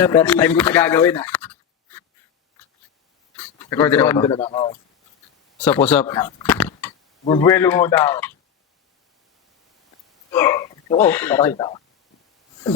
Ano, first time ko na gagawin ah. Record na ba? Na lang ako. Usap. Bubuelo muna ako. Oo, parang kita.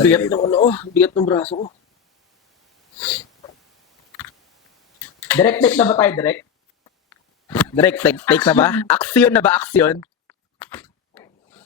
Bigat ng bigat ng braso ko. Direct take na ba tayo, direct? Direct take na ba? Action na ba, action?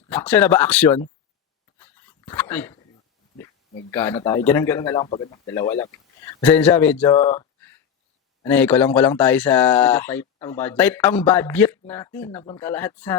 Action na ba, action? Ay. Nagkano tayo. Ganun na lang pag ano, dalawa lang. Pasensya, medyo kulang tayo sa Tight ang budget. tight ang budget natin. Napunta lahat sa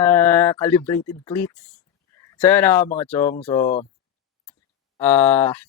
calibrated cleats. So yun na mga chong. So,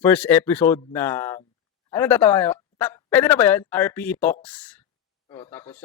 first episode ng ano tatawa? Pwede na ba yun? RPE Talks. Oh, tapos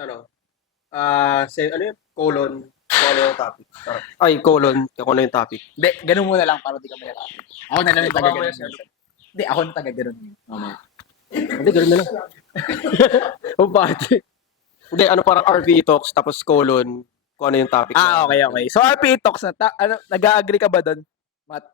say ano yun? Colon. Kung ano yung topic. Ay, colon. Kung ano yung topic. Hindi, ganun muna lang para di ka mahirapan. Ako na lang yung taga Mamaya ganun. siya. Hindi, ako na taga ganun. Mamaya. Hindi, ganoon na lang. O bakit? Hindi, ano parang RV talks, tapos colon. Kung ano yung topic. Okay. So RPE Talks na. Nag-agree ka ba doon, Matt?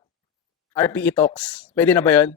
RPE Talks. Pwede na ba yun?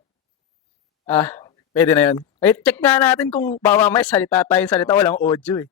Pwede na yun. Check nga natin kung baka may salita walang audio eh.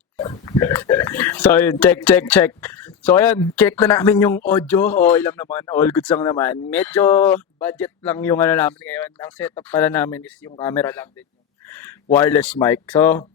So yun, check. So ayun, check na namin yung audio. Okay lang naman, all goods lang naman. Medyo budget lang yung ano namin ngayon. Ang setup pala namin is yung camera lang din. Wireless mic. So,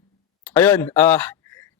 ayun,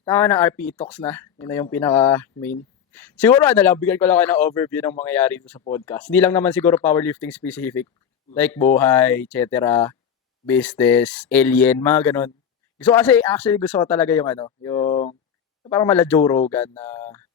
tama na RPE Talks na. Yun na yung pinaka-main. Siguro bigyan ko lang kayo ng overview ng mangyayari dito sa podcast. Hindi lang naman siguro powerlifting specific. Like buhay, etc. Business, alien, mga ganun. Actually gusto ko talaga yung yung parang mala Joe Rogan na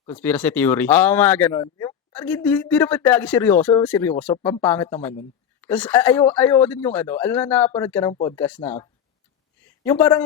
Conspiracy theory. mga ganun. Yung parang hindi naman lagi seryoso, pampangit naman nun. Tapos ayaw din yung na napanood ka ng podcast na yung parang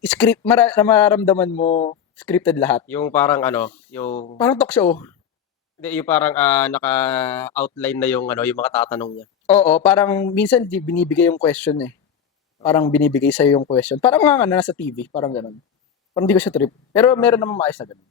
script, mararamdaman mo scripted lahat. Yung parang yung Parang talk show. hindi, yung parang naka-outline na yung yung mga tatanong niya. Oo, parang minsan binibigay yung question eh. Parang binibigay sa'yo yung question. Parang nga nasa TV, parang ganun. Parang hindi ko siya trip. Pero meron naman maayos na ganun.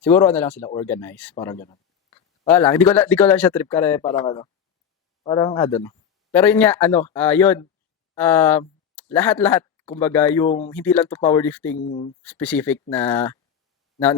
Siguro lang sila organized, parang ganun. Wala lang, hindi ko lang siya trip kasi parang parang don't know. Pero yun nga, yun. Lahat, kumbaga, yung hindi lang to powerlifting specific na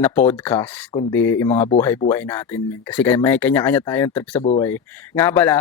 podcast, kundi yung mga buhay-buhay natin, men. Kasi may kanya-kanya tayong trip sa buhay. Nga pala,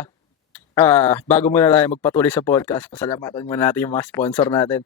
bago muna tayo magpatuloy sa podcast, pasalamatan muna natin yung mga sponsor natin.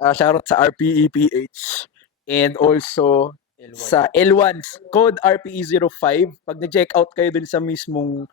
Shoutout sa RPEPH and also L1. sa L1, code RPE05. Pag na-check out kayo dun sa mismong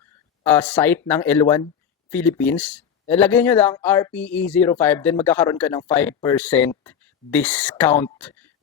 site ng L1 Philippines, lagay nyo lang RPE05, then magkakaroon ka ng 5% discount.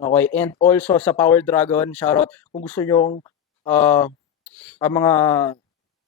Okay, and also sa Power Dragon, shoutout kung gusto nyo ang mga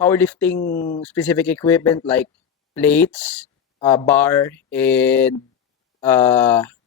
powerlifting specific equipment like plates, bar, and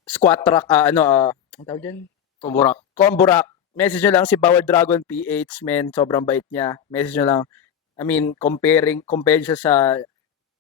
squat rack, ang tawag dyan? Combo rack. Message nyo lang si Power Dragon PH, men. Sobrang bait niya. Message nyo lang. I mean, compare siya sa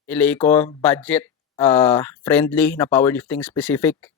Eleiko, budget, friendly na powerlifting specific.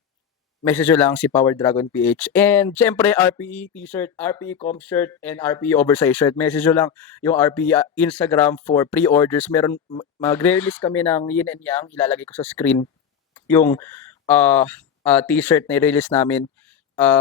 Message nyo lang si Power Dragon PH. And syempre, RPE t-shirt, RPE comp shirt, and RPE oversize shirt. Message nyo lang yung RPE Instagram for pre-orders. Magre-release kami ng yin and yang. Ilalagay ko sa screen yung t-shirt na i-release namin.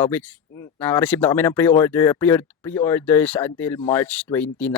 Which naka-receive na kami ng pre-orders until March 29,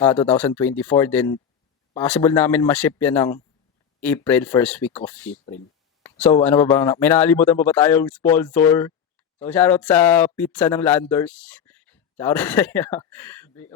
2024. Then, possible namin ma-ship yan ng April, first week of April. So, ano ba bang, may nakalimutan pa ba tayong sponsor? So, shoutout sa pizza ng Landers. Shoutout sa iyo.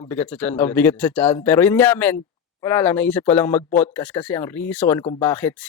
Ang bigat sa tiyan. Ang bigat sa tiyan. Pero yun nga, men. Wala lang, naisip ko lang mag-podcast kasi ang reason kung bakit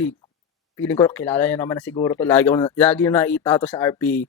feeling ko kilala niyo naman na siguro to. Lagi yung nakita to sa RP.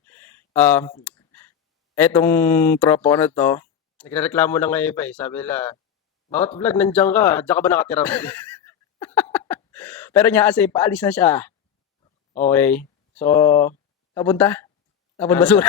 Etong tropo na to. Nagrereklamo na nga iba eh. Sabi nila, bawat vlog nandiyan ka ba nakatira? Pero niya kasi paalis na siya. Okay. So, napunta basura.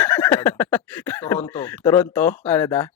Toronto, Canada.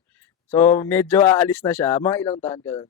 So, medyo aalis na siya. Mga ilang taon ka doon?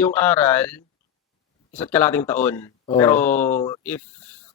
Yung aral, 1.5 taon. Oo. Pero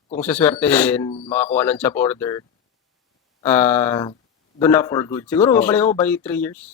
kung siswertehin, makakuha ng job order, doon na for good. Siguro babalik ako by 3 years.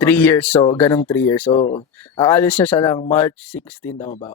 3 years. So, ganong 3 years. So, aalis niya siya ng March 16, tama ba?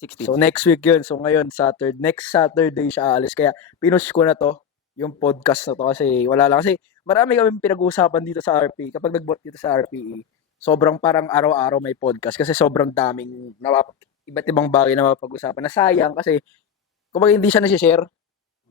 16. So, next week yun. So, ngayon, next Saturday siya aalis. Kaya, pinush ko na to, yung podcast na to. Kasi, wala lang. Kasi, marami kami pinag-uusapan dito sa RP. Kapag nag-bot dito sa RPE, sobrang parang araw-araw may podcast. Kasi, sobrang daming, iba't ibang bagay na mapag-usapan. Nasayang kasi, kumbaga, hindi siya nasi-share.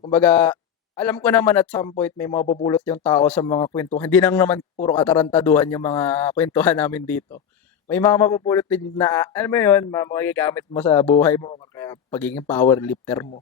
Kumbaga, alam ko naman at some point may mapupulot yung tao sa mga kwentuhan. Hindi lang naman puro katarantaduhan yung mga kwentuhan namin dito. May mga mapupulot din na, alam mo yun, mga magagamit mo sa buhay mo, kaya pagiging power lifter mo.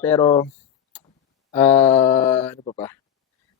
Pero, ano pa ba?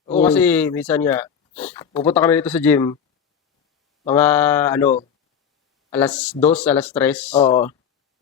Oo, kasi minsan nga, pupunta kami dito sa gym, mga alas 2, alas 3. Oo.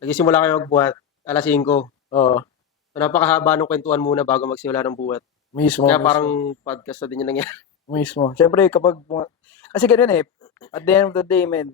Nagsisimula kayo magbuhat, alas 5. Oo. So, napakahaba ng kwentuhan muna bago magsimula ng buhat. Mismo. Kaya parang podcast na din yung nangyari. Mismo. Siyempre, kasi ganun at the end of the day, man,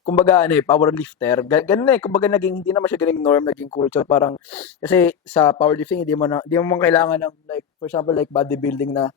kumbaga power lifter. Ganun kumbaga hindi naman siya naging norm, naging culture, parang kasi sa powerlifting hindi mo kailangan ng like for example like bodybuilding na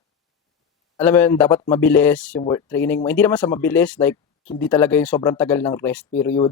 alam mo yun, dapat mabilis yung training mo. Hindi naman sa mabilis, like hindi talaga yung sobrang tagal ng rest period.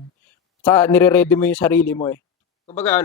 Sa nire-ready mo yung sarili mo Kumbaga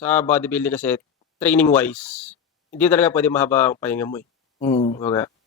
sa bodybuilding kasi training wise, hindi talaga pwede mahaba ang pahinga mo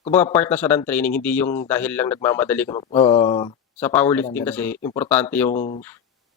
Kumbaga part na siya ng training, hindi yung dahil lang nagmamadali ka magbuhat. Sa powerlifting kasi, importante yung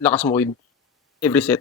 lakas mo every set.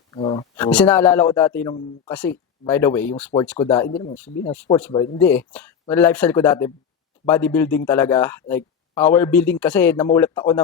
Kasi naalala ko dati kasi by the way, yung sports ko dati, hindi naman sabihin na sports ba? Hindi Yung lifestyle ko dati, bodybuilding talaga. Like, power building kasi namulat ako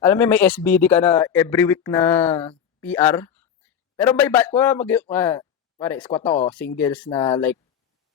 alam mo may SBD ka na every week na PR. Pero squat ako, singles na like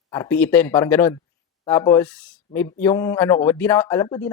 RPE 10, parang ganun. Tapos, may yung alam ko di na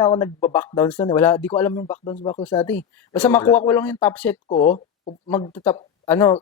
ako nagba-backdowns nun. Di ko alam yung backdowns dati. Basta makuha ko lang yung top set ko, mag-ano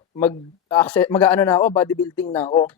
na ako, bodybuilding na ako.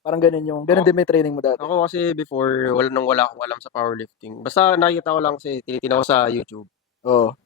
Parang ganun din may training mo dati. Ako kasi before, wala akong alam sa powerlifting. Basta nakikita ko lang kasi tinitingnan ko sa YouTube. Oo.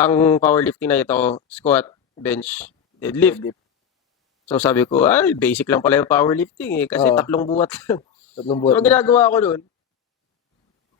Ang powerlifting na ito, squat, bench, deadlift. So sabi ko, basic lang pala yung powerlifting kasi 3 buhat lang. 3 buhat. So ginagawa ko doon,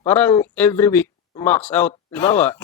parang every week, max out. Halimbawa,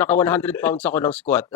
naka 100 pounds ako ng squat.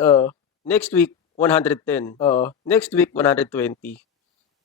Next week, 110. Next week, 120.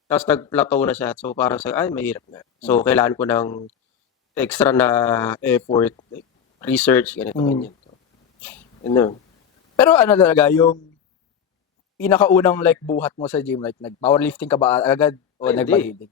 Tapos nag-plateau na siya. So parang mahirap na. So kailangan ko ng extra na effort, like research, ganyan. So, Pero talaga, yung pinakaunang like buhat mo sa gym, like nag-powerlifting ka ba agad o nag-bodybuilding?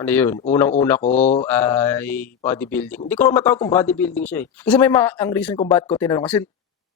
Yun? Unang-una ko ay bodybuilding. Hindi ko matawag kung bodybuilding siya Kasi ang reason kung bakit ko tinanong, kasi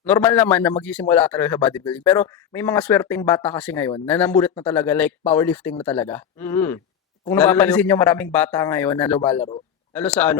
normal naman na magsisimula talaga sa bodybuilding. Pero may mga swerteng bata kasi ngayon na namulat na talaga, like powerlifting na talaga. Kung napapansin nyo, maraming bata ngayon na lumalaro. Lalo sa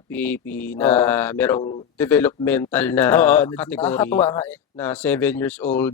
PAP na merong developmental na category na 7 years old.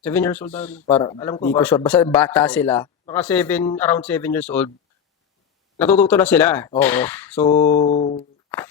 7 years old parang alam ko. Hindi ko sure. Basta bata sila. Mga around 7 years old. Natututo na sila. Oo. So,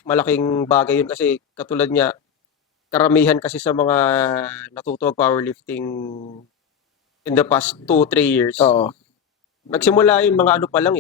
malaking bagay yun kasi katulad niya, karamihan kasi sa mga natuto powerlifting in the past 2-3 years. Oo. Nagsimula yun mga pa lang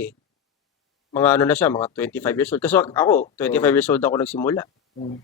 Mga na siya, mga 25 years old. Kasi ako, 25 years old ako nagsimula.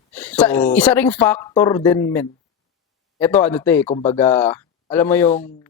So, isa ring factor din, men. Ito, kumbaga, alam mo yung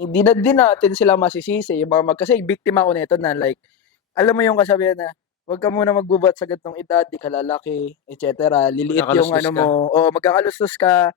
hindi na din natin sila masisisi. Yung kasi biktima ko nito na like, alam mo yung kasabihan na, huwag ka muna magbubat sa ganitong edad, di ka lalaki, etc. Liliit yung mo, magkakalustos ka,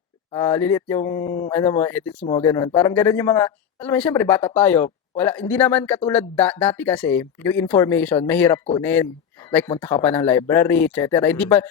liliit yung edits mo, ganun. Parang ganun yung mga, alam mo, syempre bata tayo. Hindi naman katulad dati kasi, yung information, mahirap kunin. Like, punta ka pa ng library, etc. Hindi pa,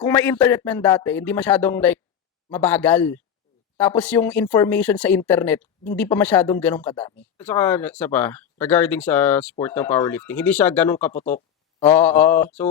kung may internet man dati, hindi masyadong like, mabagal. Tapos yung information sa internet, hindi pa masyadong ganun kadami. At saka, isa pa, regarding sa sport ng powerlifting, hindi siya ganun kaputok. Oo. So,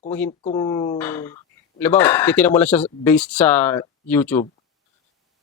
kung titignan mo lang siya based sa YouTube,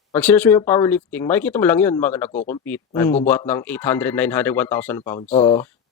pag sinerge mo yung powerlifting, makikita mo lang yun, mga nagko-compete, nagbubuhat ng 800, 900, 1,000 pounds.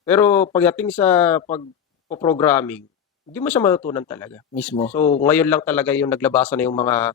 Pero pagdating sa pag-programming, hindi mo siya matutunan talaga. Mismo. So, ngayon lang talaga yung naglabasan na yung mga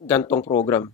gantong program.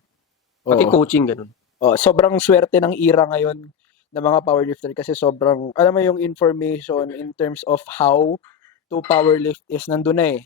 Pati coaching, ganun. Sobrang swerte ng era ngayon ng mga powerlifter kasi sobrang, alam mo yung information in terms of how to powerlift is nandun na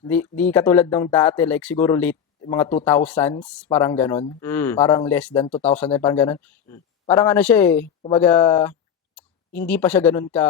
Di katulad ng dati, like siguro late mga 2000s, parang ganun. Parang less than 2000, parang ganun. Parang ano siya eh, kumbaga, hindi pa siya ganun ka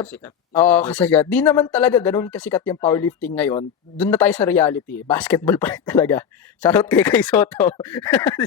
Sikat. Oo, kasikat. Di naman talaga ganun kasikat yung powerlifting ngayon. Doon na tayo sa reality. Basketball pa rin talaga. Shoutout kay Soto.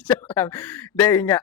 Joke lang. Hindi, yun nga.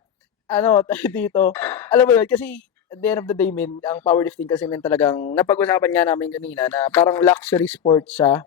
Ano, tayo dito. Alam mo yun, kasi at the end of the day, men, ang powerlifting kasi men talagang, napag-usapan nga namin kanina na parang luxury sport siya.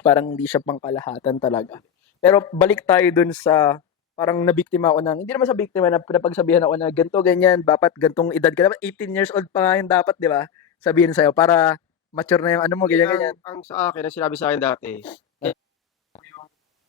Parang hindi siya pangkalahatan talaga. Pero balik tayo dun sa parang nabiktima ako ng, hindi naman sa biktima, na napagsabihan ako na ganito, ganyan, dapat gantong edad ka. Dapat 18 years old pa nga yun dapat, di ba? Sabihin sa'yo, para mature na yung ano mo, ganyan, ganyan. Ang sa akin, ang sinabi sa akin dati,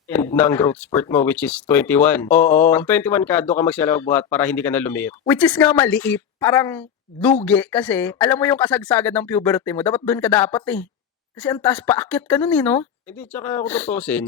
end ng growth spurt mo, which is 21. Oo. Pag 21 ka, doon ka magsimula magbuhat para hindi ka na lumit. Which is nga mali eh. Parang dugi kasi, alam mo yung kasagsagan ng puberty mo, dapat doon ka dapat eh. Kasi ang taas pa, akit ka nun eh, no? Hindi, tsaka kung tutusin,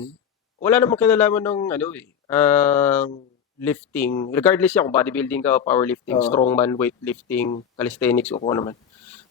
wala namang kinalaman ng ano eh, lifting. Regardless yan kung bodybuilding ka, powerlifting, strongman, weightlifting, calisthenics, o kung ano man.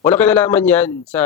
Wala kinalaman yan sa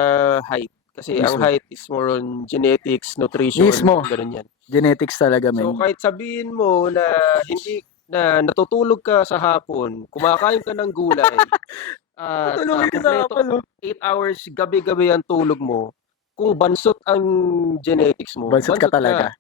height. Kasi ang height is more on genetics, nutrition, ganun yan. Genetics talaga, man. So kahit sabihin mo na hindi na natutulog ka sa hapon, kumakain ka ng gulay, at kompleto 8 hours gabi-gabi ang tulog mo, kung bansot ang genetics mo, bansot ka talaga.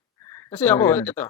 Kasi ako, ito.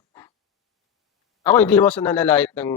Ako hindi naman sa nalalait ng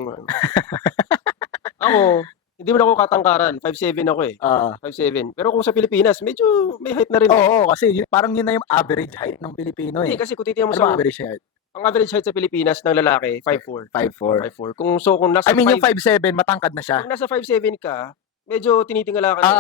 ako, hindi mo na ako katangkaran. 5'7 ako eh. 5'7. Pero kung sa Pilipinas, medyo may height na rin. Oo, kasi parang yun na yung average height ng Pilipino eh. Hindi, kasi kung titingnan mo sa average height. Ang average height sa Pilipinas ng lalaki, 5'4". 5'4". Kung nasa yung 5'7", matangkad na siya. Kung nasa 5'7 ka, medyo tinitingala ka na.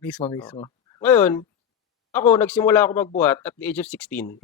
Mismo. Ngayon, ako, nagsimula ako magbuhat at the age of 16.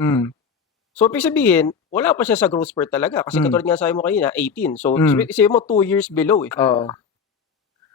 So, ibig sabihin, wala pa siya sa growth spurt talaga. Kasi katulad nga sabi mo kanina, 18. So, isipin mo, 2 years below eh.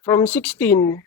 From 16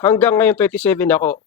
hanggang ngayon 27 ako,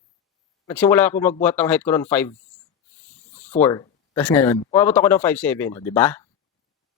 nagsimula ako magbuhat, ang height ko noon 5'4". Tapos ngayon? Umabot ako ng 5'7". Di ba?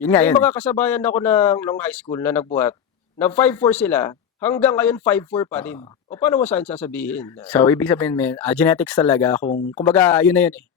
Yun nga yun. Yung mga kasabayan ako ng high school na nagbuhat, na 5'4" sila, hanggang ngayon 5'4" pa din. O paano mo saan sasabihin? So, ibig sabihin, man, genetics talaga. Kumbaga, yun na yun eh.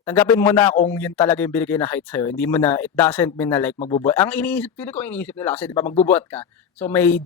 Tanggapin mo na kung yun talaga yung binigay na height sa'yo. Hindi mo na, it doesn't mean na like magbubuhat. Ang iniisip nila kasi di ba magbubuhat ka. So may,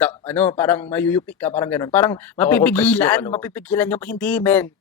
parang mayuyupik ka, parang ganun. Parang mapipigilan yung, hindi men.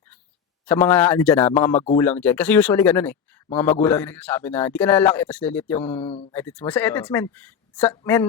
Sa mga, mga magulang dyan. Kasi usually ganun eh. Mga magulang yung nagsasabi na, di ka na lalaki, tapos lilit yung edits mo. Sa edits, men,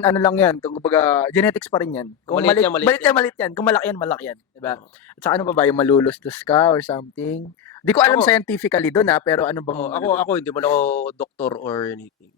ano lang yan. Kumbaga, genetics pa rin yan. Kung malit yan. Kung malaki yan. Diba? At saka ano pa ba, yung malulustos ka or something. Di ko alam scientifically doon pero ano bang... Ako hindi mo na ako doktor or anything.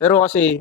Pero kasi,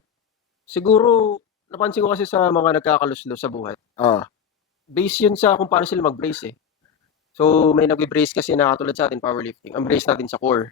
siguro, napansin ko kasi sa mga nagkakaluslos sa buhay. Based yun sa kung paano sila mag-brace eh. So, may nag-brace kasi na katulad sa atin, powerlifting. Ang brace natin sa core.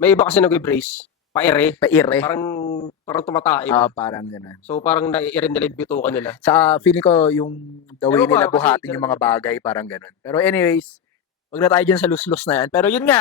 May iba kasi nag-brace, paire. Parang tumatae. Parang gano'n. So, parang nai-irin nila yung bitukan nila. Sa feeling ko, yung the way nila buhatin yung mga bagay, parang gano'n. Pero anyways, wag na tayo dyan sa luslus na yan. Pero yun nga,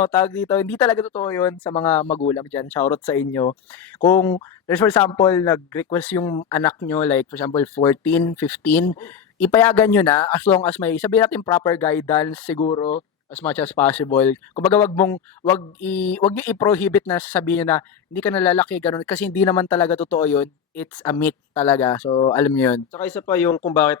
tawag dito, hindi talaga totoo yun sa mga magulang dyan. Shoutout sa inyo. Kung, for example, nag-request yung anak nyo, like, for example, 14, 15, ipayagan nyo na as long as may, sabihin natin proper guidance siguro, as much as possible. Kumbaga, wag nyo i-prohibit na sabihin na hindi ka nalalaki, ganun, kasi hindi naman talaga totoo yun. It's a myth talaga. So, alam nyo yun. Saka isa pa yung kung bakit,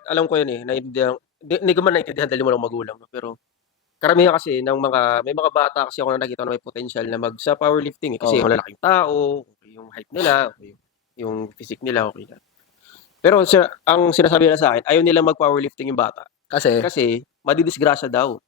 alam ko yun eh, hindi ko man naintindihan dahil mo lang magulang. Pero, karamihan kasi may mga bata kasi ako na nakita na may potential na sa powerlifting eh. Kasi yung lalaking tao, yung height nila, yung physique nila, okay na. Pero ang sinasabi nila sa akin, ayaw nila mag-powerlifting yung bata. Kasi madidisgrasya daw.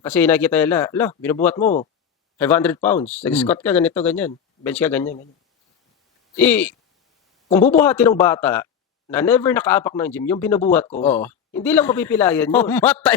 Kasi nakita nila, binubuhat mo, 500 pounds, nag-squat ka, ganito, ganyan. Bench ka, ganyan. Kung bubuhatin ng bata na never nakaapak ng gym, yung binubuhat ko, hindi lang mapipilayan yun. Mamamatay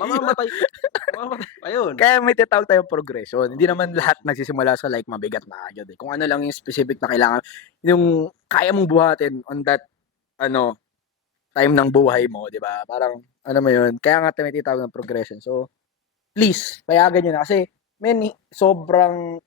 pa yun. Kaya may tinatawag tayong progression. Hindi naman lahat nagsisimula sa like mabigat na agad eh. Kung ano lang yung specific na kailangan, yung kaya mong buhatin on that, time ng buhay mo, di ba? Parang, mo yun. Kaya nga may tinatawag ng progression. So, please, payagan nyo na. Kasi, sobrang,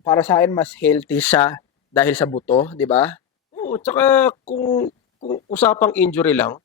para sa akin, mas healthy siya dahil sa buto, di ba? Oo, tsaka kung usapang injury lang,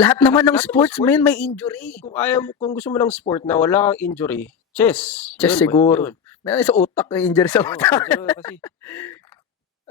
lahat naman ng sports, may injury. Kung gusto mo ng sport na wala kang injury, Chess. Chess Yun, siguro. yun. Meron sa utak, na injury sa Oo, utak. kasi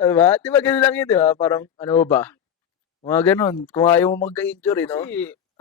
Diba? Di ba ganun lang yun, di ba? Parang, ano ba? Mga ganun. Kung ayaw mo magka-injury, no?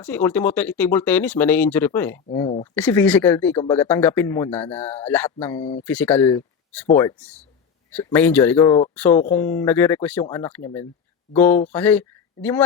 kasi ultimo table tennis may na-injury pa eh. Oo. Kasi physical day, kumbaga tanggapin mo na lahat ng physical sports may injury. So kung nagre-request yung anak niya, men, go. Kasi hindi mo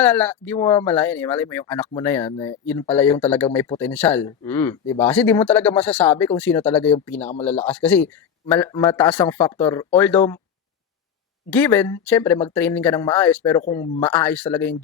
mamalayan eh. Malay mo yung anak mo na yan, yun pala yung talagang may potential. Mm. 'Di ba? Kasi di mo talaga masasabi kung sino talaga yung pinakamalalakas kasi mataas ang factor. Although given, syempre mag-training ka ng maayos, pero kung maayos talaga yung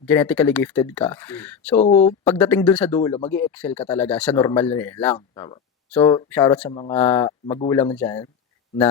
genetically gifted ka, so pagdating dun sa dulo, mag-excel ka talaga sa normal na lang. Tama. So, shoutout sa mga magulang dyan na,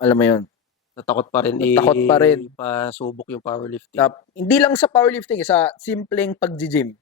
alam mo yun, Natakot pa rin takot pa rin. pasubok yung powerlifting. Hindi lang sa powerlifting, sa simpleng pag-gym.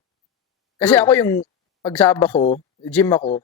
Kasi ako yung pagsaba ko, gym ako,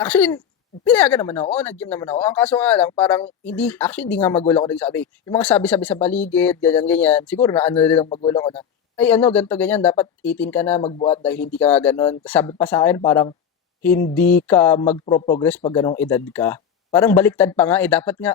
actually, pinayagan naman ako, nag-gym naman ako. Ang kaso nga lang, parang hindi nga magulang ko nagsabi. Yung mga sabi-sabi sa paligid, ganyan-ganyan, siguro na ano rin ang magulang ko na, ay ano, ganito, ganyan, dapat 18 ka na magbuhat dahil hindi ka ganun. Sabi pa sa akin, parang, hindi ka magpro-progress pag ganong edad ka. Parang baliktad pa nga eh. Dapat nga,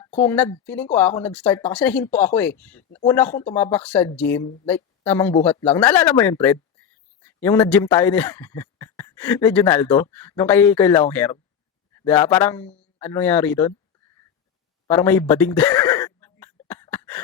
feeling ko kung nag-start pa, kasi nahinto ako eh. Una akong tumabak sa gym, like, tamang buhat lang. Naalala mo yun, Fred? Yung nag-gym tayo ni Junaldo, nung kay long hair. Diba? Parang, ano nangyari doon? Parang may bading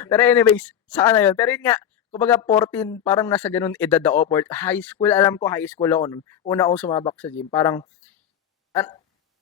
Pero anyways, saka na yun. Pero yun nga, kumbaga 14, parang nasa ganun edad ako. High school, alam ko high school ako nun. Una akong sumabak sa gym. Parang,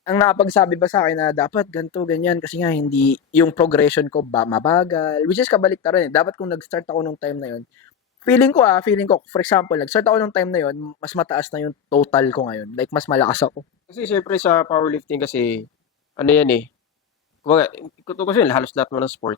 ang nakapagsabi ba sa akin na dapat ganito, ganyan, kasi nga hindi, yung progression ko mabagal. Which is kabaliktaran eh. Dapat kung nag-start ako nung time na yun, feeling ko, for example, nag-start ako nung time na yun, mas mataas na yung total ko ngayon. Like, mas malakas ako. Kasi syempre sa powerlifting kasi, ano yan eh, kumbaga, kasi halos lahat mo ng sport,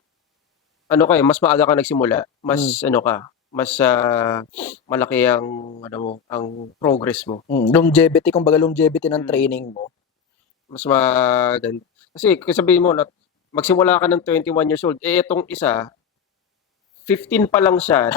ano kayo, mas maaga ka nagsimula, mas ano ka, mas malaki ang ano mo, ang progress mo. Longevity, kumbaga longevity ng training mo. Mas maganda. Kasi sabihin mo na magsimula ka ng 21 years old, eh itong isa 15 pa lang siya,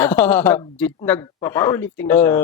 nagpa-powerlifting na siya.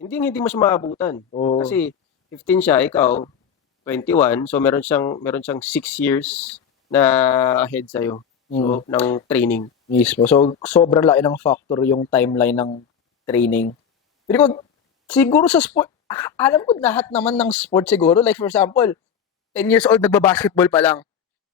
Hindi mo siya maabutan. Kasi 15 siya, ikaw 21, so meron siyang 6 years na ahead sa iyo. So ng training. Mismo. So sobrang laki ng factor yung timeline ng training. Pero siguro sa sport, alam ko lahat naman ng sport siguro. Like for example, 10 years old nagba-basketball pa lang.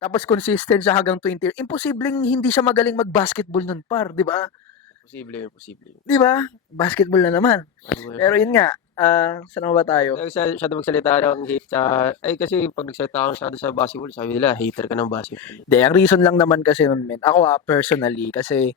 Tapos consistent siya hanggang 20 years. Imposibleng hindi siya magaling mag-basketball nun, par, di ba? Posible. Di ba? Basketball na naman. Pero yun nga, saan ba tayo? Siya magsalita ng hate ay kasi pag nagsalita ako sa basketball, sabi nila, hater ka ng basketball. Hindi, ang reason lang naman kasi nun, men. Ako personally, kasi,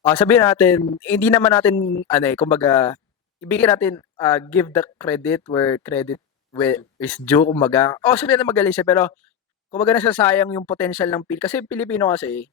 sabihin natin, hindi naman natin, kumbaga, ibigay natin, give the credit where credit is due, kumbaga. Sabihin natin magaling siya, pero, kumbaga nasasayang yung potential ng kasi Pilipino kasi,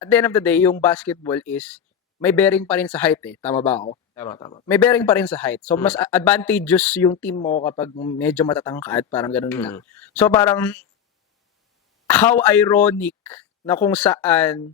at the end of the day, yung basketball is, may bearing pa rin sa height eh. Tama ba ako? Tama. May bearing pa rin sa height. So, mas advantageous yung team mo kapag medyo matatangkad, parang ganun lang. So, parang, how ironic na kung saan,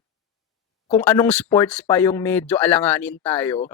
kung anong sports pa yung medyo alanganin tayo,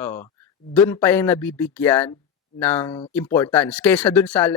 dun pa yung nabibigyan ng importance. Kaysa dun sa,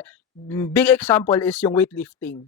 big example is yung weightlifting.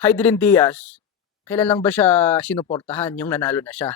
Hydrin Diaz, kailan lang ba siya sinuportahan yung nanalo na siya?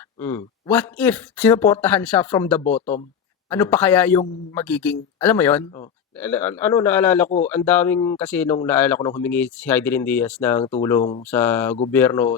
What if sinuportahan siya from the bottom? Ano pa kaya yung magiging, alam mo yon? Naalala ko, ang daming kasi nung naalala ko nung humingi si Hydrin Diaz ng tulong sa gobyerno,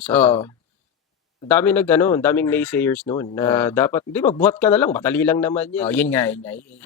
daming naysayers noon na dapat, hindi magbuhat ka na lang, madali lang naman yan. Yun nga.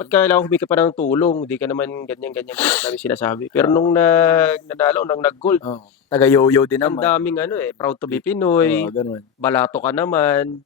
Ba't kailangan humingi ka pa ng tulong? Hindi ka naman ganyan, dami sinasabi. Pero nung nanalo, nung nag-gold, taga-yo-yo din naman. Ang daming proud to be Pinoy, balato ka naman.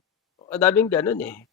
Ang daming ganun eh.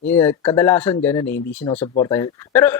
Yeah, kadalasan ganun eh, hindi sinusuporta. Pero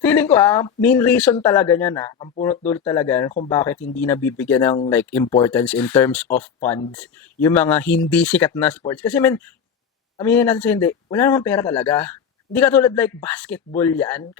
feeling ko main reason talaga niya ang punot dulo talaga kung bakit hindi nabibigyan ng like importance in terms of funds yung mga hindi sikat na sports. Kasi aminin natin sa hindi, wala namang pera talaga. Hindi katulad like basketball yan,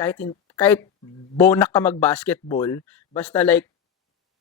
kahit bonak ka mag-basketball, basta like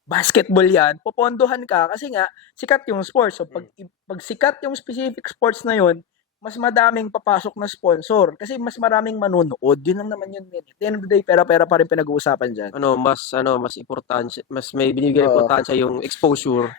basketball yan, popondohan ka kasi nga sikat yung sports. So pag sikat yung specific sports na yun, mas madaming papasok na sponsor kasi mas maraming manonood. Yun lang naman yun. At the end of the day, pera-pera pa rin pinag-uusapan dyan. Mas importante, mas may binibigay Oo. importansya yung exposure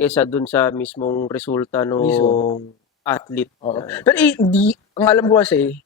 kaysa dun sa mismong resulta nung athlete. Oo. Pero hindi, ang alam ko kasi,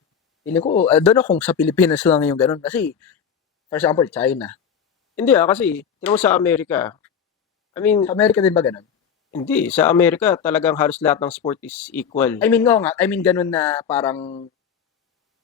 hindi ko, doon kung sa Pilipinas lang yung ganun. Kasi, for example, China. Hindi kasi, tingnan mo sa Amerika. I mean, Sa Amerika din ba ganun? hindi. Sa Amerika, talagang halos lahat ng sport is equal. I mean ganun na parang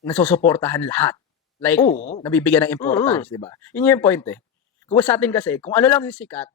nasusuportahan lahat. Like, Oo. nabibigyan ng importance, di ba? Yun yung point eh. Kung sa atin kasi, kung ano lang yung sikat,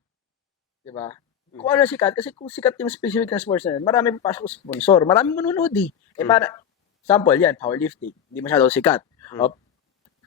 di ba? Kung ano sikat, kasi kung sikat yung specific na sports na yun, marami pasok sponsor, marami manonood eh. Para, example yan, powerlifting, hindi masyado sikat.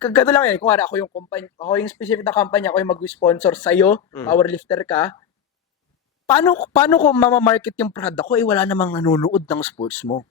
Ganito lang yan, kung ako yung company, ako yung specific na company, ako yung mag-sponsor sa'yo, powerlifter ka, paano ko mamamarket yung product ko, wala namang nanonood ng sports mo.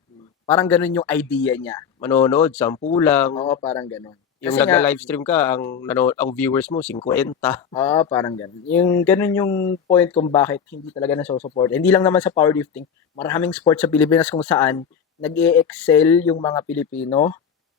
Parang ganun yung idea niya. Manonood, 10 lang. Oo, parang ganun. Yung nag-livestream ka, ang viewers mo, 50. Oo, parang ganun. Yung ganun yung point kung bakit hindi talaga nasusupport. Hindi lang naman sa powerlifting, maraming sports sa Pilipinas kung saan nag-i-excel yung mga Pilipino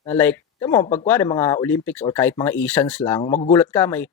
na like, mo, pag mga Olympics or kahit mga Asians lang, magugulat ka, may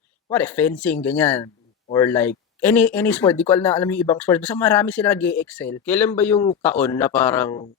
fencing, ganyan. Or like, any sport, di ko alam yung ibang sport, basta marami sila nag-i-excel. Kailan ba yung taon na parang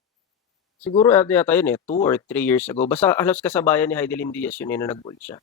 siguro yata yun 2 or 3 years ago. Basta halos kasabayan ni Heidelin Diaz yun na nag-gold siya.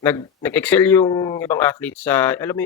Nag-excel yung ibang athletes sa, alam mo,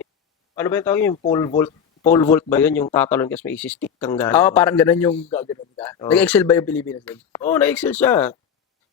ano ba yung tawag yung pole vault ba yun? Yung tatalon kasi may isi-stick kang gano'n. Oo, parang ganun yung gagawin ka. Nag-excel ba yung Pilipinas din? Oo, nag-excel siya.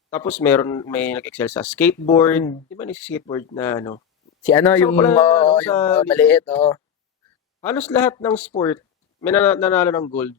Tapos may nag-excel sa skateboard. Di ba skateboard na ano? Si yung maliit, Halos lahat ng sport, may nanalo ng gold.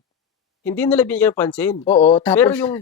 Hindi nila binigyan ng pansin. Oo, tapos... Pero yung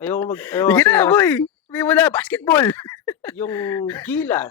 ayoko Sige na, boy! Sabi mo na, basketball! yung gilas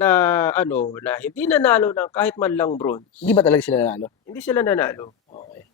na na hindi nanalo ng kahit man lang bronze. Hindi ba talaga sila nanalo? Hindi sila nanalo. Okay.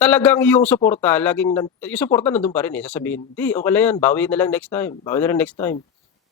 Talagang yung suporta, yung suporta nandun pa rin eh. Sasabihin, di, okay lang yan, bawi na lang next time.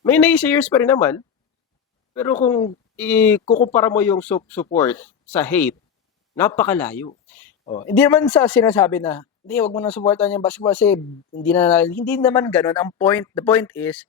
May naysayers pa rin naman. Pero kung ikukumpara mo yung support sa hate, napakalayo. Hindi naman sa sinasabi na, hindi, wag mo nang supportan yung basketball kasi hindi naman ganun. The point is,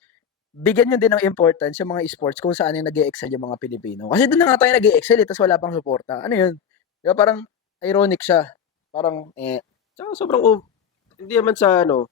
bigyan nyo din ng importance yung mga sports kung saan yung nag-i-excel yung mga Pilipino. Kasi doon na nga tayo nag-i-excel tapos wala pang suporta. Ano yun? Diba, parang ironic siya. Parang, Tsaka sobrang, hindi naman sa na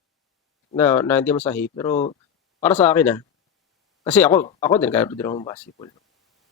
hindi naman sa hate, pero para sa akin kasi ako din, kaya din akong basketball.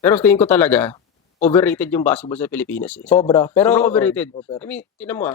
Pero tingin ko talaga, overrated yung basketball sa Pilipinas eh. Sobra. Pero sobrang overrated. I mean, tingnan mo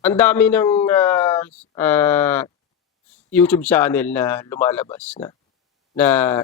ang dami ng YouTube channel na lumalabas na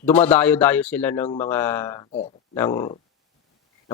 dumadayo-dayo sila ng mga ng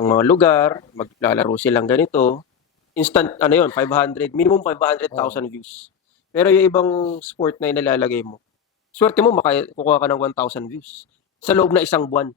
mga lugar, maglalaro silang ganito. Instant 500, minimum 500,000 views. Pero yung ibang sport na inalalagay mo, swerte mo kukuha ka ng 1,000 views sa loob na isang buwan.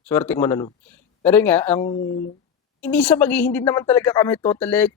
Swerte mo na nun. Pero nga, hindi naman talaga kami totally,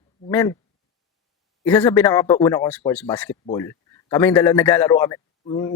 isa sa pinakauna kong sports, basketball. Kaming dalawa naglalaro kami,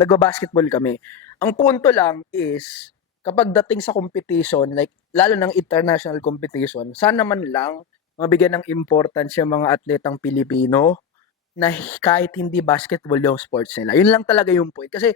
nagba-basketball kami. Ang punto lang is, kapag dating sa competition, like, lalo ng international competition, sana man lang, mabigyan ng importance yung mga atletang Pilipino na kahit hindi basketball yung sports nila. Yun lang talaga yung point. Kasi,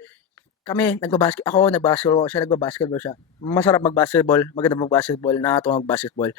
kami, nagbabasketball siya. Masarap magbasketball, maganda magbasketball, nakakatuwa magbasketball.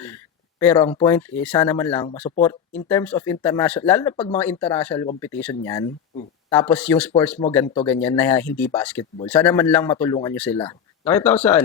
Pero ang point is, sana man lang masupport in terms of international, lalo na pag mga international competition yan, tapos yung sports mo ganyan na hindi basketball. Sana man lang matulungan nyo sila. Nakita ko sa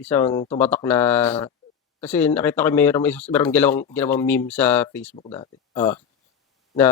isang tumatak na, kasi nakita ko mayroong ginawang meme sa Facebook dati. Na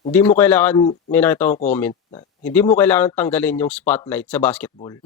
hindi mo kailangan, may nakita kong comment na, hindi mo kailangan tanggalin yung spotlight sa basketball.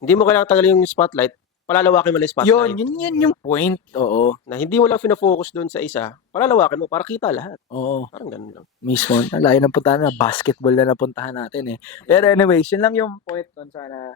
Hindi mo kailangan tanggalin yung spotlight, palalawakin mo lang yung spotlight. Yun yung point. Oo. Na hindi mo lang fina-focus doon sa isa, palalawakin mo para kita lahat. Oo. Parang ganun lang. Mismo. Layo ng puntahan na. Basketball na napuntahan natin eh. Pero anyways, yun lang yung point doon. Sana,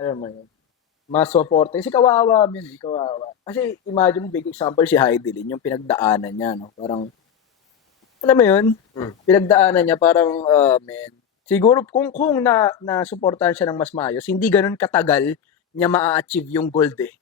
alam mo yun, masuporte. Kasi kawawa. Kasi imagine, big example si Heidelin, yung pinagdaanan niya. No? Parang, alam mo yun, pinagdaanan niya parang, siguro kung na suportahan siya ng mas maayos, hindi ganun katagal niya ma-achieve yung gold eh.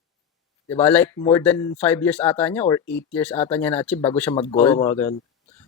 'Di ba? Like more than 5 years ata niya or 8 years ata niya na-achieve bago siya Oo, mag-gold. mga ganun.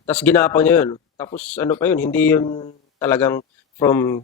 Tapos ginapang niya yun. Tapos ano pa yun, hindi yun talagang from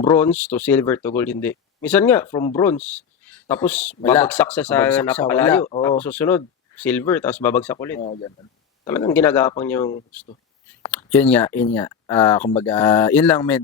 bronze to silver to gold, hindi. Minsan nga, from bronze, tapos Wala. babagsak siya sa Babagsak siya, wala. napakalayo. Oo. Tapos susunod, silver, tapos babagsak ulit. Oo, ganun. Talagang ginagapang niya yung gusto. Yun nga. Kumbaga, yun lang, men.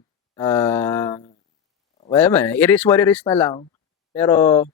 Well, man, it is what it is na lang. Pero,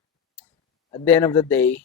at the end of the day,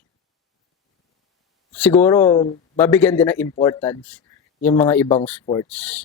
siguro, babigyan din ng importance yung mga ibang sports.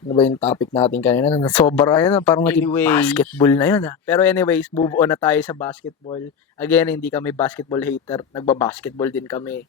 Ano ba yung topic natin kanina? Sobra yun, parang naging Anyway. basketball na yun. Pero anyways, move on na tayo sa basketball. Again, hindi kami basketball hater. Nagba-basketball din kami.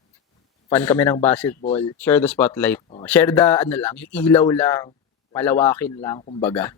Fan kami ng basketball. Share the spotlight. Share the, yung ilaw lang. Palawakin lang, kumbaga.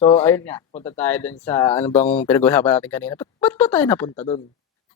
So, ayun nga. Punta tayo dun sa, ano bang pinag-usapan natin kanina. Ba't ba tayo napunta dun?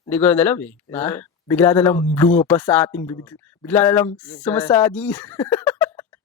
Hindi ko na alam eh. Bigla na lang lumapas sa ating bibig. Bigla na lang sumasagi.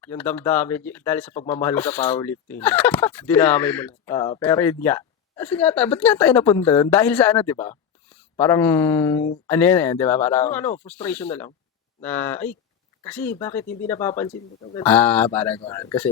Yung damdamin, dahil sa pagmamahal mo sa powerlifting. Dinamay mo lang. Pero yun nga. Kasi nga, ba't nga tayo napunta dun? Dahil sa ano, di ba? Parang, ano yun di ba? Parang, frustration na lang. Na, kasi bakit hindi napapansin mo? Parang, kasi,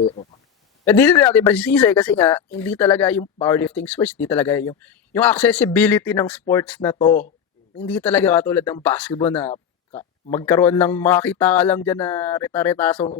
hindi natin masisisi kasi nga, hindi talaga yung powerlifting sports, hindi talaga yung accessibility ng sports na to, hindi talaga katulad ng basketball na magkaroon ng makakita ka lang dyan na reta-retasong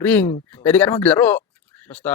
ring. Pwede ka na maglaro. Basta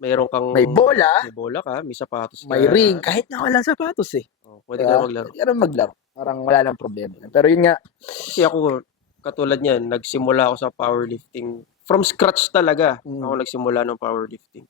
mayroon kang may bola ka, may sapatos ka. May ring, kahit na wala sapatos eh. Pwede ka maglaro. Pwede ka na maglaro. Parang wala nang problema. Pero yun nga. Kasi ako, katulad niyan, nagsimula ako sa powerlifting. From scratch talaga ako nagsimula ng powerlifting.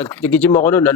Nag-gym ako noon,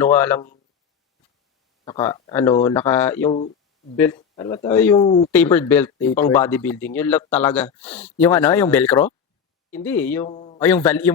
yung belt, ano ba tayo, yung tapered belt, pang bodybuilding. Yun lang talaga. Yung yung velcro? Hindi, yung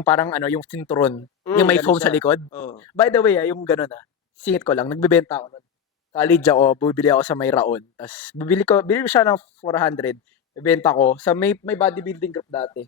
parang yung sinturon. Yung may foam sa likod. By the way, yung gano'n singit ko lang, nagbebenta ako nun. College ako, bumibili ako sa may Raon. Tapos, bibili ko siya ng 400. Bibenta ko sa may bodybuilding group dati.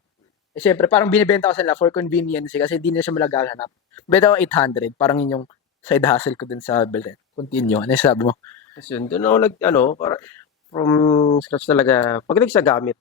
Eh, syempre, parang binibenta ko sila for convenience kasi hindi na siya malaghahanap. Benta ko 800. Parang yun yung side hustle ko dun sa belt. Continue. Ano yung sabi mo? Kasi yun, doon ako para from scratch talaga. Pagdating sa gamit.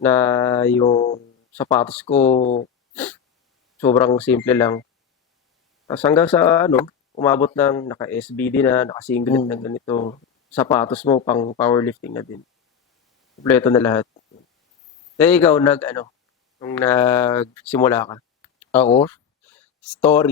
Na yung sapatos ko sobrang simple lang. Tapos hanggang sa umabot ng naka-SBD na, naka-singlet na ganito. Sapatos mo pang powerlifting na din. Kompleto na lahat. Kaya ikaw nung nagsimula ka? Ako?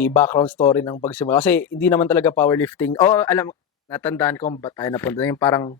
Background story ng pagsimula. Kasi hindi naman talaga powerlifting. Natandaan ko ba't tayo napunta. Yung parang,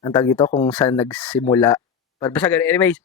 ang tawag dito kung saan nagsimula. Basta ganun. Anyways,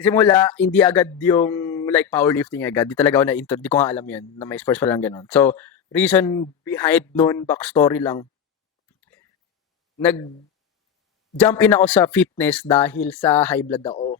simula, hindi agad yung like powerlifting agad. Di talaga ako di ko nga alam yun, na may sports pa lang ganun. So, reason behind nun, backstory lang, nag-jump in ako sa fitness dahil sa high blood ako.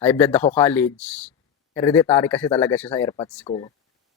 High blood ako college. Hereditary kasi talaga siya sa airpods ko.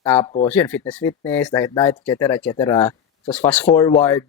Tapos, yun, fitness, diet, etc. So, fast forward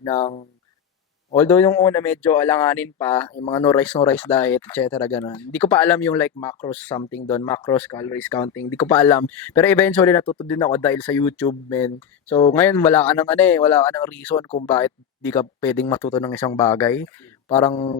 although yung una medyo alanganin pa, yung mga no rice diet, etc. Ganun. Hindi ko pa alam yung like macros something doon, macros, calories counting, hindi ko pa alam. Pero eventually natuto din ako dahil sa YouTube, men. So ngayon wala ka ng reason kung bakit di ka pwedeng matuto ng isang bagay. Parang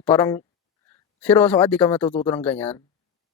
seryoso ka, di ka matututo ng ganyan.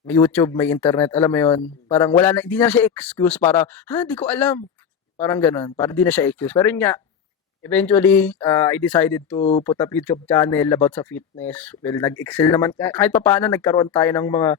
May YouTube, may internet, alam mo yun. Parang hindi na siya excuse para, di ko alam. Parang ganun. Parang di na siya excuse. Pero yun nga, eventually, I decided to put up YouTube channel about sa fitness. Well, nag-excel naman. Kahit pa paano, nagkaroon tayo ng mga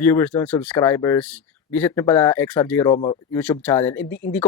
viewers doon, subscribers. Visit nyo pala XRJ Romo YouTube channel. Hindi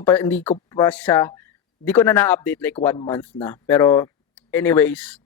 ko na na-update like 1 month na. Pero, anyways,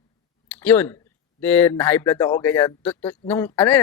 yun. Then, high blood ako, ganyan.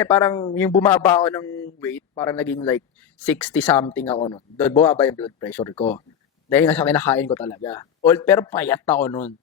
Parang yung bumaba ako ng weight, parang naging like 60 something ako nun. Doon bumaba yung blood pressure ko. Dahil nga sa kinakain ko talaga. Pero payat ako nun.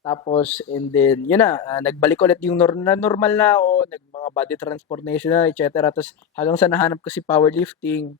Tapos, and then, yun na, nagbalik ulit yung normal na ako, mga body transformation na, etc. Tapos, hanggang sa nahanap ko si powerlifting.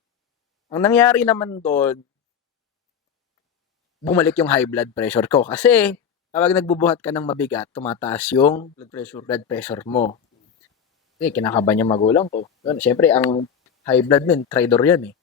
Ang nangyari naman doon, bumalik yung high blood pressure ko. Kasi, kapag nagbubuhat ka ng mabigat, tumataas yung blood pressure mo. Kinakabahan yung magulang ko. Siyempre, ang high blood men, trador yan eh.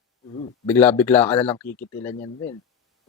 Bigla-bigla ka na lang kikitilan yan men.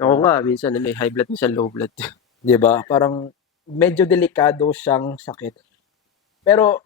Oo nga, minsan may high blood, minsan low blood. 'Di ba? Parang medyo delikado siyang sakit. Pero,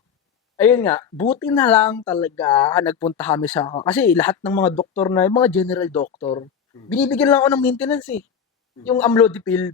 ayun nga, buti na lang talaga nagpunta kami kasi lahat ng mga doktor na, yung mga general doctor, binibigyan lang ako ng maintenance eh. Yung amlodipine,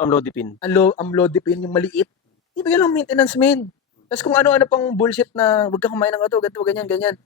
Amlodipine. amlodipine, yung maliit, binibigyan lang ng maintenance, men. Tapos kung ano-ano pang bullshit na, huwag ka kumain ng ganito, ganyan, ganyan.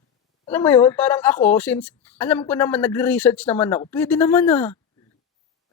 Alam mo yun, parang ako, since alam ko naman, nagre-research naman ako, pwede naman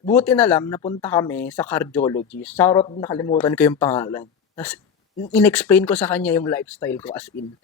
Buti na lang, napunta kami sa cardiologist. Shoutout, nakalimutan ko yung pangalan. Tapos, in-explain ko sa kanya yung lifestyle ko as in.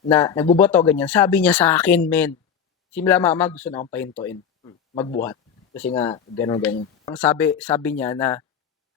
Na nagbuboto, ganyan. Sabi niya sa akin, men, simula mama, gusto na akong pahintuin. Magbuhat. Kasi nga, ganyan. Ang sabi niya na,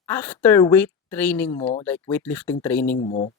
after weight training mo, like weightlifting training mo,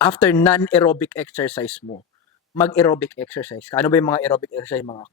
after non-aerobic exercise mo, mag-aerobic exercise. Ano ba yung mga aerobic exercise? Mga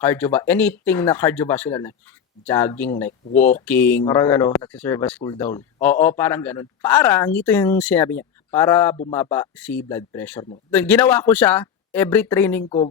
anything na cardiovascular, like jogging, like walking. Parang nagsiserve as cool down. Oo, parang ganun. Parang, ito yung sinabi niya, para bumaba si blood pressure mo. Ginawa ko siya, every training ko,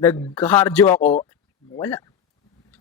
nag-cardio ako, wala.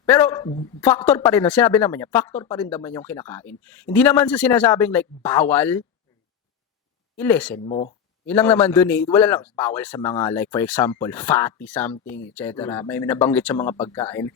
Pero, factor pa rin, sinabi naman niya, factor pa rin naman yung kinakain. Hindi naman sa sinasabing like, bawal, i-lessen mo. Yun lang naman dun eh. Wala lang bawal sa mga like for example, fatty something, etc. May nabanggit sa mga pagkain.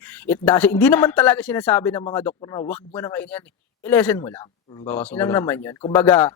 Hindi naman talaga sinasabi ng mga doktor na wag mo na kainin yan eh. I-lessen mo lang. Bawasan Yun lang mo lang. naman yun. Kumbaga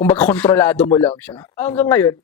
kontrolado mo lang siya. Hanggang ngayon,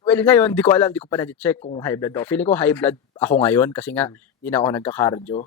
di ko alam, di ko pa na-check kung high blood ako. Feeling ko high blood ako ngayon kasi nga hindi na ako nagka-cardio.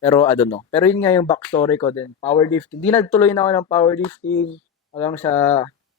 Pero I don't know. Pero yun nga yung backstory ko din. Powerlifting. Hindi nagtuloy na ako ng powerlifting hanggang sa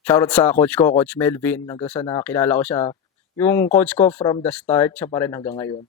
shoutout sa coach ko, Coach Melvin, hanggang sa nakilala ko siya. Yung coach ko from the start, siya pa rin hanggang ngayon.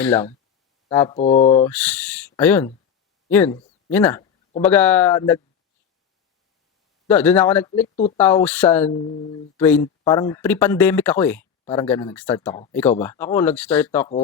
Yun lang. Tapos, ayun. Yun na. Kumbaga, doon ako like 2020, parang pre-pandemic ako eh. Parang gano'n nag-start ako. Ikaw ba? Ako, nag-start ako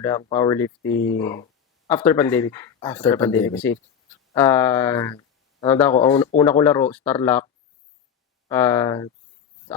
ng powerlifting after pandemic. After pandemic. Kasi, ang una ko laro, Starlock,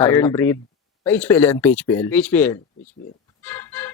Iron Breed. PHPL yan, PHPL. PHPL.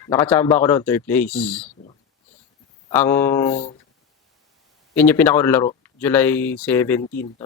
Nakachamba ako doon, third place. Yun yung pinakularo, July 17.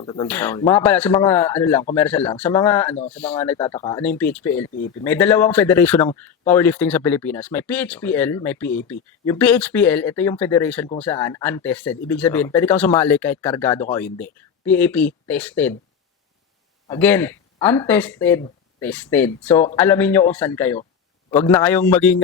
Mga pala, sa mga, commercial lang, sa mga nagtataka, ano yung PHPL, PAP? May dalawang federation ng powerlifting sa Pilipinas. May PHPL, may PAP. Yung PHPL, ito yung federation kung saan untested. Ibig sabihin, pwede kang sumali kahit kargado ka o hindi. PAP, tested. Again, untested, tested. So, alamin nyo kung saan kayo. Huwag na kayong maging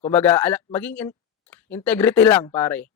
kumbaga, maging integrity lang, pare.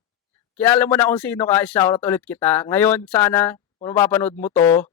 Kilala mo na kung sino ka, shoutout ulit kita. Ngayon, sana, kung mapapanood mo to,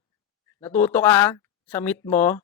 natuto ka sa meet mo,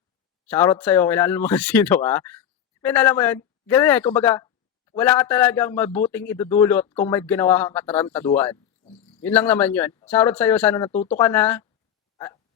shoutout sa'yo, kilala mo kung sino ka. Men, alam mo yun, ganun yan, kumbaga, wala ka talagang mabuting idudulot kung may ginawa kang katarantaduhan. Yun lang naman yun. Shoutout sa'yo, sana natuto ka na,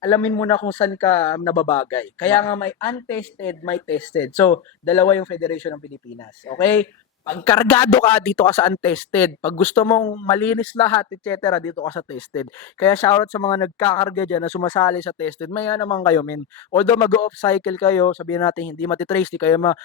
alamin mo na kung saan ka nababagay. Kaya nga may untested, may tested. So, dalawa yung Federation ng Pilipinas. Okay? Pag kargado ka, dito ka sa untested. Pag gusto mong malinis lahat, etc., dito ka sa tested. Kaya shoutout sa mga nagkakarga dyan na sumasali sa tested. Maya naman kayo, men. Although mag-off cycle kayo, sabihin natin hindi matitrace, di kayo ano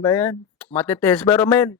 ba yan? Matitest. Pero men,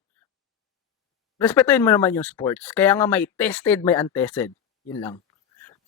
respetuhin mo naman yung sports. Kaya nga may tested, may untested. Yun lang.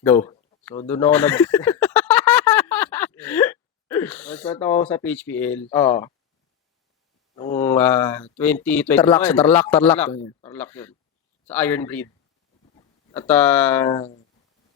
Go. So, doon ako nag-start ako sa PHPL. Oo. Noong 2021. Tarlac yun. Sa Iron Breed. At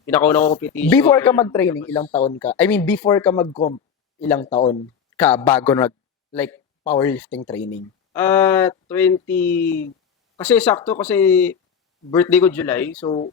pinakauna ko competition. Before ka mag-training, ilang taon ka? I mean, before ka mag-comp, ilang taon ka bago like powerlifting training? 20. Kasi sakto kasi birthday ko July. So,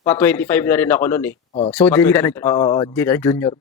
pa 25 na rin ako noon eh. Oh, so di ka junior.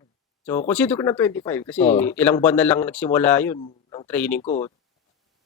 So, consider ko ng 25 kasi ilang buwan na lang nagsimula yun ng training ko.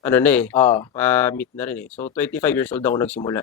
Pa-meet na rin eh. So, 25 years old ako nagsimula.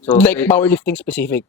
So, like powerlifting specific.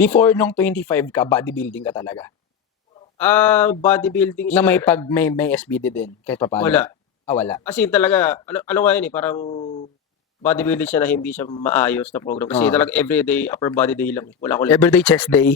Before nung 25 ka, bodybuilding ka talaga? Bodybuilding siya. Na may SBD din, kahit paano? Wala. Wala. As in talaga, ano nga yun eh, parang bodybuilding siya na hindi siya maayos na program. Kasi talaga everyday upper body day lang. Wala ko lang. Everyday chest day.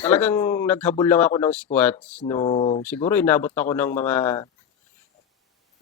Talagang naghabol lang ako ng squats siguro inabot ako ng mga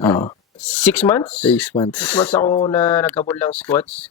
6 months. 6 months. 6 months ako na naghabol ng squats.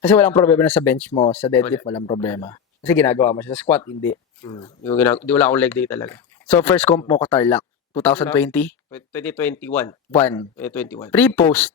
Kasi walang problema na sa bench mo, sa deadlift walang problema. Kasi ginagawa mo siya. Sa squat, hindi. Di wala akong leg day talaga. So, first comp mo ko Tarlac. 2020? 2021. 2021. 2021. Pre-post.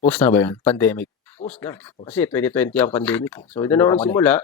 Post na ba yun? Pandemic. Post na. Kasi 2020 ang pandemic. So, doon ako nagsimula.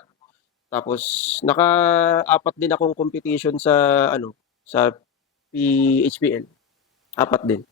Tapos, naka-apat din akong competition sa, sa PHPL. 4 din.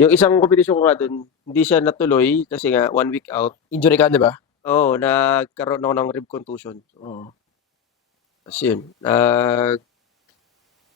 Yung isang competition ko nga doon, hindi siya natuloy kasi nga 1 week out. Injury ka, di ba? Oo, nagkaroon ako ng rib contusion. Oo. Kasi yun,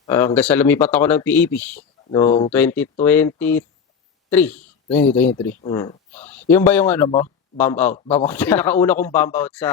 hanggang sa lumipat ako ng PAP noong 2023. 2023. Mm. Yung ba yung ano mo? Bump out. Bump out. Pinakauna kong bump out sa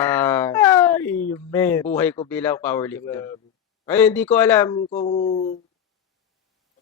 Ay, man. buhay ko bilang powerlifter. Ay, hindi ko alam kung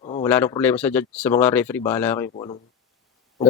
wala nang problema sa mga referee. Bahala kayo kung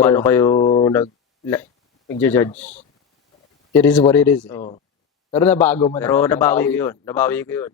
paano kayo nag-judge. It is what it is. Oo. Pero nabago mo na. Pero nabawi ko yun.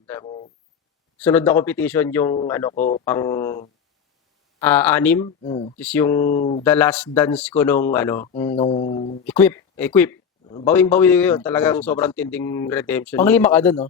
Sunod na competition yung pang 6. Just yung the last dance ko nung equip. Bawing-bawi ko yun. Talagang sobrang tinding redemption. Pang 5 ka dun, no?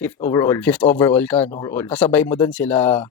5th overall. 5th overall ka, no? Overall. Kasabay mo dun sila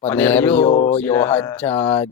Panerio, Johan Chan.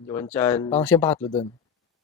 Pang siyang pangatlo dun.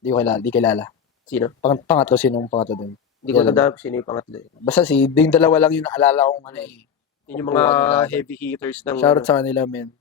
Di kilala. Sino? Pangatlo, sinong pangatlo dun? Hindi ko tanda sino yung pangatlo. Basta yung dalawa lang yung naalala kong Yun yung mga heavy hitters ng shoutout sa kanila, men.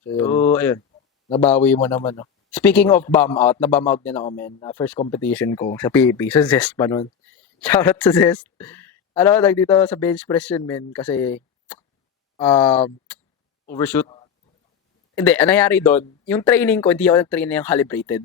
So, ayun. Nabawi mo naman, no? Speaking of bum out, na-bum out din ako, men. First competition ko sa PAP. Sa Zest pa nun. Shoutout sa Zest. Dito sa bench press yun, men. Kasi, overshoot? Hindi, ang nangyari doon, yung training ko, hindi ako nag-train na yung calibrated.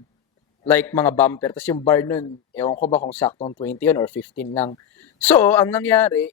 Like, mga bumper. Tapos yung bar nun, ewan ko ba kung saktong 20 yun or 15 lang. So, ang nangyari,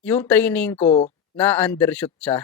yung training ko, na-undershoot siya.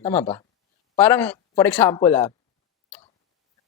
Tama ba? Parang, for example,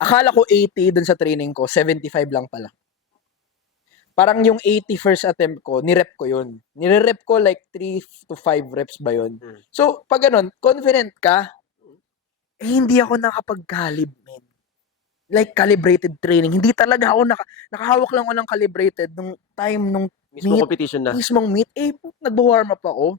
akala ko 80 dun sa training ko, 75 lang pala. Parang yung 80 first attempt ko, nirep ko yun. Nire-rep ko like 3 to 5 reps ba yun? So, pag ganun, confident ka, hindi ako nakapag-calib, man. Like, calibrated training. Hindi talaga ako nakahawak lang ako ng calibrated nung time nung mismong competition na. Mismong meet. Nag-warm up ako.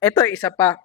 Ito isa pa.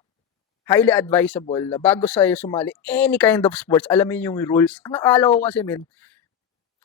Highly advisable na bago sa'yo sumali any kind of sports, alamin yung rules. Ang akala ko kasi, men,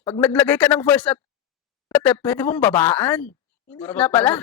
pag naglagay ka ng first attempt, pwede mong babaan. Hindi na pala.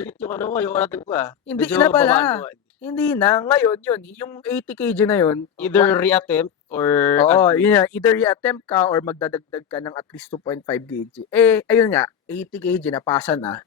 Hindi na pala. Hindi na. Ngayon, yun. Yung 80 kg na yun. Either reattempt or... yun yan. Either reattempt ka or magdadagdag ka ng at least 2.5 kg. Ayun nga. 80 kg na, pasa na.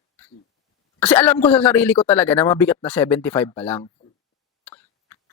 Kasi alam ko sa sarili ko talaga na mabigat na 75 pa lang.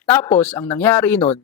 Tapos, ang nangyari nun,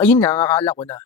yun nga, ang akala ko na,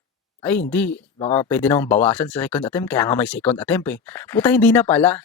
ay hindi, baka pwede namang bawasan sa second attempt, kaya nga may second attempt eh. Puta, hindi na pala.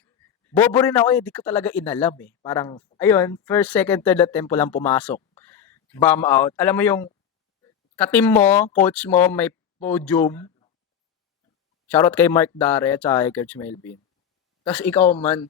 Bobo rin ako di ko talaga inalam eh. Parang, ayun, first, second, third attempt po lang pumasok. Bum out. Alam mo yung ka-team mo, coach mo, may podium. Shoutout kay Mark Dare at kay Coach Melvin. Tapos ikaw man,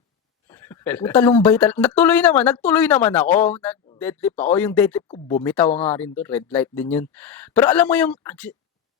puta lumbay talaga. Nagtuloy naman ako. Nag-deadlift ako. Yung deadlift ko, bumitaw nga rin doon. Red light din yun. Pero alam mo yung,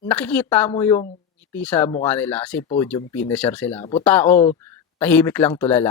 nakikita mo yung ngiti sa mukha nila kasi podium finisher sila. Puta ako, tahimik lang tulala.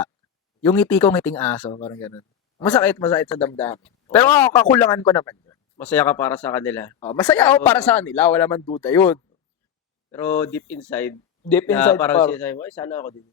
Yung ngiti ko, ngiting aso. Parang ganun. Masakit sa damdamin. Pero kakulangan ko naman yun. Masaya ka para sa kanila. Masaya ako para sa kanila. Wala man duda yun. Pero deep inside, parang siya sa'yo, sana ako din.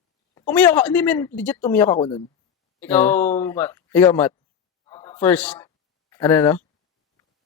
Umiyak ako. Hindi, men, legit umiyak ako nun. Ikaw, Matt. First. Ano?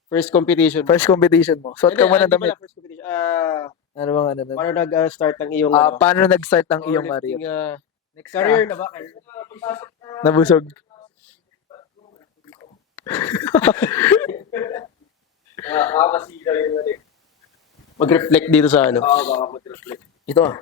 First competition. First competition mo. Suot ka mo ng damit. First competition. Ano bang ano? Paano nag-start ang iyong paano nag-start ang iyong powerlifting, Mario? next career na ba? Nabusog. Mag-reflect dito sa ano. Baka mag-reflect. Ito.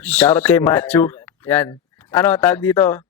Shoutout kay Matthew. Yan. Ano, tag dito.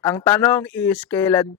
Ang tanong is, kailan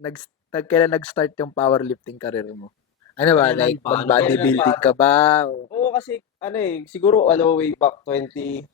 nag-start yung powerlifting career mo? Ano ba? Like, bodybuilding ka ba? Oo, kasi, siguro, way back 2021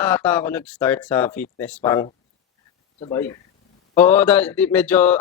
ata ako nag-start sa fitness. Parang, sabay. Oo, medyo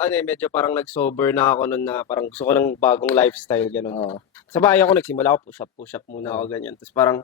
parang nag-sober na ako noon na parang gusto ko ng bagong lifestyle, gano'n. Sa bahay ako nagsimula ako, push-up muna ako, ganyan. Tapos parang,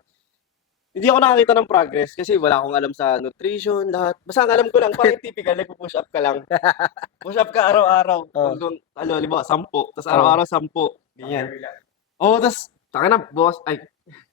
Hindi ako nakakita ng progress kasi wala akong alam sa nutrition, lahat. Basta ang alam ko lang, parang typical, nagpo-push up ka lang. Push up ka araw-araw. Hanggang, halimbawa, 10. Tapos araw-araw 10. Ganyan. Oo, tapos, taka na,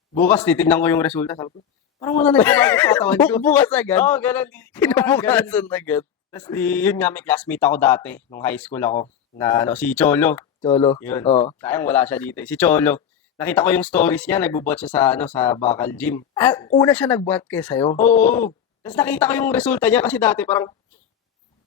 bukas titignan ko yung resulta. Sabi ko, parang wala na yung bago sa katawan ko. Bukas agad. Oo, ganun. Kinabukasan agad. Tapos yun nga, may classmate ako dati, nung high school ako, na si Cholo. Cholo. Yun. Oo. Sayang wala siya dito. Si Cholo. Nakita ko yung stories niya, nagbubuhat siya sa Bakal Gym. Una siya nagbuhat kayo sa'yo. Oo. Tapos nakita ko yung resulta niya kasi dati parang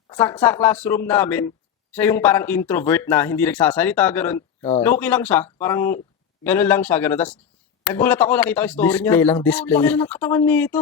sa classroom namin, siya yung parang introvert na hindi nagsasalita, gano'n. Low-key lang siya, parang gano'n lang siya, gano'n. Tapos nagulat ako, nakita ko yung story niya. Display. Laki na ng katawan nito.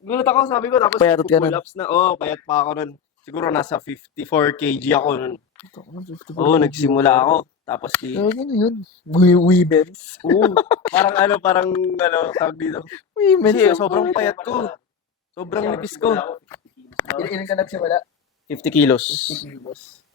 Nagulat ako, sabi ko, tapos Payat ka nun. pull-ups na. Payat pa ako nun. Siguro nasa 54 kg ako nun. Nagsimula ako. Tapos Ano yun? Women's. parang tawag dito. Women's. Kasi sobrang payat ko. Sobrang nipis ko. Ilan ka nagsimula? 50 kilos.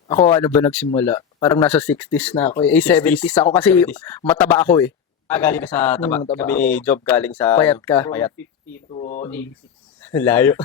Ako, ano ba nagsimula? Parang nasa 60s na ako. 70s ako kasi 70s. mataba ako eh. Galing ka sa taba. Taba. Kami ni Job galing sa... Payat ka. Payat. 50 to 86. Layo.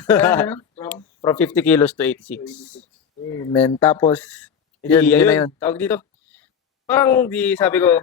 From From 50 kilos to 86. Men, tapos, yun na yun. Tawag dito. Parang sabi ko,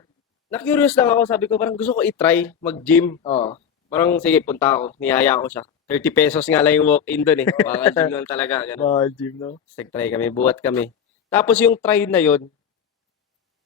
na-curious lang ako. Sabi ko, parang gusto ko i-try mag-gym. Oo. Parang sige, punta ako. Niyaya ko siya. 30 pesos nga lang yung walk-in doon eh. Baka gym lang talaga. Ganun. Gym, no? Nag-try kami, buhat kami. Tapos yung try na yun,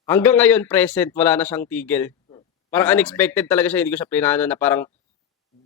hanggang ngayon present, wala na siyang tigil. Parang unexpected talaga siya, hindi ko siya plinano na parang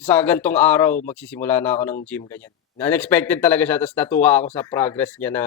sa gantong araw, magsisimula na ako ng gym, ganyan. Unexpected talaga siya, tapos natuwa ako sa progress niya na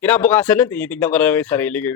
kinabukasan nun, tinitignan ko na naman yung sarili ko.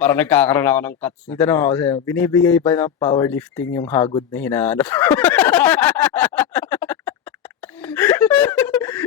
Parang nagkakaroon ako ng cuts. Dito na ako sa'yo. Binibigay ba ng powerlifting yung hagod na hinahanap?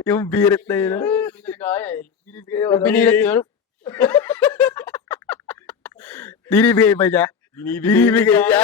Yung birit na yun. hindi talaga kaya eh. Binibigay yun. Binilit yun. Binibigay ba niya? Binibigay niya.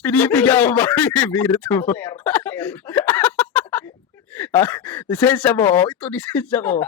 Binibigay mo ba? Birit mo. Lisensya mo. Ito, lisensya ko.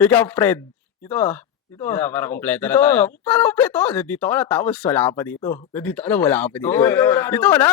Ikaw, Fred. Dito ah. Dito ah. Yeah, para kompleto na Dito, tayo. para kompleto. Nandito ka na, tapos wala ka pa dito. Nandito ka na, wala ka pa dito. Oo, Dito ka na.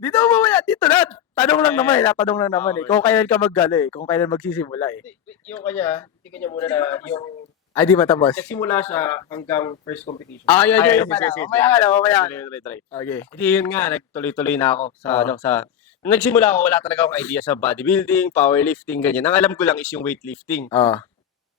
Dito ka mamaya, dito na. Tanong lang naman eh, tanong lang naman eh. Kung kailan ka maggala eh, kung kailan magsisimula eh. Yung hindi kanya muna na yung Ay, di ba tapos? nagsimula siya hanggang first competition. Yun Ay, pala. sige. Mamaya ka na, mamaya. Try. Okay. Hindi yun nga, nagtuloy-tuloy na ako sa nung nagsimula ako, wala talaga akong idea sa bodybuilding, powerlifting, ganyan. Ang alam ko lang is yung weightlifting.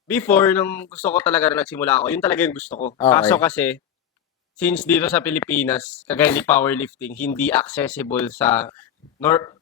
Before, nung gusto ko talaga na nagsimula ako, yun talaga yung gusto ko. Okay. Kaso kasi, since dito sa Pilipinas, kagaya ni powerlifting, hindi accessible sa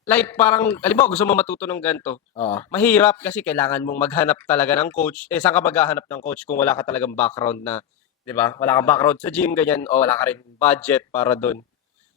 like parang, alimbawa, gusto mo matuto ng ganito. Mahirap kasi kailangan mong maghanap talaga ng coach. Saan ka maghahanap ng coach kung wala ka talagang background na, di ba? Wala kang background sa gym, ganyan, o wala ka rin budget para doon.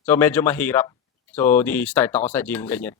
So, medyo mahirap. So, start ako sa gym, ganyan.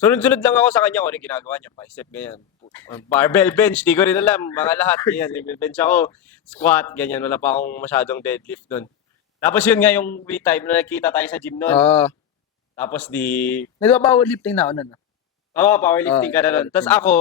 Sunod-sunod lang ako sa kanya kung ano yung ginagawa niya. Bicep, ganyan. Barbell bench, di ko rin alam. Mga lahat, ganyan. Barbell bench ako. Squat, ganyan. Wala pa akong masyadong deadlift doon. Tapos yun nga yung free time na nakita tayo sa gym noon. Tapos Nagpa-powerlifting na ako nun. powerlifting ka na nun. Tapos ako,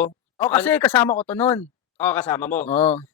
kasi kasama ko to nun. kasama mo.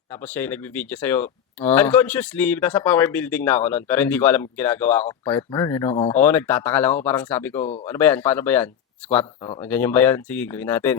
Tapos siya yung nagbi-video sa'yo. Oh. Unconsciously, nasa power building na ako noon, pero hindi ko alam yung ginagawa ko. Payat mo nun, yun o. Oo, nagtataka lang ako. Parang sabi ko, ano ba yan? Paano ba yan? Squat. Ganyan ba yan? Sige, gawin natin.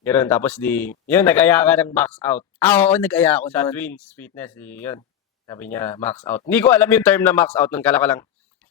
Ganoon. Tapos yun, nag-aya ka ng max out. Oo, nag-aya ako Sa nun. Twins Fitness, yun. Sabi niya, max out. Hindi ko alam yung term na max out. Nung kala ko lang,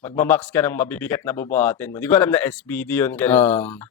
magmamax ka ng mabibigat na bubuhatin mo. Hindi ko alam na SBD yun.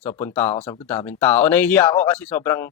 So, punta ako. Sabi ko, daming tao. Nahihiya ako kasi sobrang,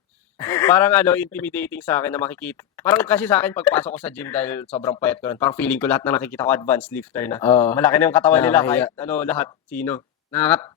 parang intimidating sa akin na makikita. Parang kasi sa akin, pagpasok ko sa gym dahil sobrang payat ko nun, parang feeling ko lahat na nakikita ko advanced lifter na. Malaki na yung katawan nila kahit lahat, sino.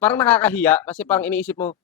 Parang nakakahiya kasi parang iniisip mo,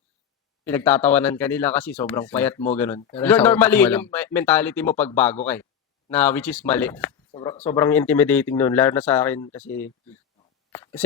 pinagtatawanan ka nila kasi sobrang payat mo, ganun. Normally, yung mentality mo pag bago ka na which is mali. Sobrang intimidating nun, lalo na sa akin kasi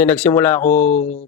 nagsimula ako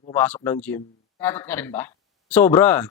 pumasok ng gym. Tatot ka rin ba? Sobra.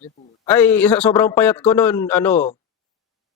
Ay, sobrang payat ko nun,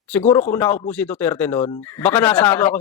siguro kung nakaupo si Duterte nun, baka nasama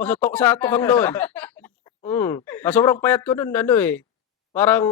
ko sa tukang nun. Sobrang payat ko nun, parang,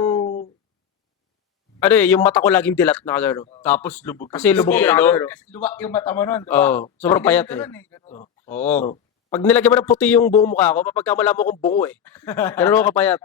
yung mata ko laging dilat na gano'n. Tapos lubog. Kasi lubog na gano'n. Luwa yung mata mo nun, diba? Oo, sobrang payat Oo. Pag nilagyan mo ng puti yung buong mukha ko, mapagkamala mo kong bungo Ganun ako kapayat.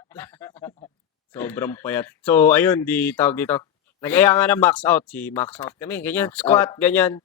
Sobrang payat. So, ayun, tawag dito. Nag-aya nga ng max out. Max out kami, ganyan. Squat, ganyan.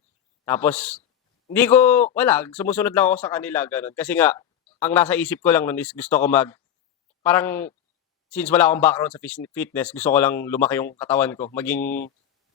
Tapos, sumusunod lang ako sa kanila, ganun. Kasi nga, ang nasa isip ko lang nun is gusto ko parang, since wala akong background sa fitness, gusto ko lang lumaki yung katawan ko.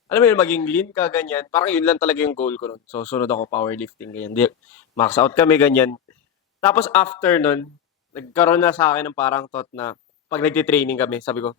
Alam mo yun, maging lean ka, ganyan. Parang yun lang talaga yung goal ko nun. So, sunod ako powerlifting, ganyan. Max out kami, ganyan. Tapos, after nun, nagkaroon na sa akin ng parang thought na, pag nagtitraining kami, sabi ko,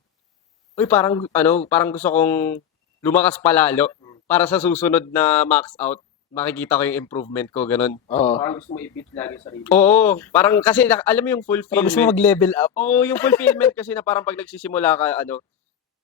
uy, parang gusto kong lumakas palalo para sa susunod na max out, makikita ko yung improvement ko, ganun. Oo. Parang gusto mo i-beat lagi sa sarili. Oo, parang kasi alam mo yung Parang gusto mo fulfillment. mag-level up. Oo, yung fulfillment kasi na parang pag nagsisimula ka,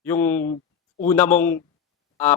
yung una mong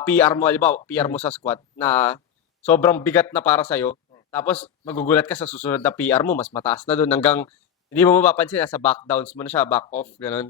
PR mo, halimbawa, PR mo sa squat na sobrang bigat na para sa'yo, tapos magugulat ka sa susunod na PR mo, mas mataas na doon hanggang hindi mo mapapansin, nasa back downs mo na siya, back off, ganun.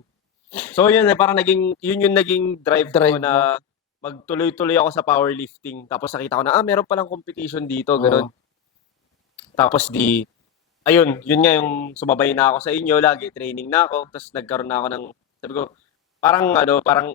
So yun, parang yun yung naging drive ko na magtuloy-tuloy ako sa powerlifting. Tapos nakita ko na, meron palang competition dito, ganun. Tapos ayun, yun nga yung sumabay na ako sa inyo, lagi training na ako, tapos nagkaroon na ako sabi ko, parang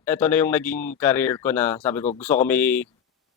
eto na yung naging career ko na, sabi ko, gusto ko may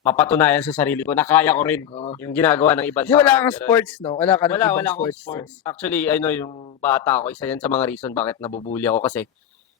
mapatunayan sa sarili ko na kaya ko rin yung ginagawa ng ibang Kasi wala kang ganun. sports, no? Wala ka ng ibang Wala akong sports. Actually, yung bata ako, isa yan sa mga reason bakit nabubuli ako kasi,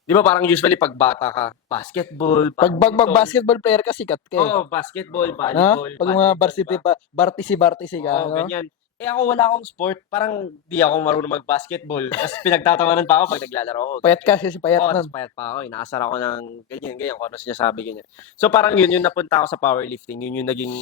di ba parang usually pag bata ka, basketball, Pag badminton. basketball player ka, sikat ka. Oo, basketball, Ha? volleyball. Pag mga badminton, bartisi ka, Oo, no? ganyan. Ako wala akong sport, parang di ako marunong mag-basketball. Tapos pinagtatawanan pa ako pag naglalaro ako. Payat ka kasi payat Oo, nun. tapos payat pa ako. Inaasar ako ng ganyan, kung ano sinasabi, ganyan. So parang yun yung napunta ako sa powerlifting. Yun yung naging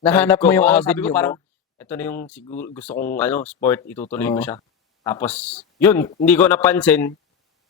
Nahanap mo yung sabi avenue ko parang, mo. ito na yung siguro gusto kong sport, itutuloy ko siya. Tapos, yun, hindi ko napansin.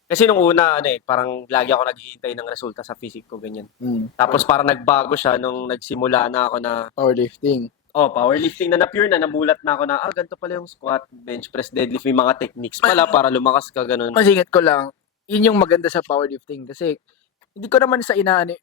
Kasi nung una, parang lagi ako naghihintay ng resulta sa physique ko, ganyan. Tapos parang nagbago siya nung nagsimula na ako na Powerlifting. powerlifting na pure na, namulat na ako na, ganito pala yung squat, bench press, deadlift, may mga techniques pala para lumakas ka, ganun. Masingit ko lang, yun yung maganda sa powerlifting kasi hindi ko naman sa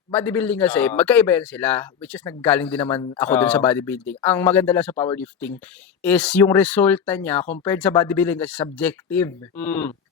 bodybuilding kasi magkaiba yan sila, which is naggaling din naman ako dun sa bodybuilding. Ang maganda lang sa powerlifting is yung resulta niya compared sa bodybuilding kasi subjective.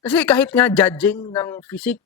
Kasi kahit nga judging ng physique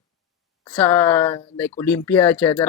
sa like Olympia, etc.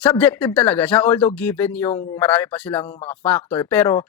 Subjective talaga siya, although given yung marami pa silang mga factor, pero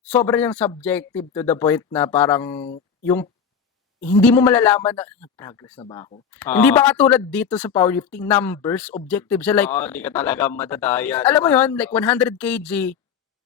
sobrang yung subjective to the point na parang yung hindi mo malalaman na progress na ba ako. Hindi ba katulad dito sa powerlifting, numbers, objective siya, like Hindi ka talaga madadaya. alam mo yon, like 100 kg,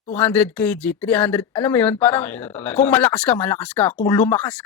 200 kg, 300, alam mo yon, parang Ayun na talaga. kung malakas ka. Kung lumakas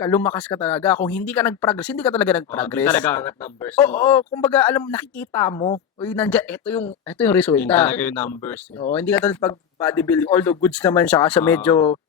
ka talaga. Kung hindi ka nag-progress, hindi ka talaga Hindi nag-progress. talaga angat numbers. Oo, kumbaga nakikita mo, uy, nandiyan, ito yung Yun resulta. talaga yung numbers. Oo, hindi ka talaga pag bodybuilding, although goods naman siya kasi medyo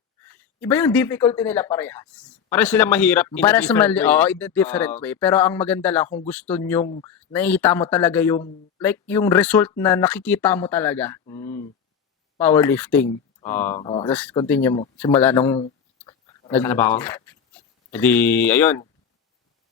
iba yung difficulty nila parehas. Para sila mahirap in Para a sa different way. in a different way. Pero ang maganda lang kung gusto nyong nakikita mo talaga yung like yung result na nakikita mo talaga. Powerlifting. Tapos continue mo. Simula nung Saan na ba ako? Ayun.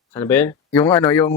Saan ba yun? yung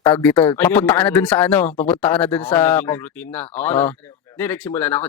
tawag dito, papunta ka na yung- dun sa naging routine na. Oo. Hindi, nagsimula na ako,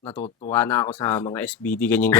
natutuwa na ako sa mga SBD, ganyan.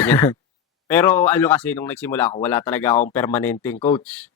Pero kasi, nung nagsimula ako, wala talaga akong permanenteng coach.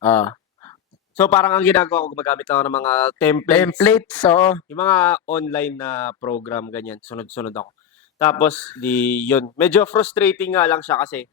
So, parang ang ginagawa ko, gumagamit ako ng mga templates. Yung mga online na program, ganyan. Sunod-sunod ako. Tapos, yun. Medyo frustrating nga lang siya kasi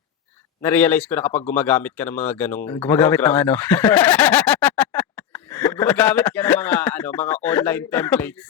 na-realize ko na kapag gumagamit ka ng mga ganong gumagamit program, ng pag gumagamit ka ng mga online templates.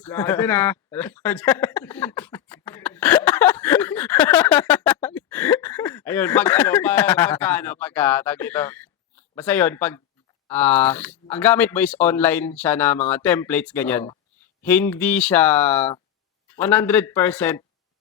Ayun, tawag dito. Basta yun, pag ang gamit mo is online siya na mga templates, ganyan. Hindi siya 100%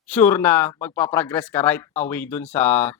sure na magpa-progress ka right away dun sa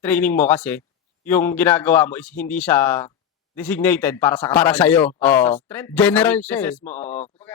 training mo kasi yung ginagawa mo is hindi siya designated para sa katawan. para sa iyo. Sa strength mo, General sa weaknesses mo. Kumbaga,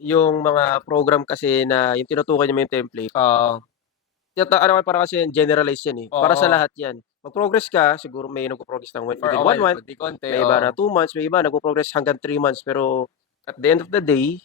yung mga program kasi na yung tinutukoy niya mo yung template. Para kasi yan, generalized yan eh. Para sa lahat yan. Mag-progress ka, siguro may nagpo-progress ng within 1 month, may iba na 2 months, may iba nagpo-progress hanggang 3 months, pero at the end of the day,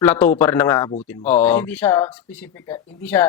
plateau pa rin ang aabutin mo. Kasi hindi siya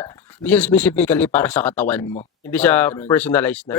specifically para sa katawan mo. Hindi siya Parang ganun. personalized na.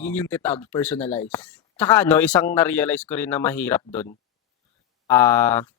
Yun yung titag, personalized. Tsaka isang na-realize ko rin na mahirap doon.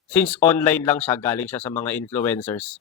Since online lang siya, galing siya sa mga influencers.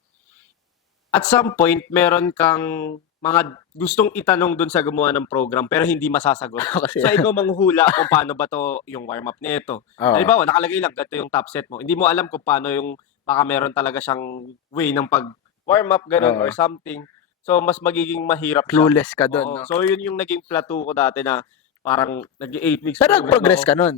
At some point, meron kang mga gustong itanong doon sa gumawa ng program pero hindi masasagot. Kasi, So ikaw manghuhula kung paano ba to yung warm-up nito. Halimbawa, nakalagay lang ganito yung top set mo. Hindi mo alam kung paano yung baka meron talaga siyang way ng pag-warm up ganun or something. So mas magiging mahirap siya. clueless ka doon. Oo. No? So yun yung naging plateau ko dati na parang nag-8 weeks Pero program nag-progress ako. ka nun.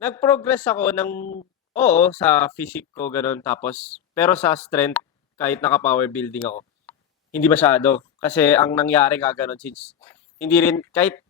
Nag-progress ako sa physique ko ganun tapos pero sa strength kahit naka-power building ako hindi masyado. Kasi ang nangyari nga ganun since hindi rin, kahit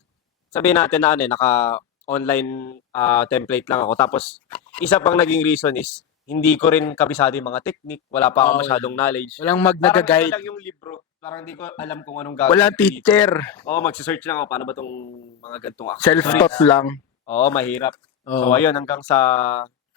sabihin natin na naka-online template lang ako. Tapos, isa pang naging reason is, hindi ko rin kabisado yung mga technique. Wala pa ako masyadong knowledge. Walang Parang nag-guide. lang yung libro. Parang hindi ko alam kung anong gagawin. Walang teacher. Oo, magsisearch lang ako. Paano ba itong mga gantong Self-taught lang. Oo, mahirap. So, ayun, hanggang sa...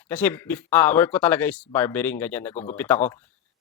Kasi work ko talaga is barbering, ganyan. Nagugupit ako.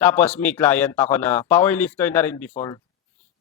Tapos may client ako na powerlifter na rin before.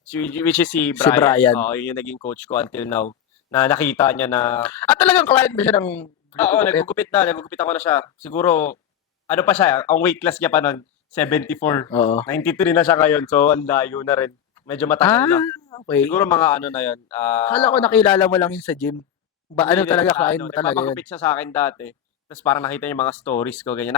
Which is si Brian. Si Brian. Oo, yun yung naging coach ko until now. Na nakita niya na... Talagang client ba siya ng... Oo, nagugupit ako na siya. Siguro, ano pa siya, ang weight class niya pa nun, 74. Oo. 93 na siya ngayon, so ang layo na rin. Medyo matagal na. Okay. Siguro mga na yun. Akala ko nakilala mo lang yun sa gym. Ano talaga, client mo talaga yun. Nagpapagupit siya sa akin dati. Tapos parang nakita niya yung mga stories ko, ganyan.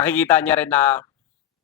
Nakikita niya rin na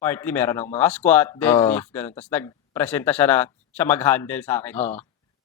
partly meron ng mga squat, deadlift, ganun. Tapos nagpresenta siya na siya mag-handle sa akin.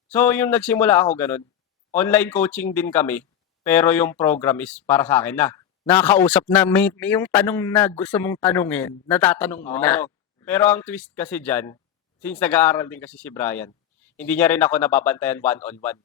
So, yung nagsimula ako ganun, online coaching din kami, pero yung program is para sa akin na. Nakakausap na, may yung tanong na gusto mong tanungin, natatanong mo na. Pero ang twist kasi dyan, since nag-aaral din kasi si Brian, hindi niya rin ako nababantayan one-on-one.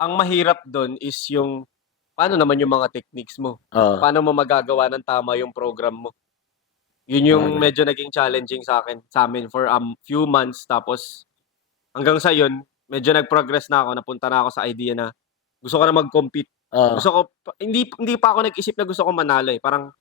Ang mahirap doon is yung, paano naman yung mga techniques mo? Paano mo magagawa ng tama yung program mo? Yun yung medyo naging challenging sa amin for few months. Tapos hanggang sa yun, medyo nag-progress na ako. Napunta na ako sa idea na gusto ko na mag-compete. Gusto ko, hindi pa ako nag-isip na gusto ko manalo eh. Parang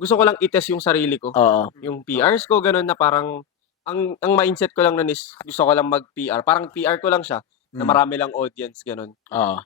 gusto ko lang i-test yung sarili ko. Yung PRs ko, ganun na parang, ang mindset ko lang nun is gusto ko lang mag-PR. Parang PR ko lang siya na marami lang audience, ganun.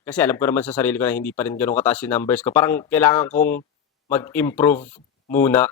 Kasi alam ko naman sa sarili ko na hindi pa rin ganun kataas yung numbers ko. Parang kailangan kong mag-improve muna.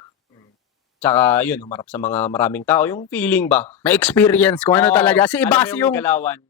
Tsaka yun, humarap sa mga maraming tao. Yung feeling ba? May experience kung ano talaga. Kasi iba kasi yung... galawan.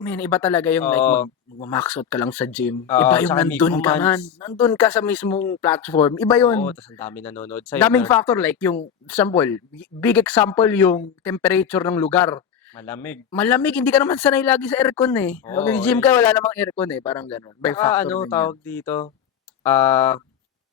Man, iba talaga yung like mag-max out ka lang sa gym. Iba yung nandun ka man. Nandun ka sa mismong platform. Iba yun. Oo, tapos ang dami nanonood sa'yo. Daming factor like yung example, big example yung temperature ng lugar. Malamig, hindi ka naman sanay lagi sa aircon eh. Mag-gym ka, wala namang aircon eh. Parang ganun. By factor din tawag dito?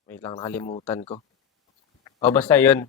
Wait lang, nakalimutan ko. Basta yun.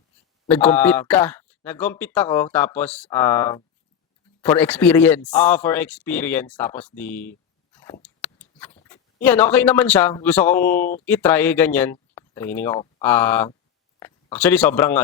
Nag-compete ka. Nag-compete ako, tapos For experience. For experience, tapos yan, okay naman siya. Gusto kong i-try, ganyan. Training ako. Actually, sobrang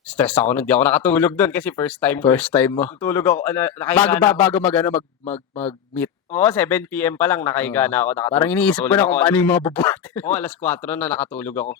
stress ako nun. Hindi ako nakatulog doon kasi first time mo. Tulog ako. Nakahiga Bago mag-meet. Oo, 7 PM pa lang nakahiga na ako. Parang iniisip ko na kung ano yung mga bubuhatin. Oo, alas 4 na nakatulog ako.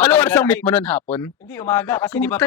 Ano oras ang meet mo nun hapon? Hindi, umaga. Kasi di ba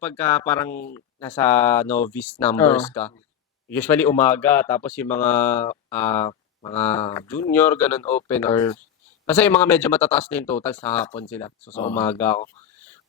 pagka parang nasa novice numbers ka, usually umaga, tapos yung mga junior, ganun open, or basta yung mga medyo matataas na yung total sa hapon sila. So, sa umaga ako.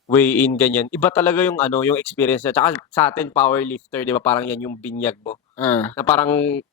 Weigh in, ganyan. Iba talaga yung yung experience niya. Tsaka sa atin, powerlifter, di ba? Parang yan yung binyag mo. Na parang,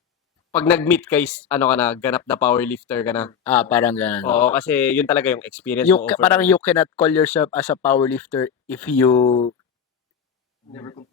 pag nag-meet ka is, ganap na powerlifter ka na. Parang gano'n. Oo, kasi yun talaga yung experience mo. Parang you cannot call yourself as a powerlifter if you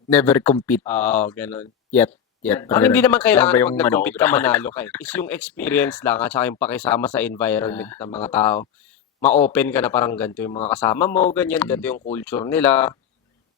never compete. Oo, ganun. Yet. Ang hindi naman kailangan Ano ba pag nag-compete ka manalo ka eh. Is yung experience lang at saka yung pakisama sa environment ng mga tao. Ma-open ka na parang ganito yung mga kasama mo, ganyan, ganito yung culture nila.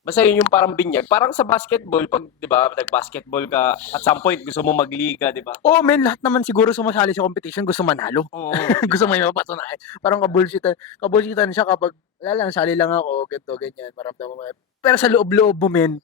Basta yun yung parang binyag. Parang sa basketball, pag, di ba, nag-basketball ka, at some point, gusto mo magliga, di ba? Men, lahat naman siguro sumasali sa competition, gusto manalo. Oo. Gusto mo yung mapatunayan. Parang kabulsitan siya kapag, wala lang, sali lang ako, ganito, ganyan, maramdaman mo. Pero sa loob-loob mo, men,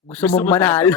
gusto mong manalo.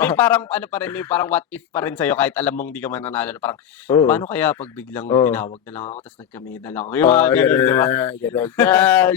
May parang, may parang what if pa rin sa'yo, kahit alam mong hindi ka mananalo. Parang, paano kaya pag biglang tinawag na lang ako, tapos nagka-medal ako? Yung mga ganun, di ba?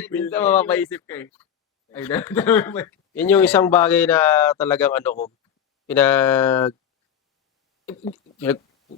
Minsan mapapaisip ka eh. Yun yung isang bagay na talagang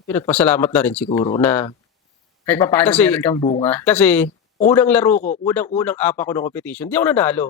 pinagpasalamat na rin siguro na Kahit pa paano Kasi- meron kang bunga. kasi unang laro ko, unang apa ko ng competition, di ako nanalo.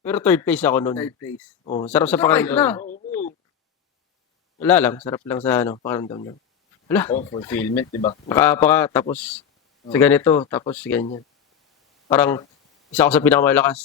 Pero third place ako noon. Third place. Oh, sarap sa Alright pakiramdam. na. Wala lang, sarap lang sa pakiramdam lang. Fulfillment, di ba? Nakaapa ka, tapos sa ganito, tapos ganyan. Parang isa ako sa pinakamalakas.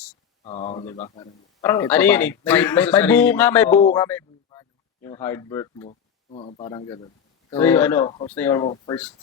Oo, di ba? Parang Ito ano pa. yun eh. May Fight mo sa sarili bunga, mo. may bunga, may bunga. Yung hard work mo. Oo, parang gano'n. So, yung kamusta yung first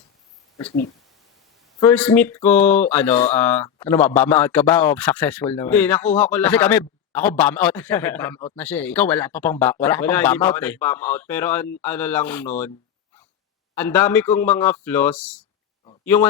meet? First meet ko, Ano ba, bum out ka ba o successful naman? hindi, nakuha ko lahat. Kasi kami, ako bum out. Siyempre, bum out na siya eh. Ikaw wala pa pang Wala, bum hindi pa out ako eh. nag-bomb out. Pero ano lang nun, ang dami kong mga flaws. Yung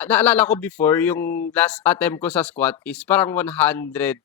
naalala ko before, yung last attempt ko sa squat is parang 140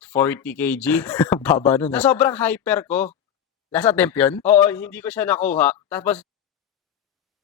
kg. Baba nun Na ah. sobrang hyper ko. Last attempt yun? Oo, hindi ko siya nakuha. Tapos,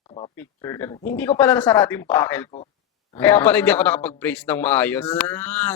mga picture, ganun. Hindi ko pala nasarado yung buckle ko. Kaya pala hindi ako nakapag-brace ng maayos.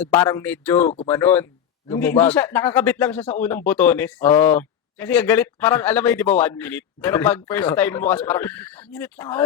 Parang medyo gumanon. Hindi Lumubag. siya, nakakabit lang siya sa unang botones. Oo. Kasi ang galit, parang alam mo yun, di ba, 1 minute? Pero pag first time mo kasi parang, 1 minute lang ako.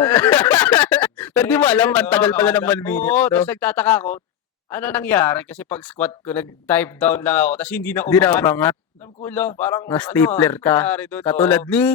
Pero di mo alam, ang tagal pala ng 1 minute. Oo, no? tapos nagtataka ako, ano nangyari? Kasi pag squat ko, nag-dive down lang ako, tapos hindi na Hindi na umangat. umangat. Alam ko lang, parang, Na stapler ka. nangyari doon? Katulad Oo. ni...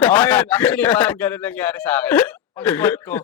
Oo, yun. Actually, parang ganun nangyari sa akin. Pag squat ko,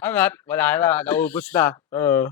angat, wala na, naubos na. Oo.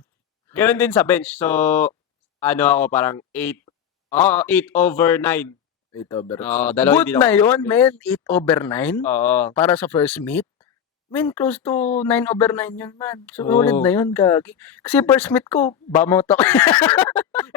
Ganun din sa bench. So, ako parang 8/9. 8 over. Oo, dalawa Good hindi na ako- yun, men. 8/9 Oo. para sa first meet. Men, close to 9/9 yun, man. So, Oo. ulit na yun, gagi. Kasi first meet ko, bamot ako.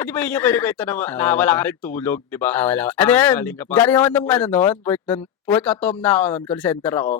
Hindi ba yun yung kwento na wala wala pa. ka rin tulog, di ba? Wala. Ano Parang yan? galing ka pa- Galing ako nung work. work at home na ako nun, call center ako.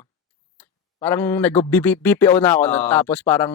Parang nag-BPO na ako nun. Oo. Tapos parang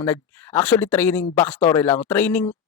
actually training, backstory lang.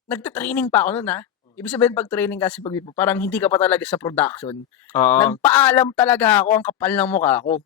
Nagte-training pa ako nun ha. Ibig sabihin pag training kasi pag BPO, parang hindi ka pa talaga sa production. Oo. Nagpaalam talaga ako, ang kapal ng mukha ko.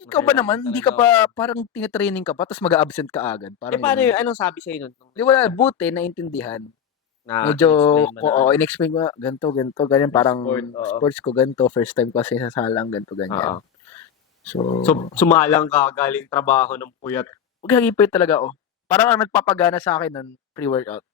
Ikaw ba Kaya naman, hindi ka talaga pa, parang tinitraining ka pa, tapos mag-absent ka agad. Parang paano ganun. yun? Anong sabi sa'yo nun? Di wala, buti, naintindihan. Na Medyo, in-explain mo na. in-explain ko, ganito, ganyan, parang Sport, oo. sports ko ganito, first time kasi sa salang, ganito, ganyan. Oo. So, So, sumalang ka galing trabaho ng puyat. maghihipit talaga ako. Parang ang nagpapagana sa akin ng pre-workout.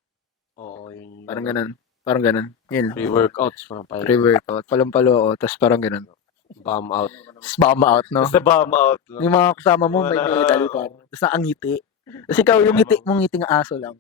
Oo, yun. Parang ganun. Parang ganun. Yun. Pre-workouts. Mga pa. Pre-workout. Palumpalo ako. Tapos parang ganun. Bomb out. Spam out, no? Basta bomb out. No? Yung mga kasama mo, may Wala. medal pa. Tapos nakangiti. Tapos ikaw, yung ngiti mong ngiting aso lang.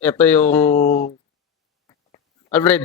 Ito yung Alfred.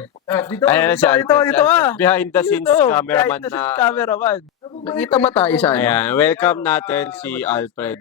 Dito, Ayan si Alfred. dito ah. Behind the scenes Dito, cameraman behind the na. scenes cameraman. Nakita ba tayo sa ano? Ayan, welcome natin si Alfred.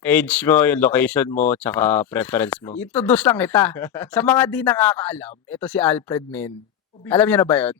Age mo, yung location mo, tsaka preference mo. Introduce lang kita. Sa mga di nakakaalam, ito si Alfred Men. Alam niyo na ba yun?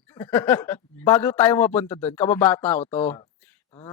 Bago tayo mapunta doon, kababata ko to.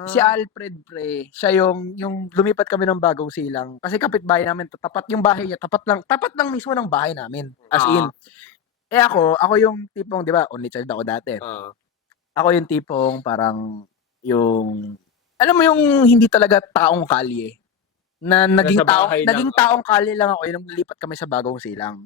Si Alfred, pre, siya yung lumipat kami ng bagong silang. Kasi kapitbahay namin, tapat yung bahay niya, tapat lang mismo ng bahay namin. As in. Ako yung tipong, di ba, only child ako dati. Ako yung tipong parang alam mo yung hindi talaga taong kalye. Na naging Nasa bahay lang, taong kalye lang ako yung nilipat kami sa bagong silang.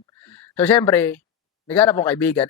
So, syempre, naghanap akong kaibigan.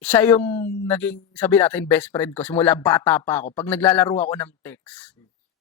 Siya yung naging, sabi natin, best friend ko. Simula bata pa ako. Pag naglalaro ako ng text,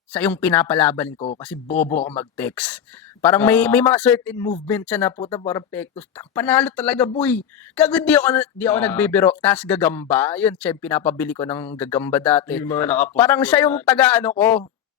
siya yung pinapalaban ko kasi bobo ako mag-text. Parang may mga certain movement siya na puta perfectus. Panalo talaga, boy. Kaya di ako nagbibiro. Tapos gagamba. Yun, siya yung pinapabili ko ng gagamba dati. Yung mga nakapost Parang ko siya yung na- taga-ano ko.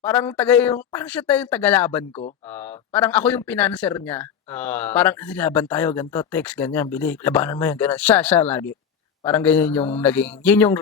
Parang siya yung tagalaban ko. Parang ako yung pinanser niya. Parang kasi laban tayo, ganito, text, ganyan, bili. Labanan mo yan, ganun. Siya lagi. Parang ganyan yung naging, yun yung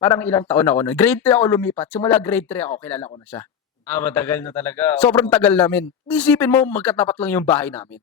parang ilang taon ako nun. Grade 3 ako lumipat. Simula grade 3 ako, kilala ko na siya. matagal na talaga. Sobrang tagal namin. Isipin mo, magkatapat lang yung bahay namin.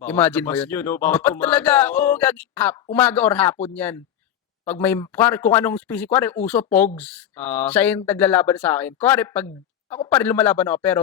Bawat imagine mo labas yun. nyo, no? Bawat Dapat talaga, umaga or hapon yan. Pag may, kung anong species, uso, pogs, siya yung naglalaban sa akin. Pag, ako pa rin lumalaban ako, pero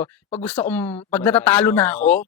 pag natatalo na ako,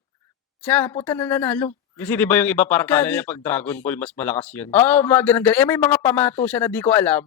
siya, puta na nanalo. Kasi di ba yung iba parang kala Gagi. niya pag Dragon Ball mas malakas yun. Oo, mga ganun. May mga pamato siya na di ko alam,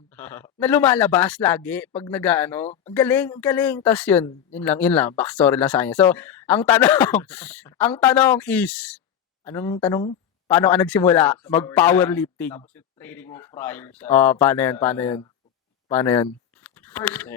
na lumalabas lagi pag nag-ano. Ang galing. Tapos yun lang, backstory lang sa kanya. So, ang tanong is, anong tanong? Paano ka nagsimula mag-powerlifting? Tapos yung training mo prior sa... Oh, paano yun? Paano yun? First,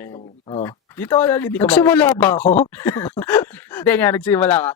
Oh. Dito ka lang, hindi ko Nagsimula ba ako? Hindi nga, nagsimula ka.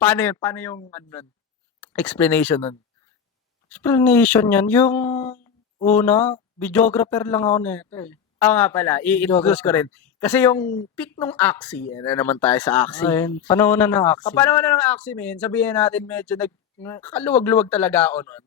Paano yun? Paano yung ano nun? Explanation nun? Explanation yan. Yung una, videographer lang ako nito eh. Oo nga pala, i-introduce ko rin. Kasi yung peak nung Axie, ano naman tayo sa Axie. Ayun, panahon na ng action. Kapanaw na ng Axie, men, sabihin natin medyo nagkaluwag-luwag talaga ako nun.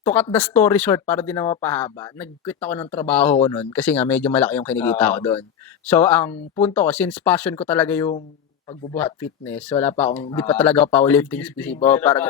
To cut the story short para di na mapahaba, nag-quit ako ng trabaho ko nun kasi nga medyo malaki yung kinikita ko doon. So, ang punto ko, since passion ko talaga yung pagbubuhat fitness, wala pa akong, hindi pa talaga ako powerlifting specific. Parang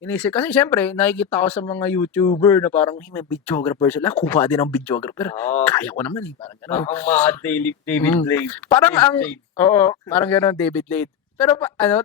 inisip, kasi syempre, nakikita ko sa mga YouTuber na parang, hey, may videographer sila, kuha din ng videographer. Kaya ko naman eh, parang gano'n. ang mga David Blade. Parang David ang, Blade. oo, parang gano'n, David Lade. Pero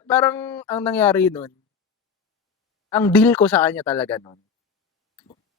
parang ang nangyari nun, ang deal ko sa kanya talaga nun,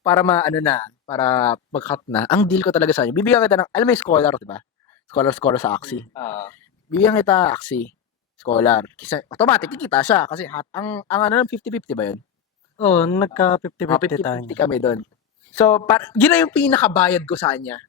para para mag-cut na, ang deal ko talaga sa kanya, bibigyan kita ng, alam mo yung scholar, di ba? Scholar sa Axie. Bibigyan kita Axie, scholar. Kasi automatic kikita siya kasi ang ano 50-50 ba 'yun? Oo, nagka Mga 50-50 tayo. 50-50 kami doon. So, yun na yung pinakabayad ko sa kanya.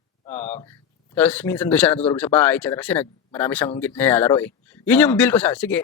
Tapos minsan doon siya natutulog sa bahay, etc. Kasi marami siyang nilalaro eh. Yun yung deal ko sa, sige,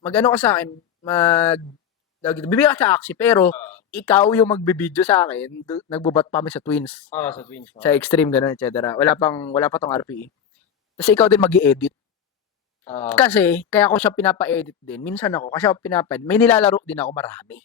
mag-ano ka sa akin, bibigyan ka sa Axie, pero ikaw yung magbe-video sa akin, nagbubat pa kami sa Twins. Sa Twins. Sa Extreme, gano'n, etc. Wala pa tong RPE. Kasi ikaw din mag-i-edit. Kasi, kaya ko siya pinapa-edit din. Minsan ako, kasi ako may nilalaro din ako marami.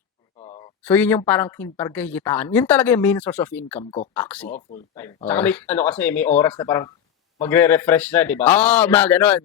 So, yun yung parang pagkakitaan. Yun talaga yung main source of income ko, Axie. Full time. Tsaka may oras na parang magre-refresh na, di ba? Mga ganun.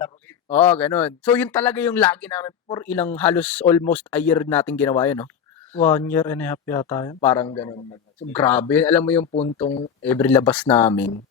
Ganun. So, yun talaga yung lagi namin for ilang halos almost a year natin ginawa yun, no? 1 year and a half yata yun. Parang ganun. So, grabe yun. Alam mo yung puntong every labas namin.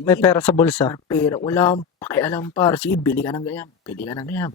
May pera sa bulsa. Pero wala akong pakialam par. Sige, bili ka ng ganyan.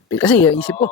Kasi isip ko,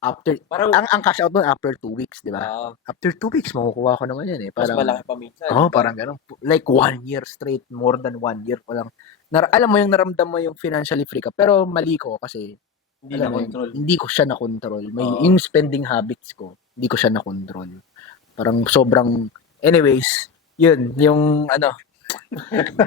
after, Parang, ang cash out nun after 2 weeks, di ba? After 2 weeks, makukuha ko naman yan eh. mas Parang, malaki pa minsan. parang gano'n. Like 1 year straight, more than 1 year ko lang. Alam mo yung naramdam mo yung financially free ka. Pero mali ko kasi, Hindi na control. hindi ko siya na-control. Yung spending habits ko, hindi ko siya na-control. Parang sobrang, anyways, yun, yung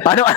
paano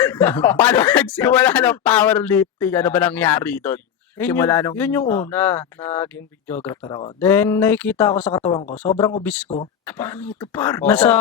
nagsimula ng powerlifting? Ano ba nangyari doon? Simula nung... Yun yung una, naging videographer ako. Then, nakikita ako sa katawan ko, sobrang obese ko. Paano ito, par? Nasa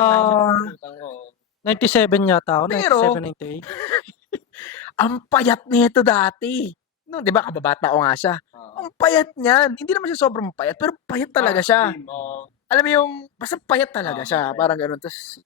97 yata ako, Pero, 97, 98. ang payat nito dati. No, 'di ba kababata ko nga siya. Ang payat niyan. Hindi naman siya sobrang payat, pero payat talaga siya. Alam mo yung basta payat talaga siya, parang ganoon. Tapos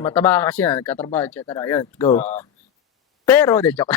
mataba ka kasi yan, nagkatrabaho, etc. Yun, go. Pero, joke.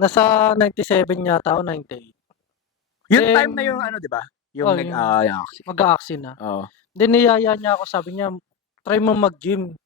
Nasa 97 yata ako, 98. Yung Then, time na yung di ba? Yung mag-a-action na. Oo. Then, niyaya niya ako, sabi niya, try mo mag-gym.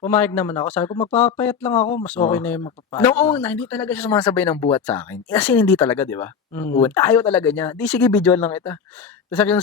Pumayag naman ako. Sabi ko, magpapayat lang ako. Mas okay na yung magpapayat. Noong una, hindi talaga siya sumasabay ng buhat sa akin. Kasi hindi talaga, di ba? Mm. Ayaw talaga niya. Di, sige, video lang ita. Tapos yung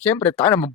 siyempre,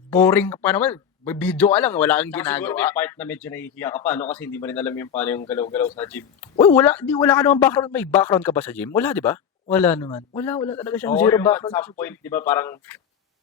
boring ka pa naman. May video ka lang, wala kang Siguro ginagawa. may part na medyo nahihiya ka pa, no? Kasi hindi mo rin alam yung paano yung galaw-galaw sa gym. Uy, wala ka naman background. May background ka ba sa gym? Wala, di ba? Wala naman. Wala talaga siyang zero Yung background. at some point, di ba, parang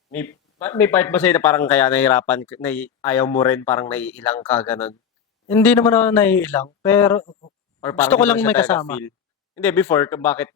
may part ba sa'yo na parang kaya nahihirapan, ayaw mo rin, parang naiilang ka, ganun? Hindi naman ako naiilang. Pero, Or parang gusto ko di mo lang siya may talaga kasama. feel? Hindi, before, bakit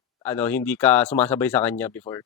hindi ka sumasabay sa kanya before?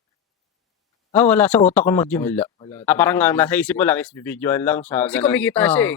wala sa utak ko mag-gym. Wala. Parang ang nasa isip mo lang is videoan lang siya, Kasi ganun. kumikita siya eh.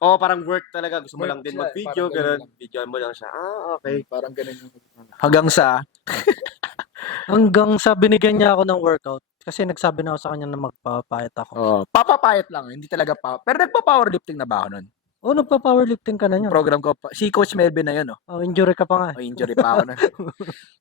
Oo, parang work talaga. Gusto mo Work lang din siya, mag-video, parang ganun ganun. Videoan mo lang siya. Okay. Parang ganun yung... Hanggang sa binigyan niya ako ng workout. Kasi nagsabi na ako sa kanya na magpapayat ako. papapayat lang, hindi talaga pa. Pero nagpa-powerlifting na ba ako nun? Nagpa-powerlifting ka na yun. Program ko pa. Si Coach Melvin na yun, no? Injury ka pa nga. Injury pa ako nun.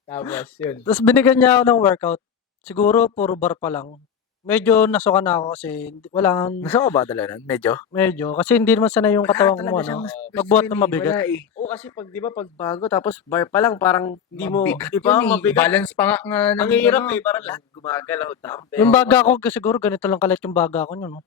Tapos, yun. Tapos binigyan niya ako ng workout. Siguro, puro bar pa lang. Medyo nasuka na ako kasi wala kang... Nasa ko ba talaga nun? Medyo. Kasi hindi naman sanay yung katawan ko, magbuhat na mabigat. Oo, kasi di ba, pag bago, tapos bar pa lang, parang hindi mo, di ba, Mabigat. mabigat. Balance pa nga. Ang hirap eh, parang lahat gumagalaw. Yung baga ko, siguro ganito lang kalit yung baga ko nyo, no?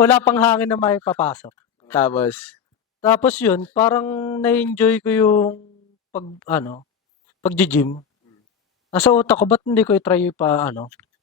Wala pang hangin na may papasok. Tapos yun, parang na-enjoy ko yung pag-gym. Nasa utak ko, ba't hindi ko i-try pa,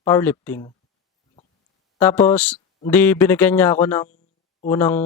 powerlifting. Tapos, di binigyan niya ako ng unang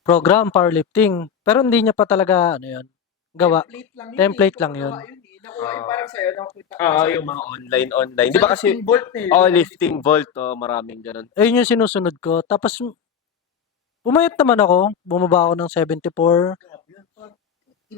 program, powerlifting. Pero hindi niya pa talaga, ano yun, gawa. Template lang yun. Nakuha yung parang sa'yo, nakita ko Ah, sa'yo. yung mga online. Di ba kasi, Lifting bolt eh. lifting vault, maraming ganun. Ayun yung sinusunod ko. Tapos, pumayat naman ako. Bumaba ako ng 74.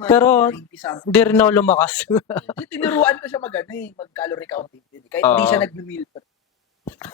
Pero, hindi rin ako lumakas. Kasi tinuruan ko siya mag-calorie counting din. Kahit Oo. hindi siya nag-meal prep.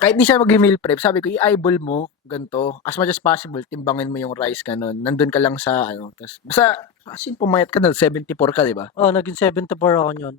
Kahit hindi siya mag-meal prep, sabi ko, i-eyeball mo, ganito. As much as possible, timbangin mo yung rice ka nun. Nandun ka lang sa, tas, basta, as in, pumayat ka na, 74 ka, di ba? Oh, naging 74 ako yun.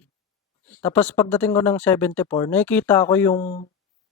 Tapos pagdating ko ng 74, nakikita ko yung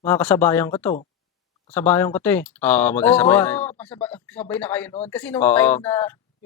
mga kasabayan ko to. Kasabayan ko to eh. Magkasabay na. Oo, kasabay na kayo nun. Kasi nung Oo.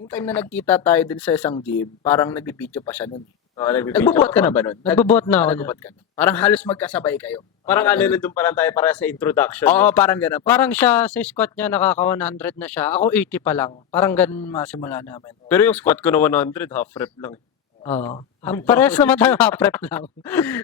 time na nagkita tayo din sa isang gym, parang nagbibideo pa siya nun. Nagbibideo Nagbubuhat ka pa. na ba nun? Nagbubuhat na ako nun. Nagbubuhat ka na. Parang halos magkasabay kayo. Parang nandun pa lang tayo para sa introduction. Oo, parang gano'n. Parang siya, sa squat niya, nakaka-100 na siya. Ako 80 pa lang. Parang ganun masimula namin. Pero yung squat ko na 100, half rep lang. Oo. Parehas naman tayo half-rep lang.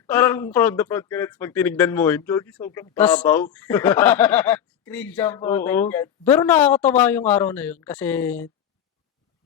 Parang proud na proud ka rin pag tinignan mo yun. Jogi, sobrang Tas- babaw. Screen jump po. Oo. Pero nakakatawa yung araw na yun kasi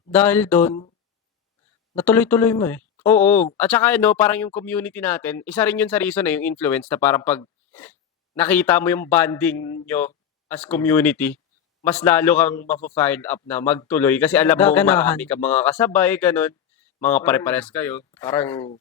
dahil doon, natuloy-tuloy mo eh. Oo. At saka parang yung community natin, isa rin yun sa reason na yung influence na parang pag nakita mo yung bonding nyo as community, mas lalo kang ma-fired up na magtuloy kasi alam mo Gaganahan. marami kang mga kasabay, ganun. Mga pare-pares kayo. Parang,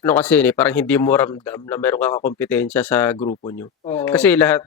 kasi parang hindi mo ramdam na meron kang kakompetensya sa grupo nyo. Kasi lahat,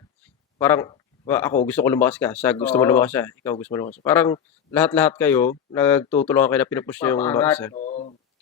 parang, ako gusto ko lumakas ka, siya gusto mo Oo. lumakas siya, ikaw gusto mo lumakas. Parang lahat-lahat kayo, nagtutulungan kayo na pinupush nyo yung isa.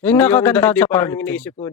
Yung nakaganda Hindi sa parang powerlifting. iniisip ko,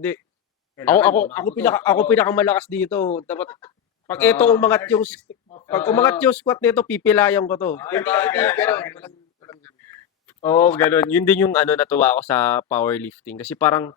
ako pinakamalakas dito. Dapat, pag ito umangat yung squat nito, pipilayan ko to. Hindi ganun. Oo, ganun. Yun din yung natuwa ako sa powerlifting. Kasi parang,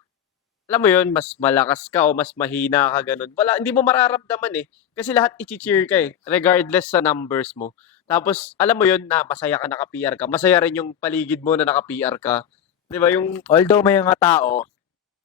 alam mo yun, mas malakas ka o mas mahina ka, ganun. Wala, hindi mo mararamdaman eh. Kasi lahat i-cheer ka eh. Regardless sa numbers mo. Tapos, alam mo yun, na masaya ka naka-PR ka. Masaya rin yung paligid mo na naka-PR ka. Di ba yung, Although may mga tao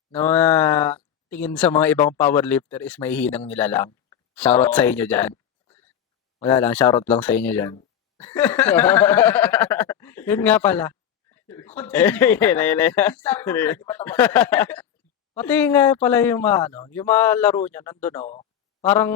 na tingin sa mga ibang powerlifter is may hinang nila lang. Shoutout sa inyo dyan. Wala lang, shoutout lang sa inyo dyan. Yun nga pala. Pati nga pala yung yung mga laro niya, nandun ako. Parang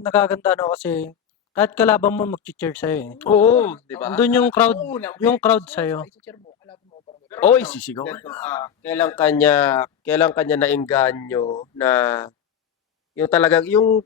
nagaganda kasi kahit kalaban mo mag-cheer sa'yo eh. Oo, di ba? Nandun yung crowd sa'yo. Oy, sisigaw. Kailan kanya naengganyo na yung talagang yung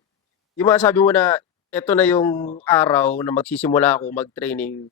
masabi mo na ito na yung araw na magsisimula ako mag-training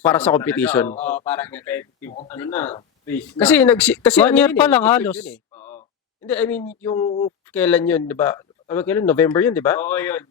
para sa competition. Oo, parang Competitive, Kasi 1 year pa lang halos. yun eh. Hindi, I mean yung kailan yun, 'di ba? Kailan November yun, 'di ba? Oo, yun.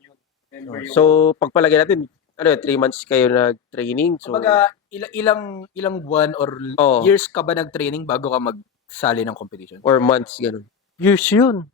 So pagpalagay natin 3 months kayo nag-training. So Kumbaga, ilang buwan or Oo. years ka ba nag-training bago ka magsali ng competition? or months ganun. Years yun.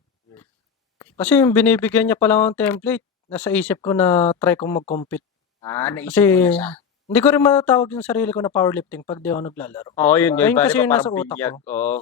Kasi yung binibigyan niya pa lang ng template, nasa isip ko na try kong mag-compete. Naisip Kasi mo na siya. hindi ko rin matatawag yung sarili ko na powerlifting pag di ako naglalaro. Oo, yun. Ayun Pare kasi pa yung nasa parang utak binyag. ko. Oo.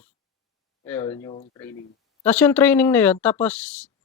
Ayun, yung training. Tapos yung training na yun, tapos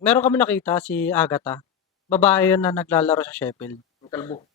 meron kami nakita si Agatha. Babae yun na naglalaro sa Sheffield. Yung kalbo.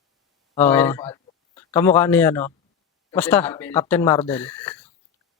Oo. Kamukha ni basta Captain Marvel.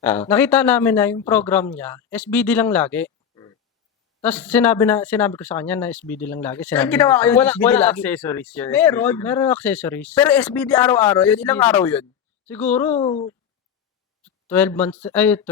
Nakita namin na yung program niya, SBD lang lagi. Tapos sinabi ko sa kanya na SBD lang lagi. Sinabi ginawa niya, kayo Wala, SBD wala lagi. accessories yun. meron accessories. Pero SBD araw-araw, yun ilang SBD. araw yun? Siguro 12 months, 3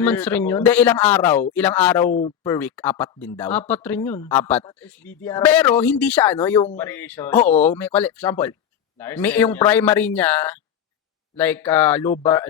months rin yun. Hindi, ilang araw per week, 4 din daw. 4 rin yun. 4. SBD Pero hindi siya yung variation. oo, may for example, may yung primary niya like low bar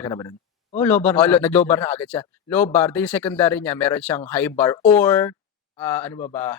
ka na ba nun? Oh, low bar Oh, na. nag-low bar na agad siya. Low bar, then yung secondary niya meron siyang high bar or ano ba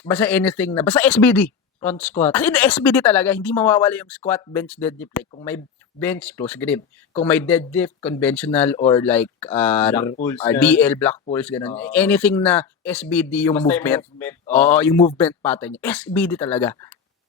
basta anything na basta SBD. Front squat. As in SBD talaga, hindi mawawala yung squat, bench, deadlift. Like kung may bench, close grip. Kung may deadlift, conventional or like Black pulls yan. DL, black pulls, ganun. Anything na SBD yung Basta movement. Oo. Oo, yung movement pattern niya. SBD talaga.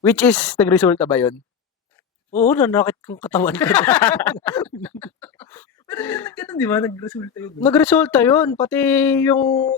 Which is, nagresulta ba yun? Oo, nanakit kong katawan ko. Pero ganun, di ba? Nagresulta yun. Nagresulta yun. Pati yung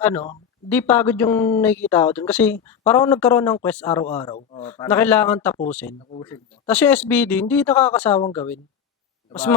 di pagod yung nakikita ko dun. Kasi parang nagkaroon ng quest araw-araw na kailangan tapusin. Tapos yung SBD, hindi nakakasawang gawin. Mas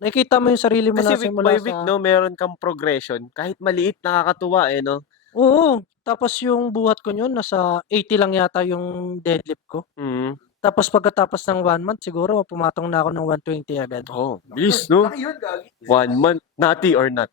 nakikita mo yung sarili mo Kasi na week simula by week, sa... no, meron kang progression. Kahit maliit, nakakatuwa eh, no? Oo. Tapos yung buhat ko yun, nasa 80 lang yata yung deadlift ko. Mm. Tapos pagkatapos ng 1 month, siguro pumatong na ako ng 120 agad. Oh, bilis, no? 1 month. Nutty or not?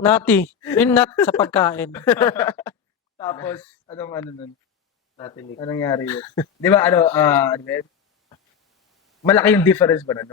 Nati. Yung nut sa pagkain. Tapos, anong nun? Natin Anong nangyari yun? Di ba, ano ba yun? Malaki yung difference ba nun?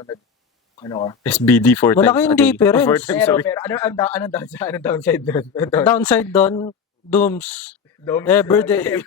Ano ka? SBD 4 times Malaki yung a day. difference. 4 times a week. Pero, anong downside nun? Downside doon, dooms. Everyday.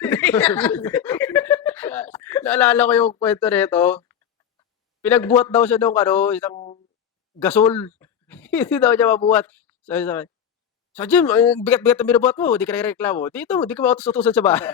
Naalala ko yung kwento nito. Pinagbuhat daw siya nung isang gasol. Hindi daw niya mabuhat. Sabi sa akin, "Sa gym, bigat-bigat ang binubuhat mo, di ka nagreklamo. Dito, di ka mautos-utusan sa bahay."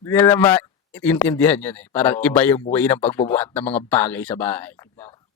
Hindi nila maintindihan yun eh. Parang iba yung way ng pagbubuhat ng mga bagay sa bahay.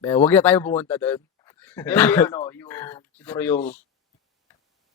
Pero huwag na tayo pumunta doon. Pero siguro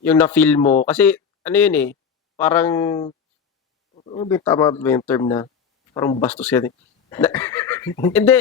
yung na-feel mo. Kasi, yun eh, parang, ano ba yung tama ba yung term na, parang bastos yan eh. Hindi,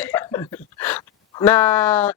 na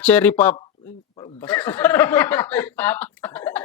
cherry pop. Parang bastos.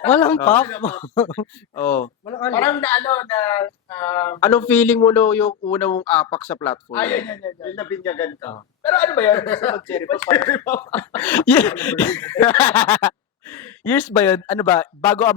Walang pop. Oo. Parang Anong feeling mo yung una mong apak sa platform? yan. Yung nabinyagan ka. Pero ano ba yun? Years ba yun? Ano ba? Bago ka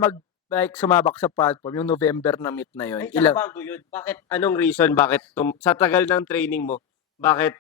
sumabak sa platform, yung November na meet na yun. Ay, bago yun. Bakit? Anong reason? Bakit? Sa tagal ng training mo, bakit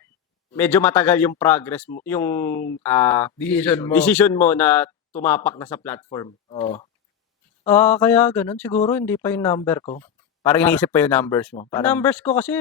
medyo matagal yung progress mo, yung decision mo na tumapak na sa platform? Oo. Kaya ganun, siguro hindi pa yung number ko. Parang iniisip pa yung numbers mo. Yung numbers ko kasi,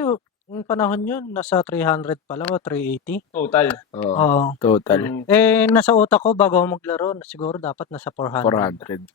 yung panahon yun, nasa 300 pala o 380. Total. Oo. Total. Nasa utak ko bago ako maglaro, siguro dapat nasa 400. 400.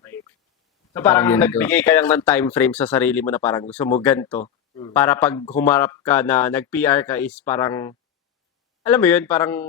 Okay. So parang Parang nagbigay ka lang ng time frame sa sarili mo na parang gusto mo ganito. Para pag humarap ka na nag-PR ka is parang, alam mo yun, parang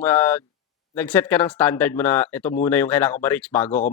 nag-set ka ng standard mo na ito muna yung kailangan ko ma-reach bago ako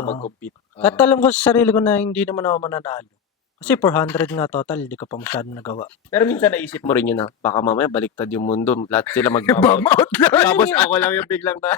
mag-compete. At alam ko sa sarili ko na hindi naman ako mananalo. Kasi 400 nga total, hindi ko pa masyadong nagawa. Pero minsan naisip mo rin yun na baka mamaya baliktad yung mundo. Lahat sila Bum mag-bomb out lang. Tapos ako lang yung biglang na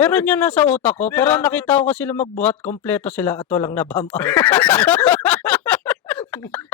Meron yun nasa utak ko, pero nakita ko sila magbuhat, kompleto sila at walang nabam out.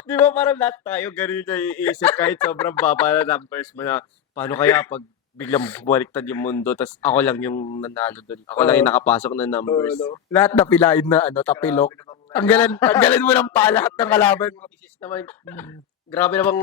Di ba parang lahat tayo ganun na iisip kahit sobrang baba na numbers mo na paano kaya pag biglang bumaliktad yung mundo tas ako lang yung nanalo doon. Ako lang yung nakapasok na numbers. Lahat na pilain na tapilok. Tanggalan mo ng lahat ng kalaban mo. Naman, grabe namang,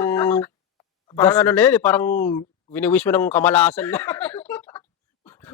parang na yun eh, parang wini-wish mo ng kamalasan na.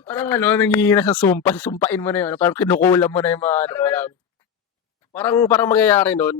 Parang nangyihina sa sumpain mo na yun. Parang kinukulam mo na yung mga Parang mangyayari nun,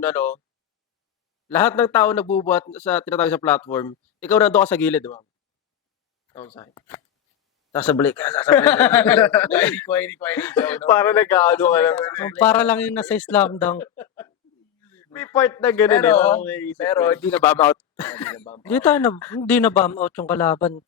lahat ng tao nagbubuhat sa tinatawag sa platform, ikaw nandoon ka sa gilid, diba? Tawag sa akin. Sasabalik ka. Quainy. Para nag-aano ka lang. Para lang yung nasa slam dunk. May part na gano'n Pero hindi na bum out. Hindi na bam out yung kalaban.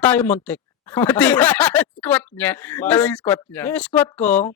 Tayo muntik. Squat niya. Ano yung squat niya? Yung squat ko,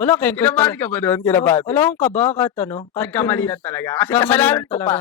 wala kayong Kinabahan ka ba doon? Kinabahan. Wala akong kaba kahit ano. Nagkamali lang talaga. Kasi Kamali kasalanan lang ko pa.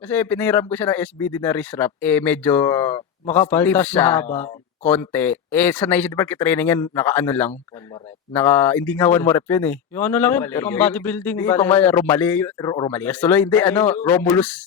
Kasi pinahiram ko siya ng SBD na wrist wrap. Medyo makapal, stiff tas siya. mahaba. Konti. Sanay siya, di ba, kitraining yan, lang. One more rep. Hindi nga one more rep yun eh. Yung ano lang yun, pang bodybuilding. Hindi pang Romaleos tuloy. Hindi, Romulus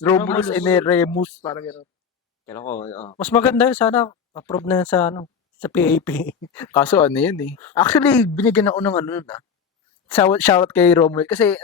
and Remus. Parang gano'n. Kailan ko, Mas maganda yun, sana approve na yun sa PAP. Kaso yun eh. Actually, binigyan ako ng nun Shout kay Romul. Kasi,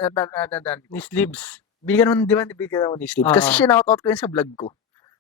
Ni sleeves. Bigyan ako ni Steve. Kasi sinoutout ko yun sa vlog ko.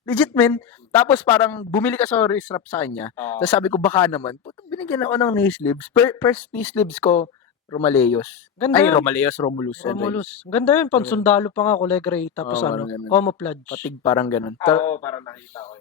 Legit, man. Tapos parang bumili ka sa wrist wrap sa kanya. Tapos sabi ko, baka naman. Binigyan ako ng knee sleeves. First knee sleeves ko, Romaleos. Ganda yun. Romulus. Ganda yun, pansundalo pa nga, kulay gray. Tapos camouflage. Patig parang ganun. Oo, parang nakita ko.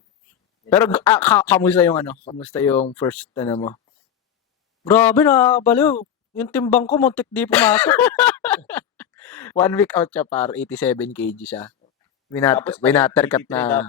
Pero kamusta yung first mo? Grabe, nakakabaliw. Yung timbang ko, muntik di pumasok. 1 week out siya, 87 kg siya. Winatercut na.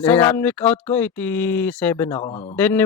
Sa 1 week out ko, 87 ako. Then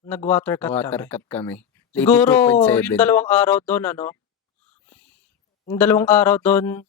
nag-water cut kami. Water cut kami. Siguro, 82.7. yung dalawang araw doon, yung dalawang araw doon,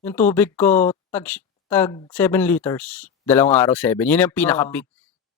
yung tubig ko, tag 7 liters. Dalawang araw, 7. Yun yung pinaka-peak.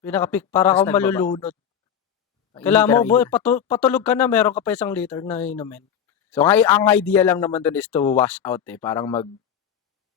Pinaka-peak, para Tas akong nagbaba. malulunod. Hindi Kailangan ka mo, na inom. patulog ka na, meron ka pa 1 liter na inumin. So, ang idea lang naman doon is to wash out Parang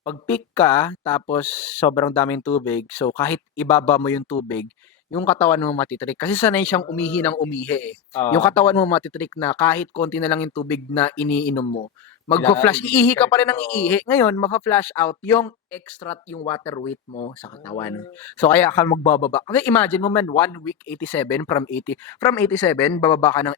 pag-peak ka, tapos sobrang daming tubig. So, kahit ibaba mo yung tubig, yung katawan mo matitrik. Kasi sanay siyang umihi ng umihi eh. Yung katawan mo matitrik na kahit konti na lang yung tubig na iniinom mo, magpa-flash, iihi ka pa rin ng iihi. Ngayon, mapa-flash out yung extra, yung water weight mo sa katawan. So, kaya ka magbababa. Kasi imagine mo man, 1 week, 87, from 87, bababa ka ng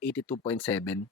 82.7.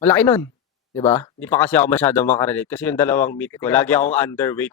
Malaki nun. Diba? Hindi pa kasi ako masyadong makarelate kasi yung dalawang meet ko, lagi akong underweight.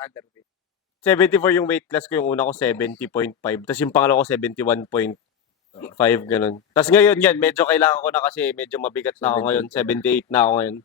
74 yung weight class ko, yung una ko 70.5, tapos yung pangalawa ko 71.5, ganun. Tapos ngayon yan, medyo kailangan ko na kasi medyo mabigat na ako ngayon, 78 na ako ngayon.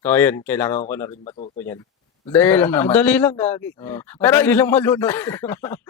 So ayun, kailangan ko na rin matuto yan. Dahil lang naman. Madali lang, gagi. Pero Madali lang malunod.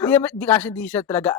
hindi siya talaga,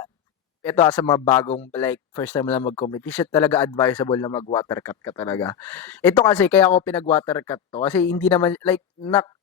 ito sa mga bagong, like, first time lang mag-compete, hindi siya talaga advisable na mag-water cut ka talaga. Ito kasi, kaya ako pinag-water cut to, kasi hindi naman, like,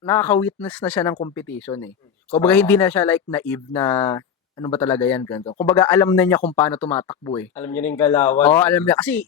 nakaka-witness na siya ng competition eh. Kumbaga, hindi na siya, like, naive na, ano ba talaga yan, ganito. Kumbaga, alam na niya kung paano tumatakbo eh. Alam niyo na yung galawan. Oo, alam niya. Kasi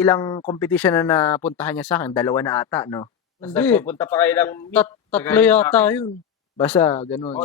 ilang competition na napuntahan niya sa akin, 2 na ata, no? Tapos Hindi. nagpupunta pa kayo ng meet. Tatlo yata yun. Basta, ganun.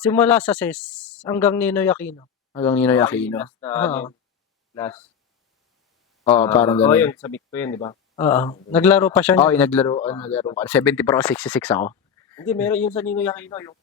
Simula sa SES hanggang Ninoy Aquino. Hanggang Ninoy Aquino. Last na, ano yun, last. Oo, parang Oo, ganun. yun, sa meet ko yun, di ba? Oo. Naglaro pa siya. Oo, naglaro ako. 70 pero 66 ako. Hindi, meron yung sa Ninoy Aquino. Yung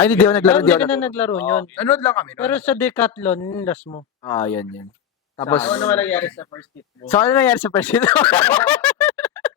Ay, hindi ako naglaro. Hindi ka na naglaro yun. Nanood lang kami. Pero sa Decathlon, yung last mo. Yan. Tapos, ano naman nangyari sa first meet mo? so ano nangyari sa first hit?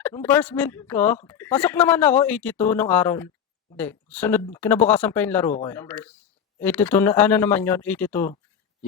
Nung first meet ko, pasok naman ako 82 nung araw. Hindi. Sunod, kinabukasan pa yung laro ko eh. Numbers. 82 na, ano naman yun? 82.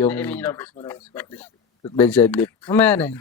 Yung I mean, yung numbers mo ng squat list. bench deadlift. Mamaya na yun.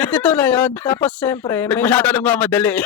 82 na yun. Tapos siyempre, may, Masyado nang mamadali.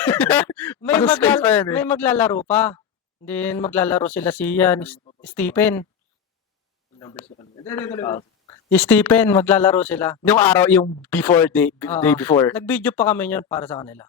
may, Suspense pa yan eh. may maglalaro pa. Hindi maglalaro sila si Stephen. Yung numbers mo kanina. Hindi. Stephen, maglalaro sila. Yung araw, yung before, day before. Nag-video pa kami yun para sa kanila.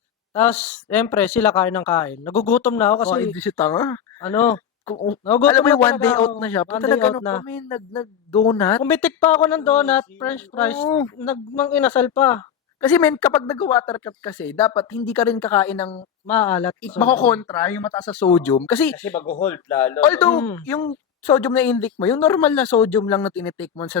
Tapos, siyempre, sila kain ng kain. Nagugutom na ako kasi, Kasi, hindi siya tanga. nagugutom Alam mo yung na one day talaga out ako. na siya. One Puta day na out gano'n na. kami, nag-donut. Pumitik pa ako ng donut, french fries, Oo. nagmang inasal pa. Kasi men, kapag nag-water cut kasi, dapat hindi ka rin kakain ng Maalat. makokontra, yung mataas sa sodium. Kasi, Kasi mag-hold lalo. although, yung sodium na intake mo, yung normal na sodium lang na tinitake mo sa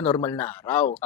normal na araw.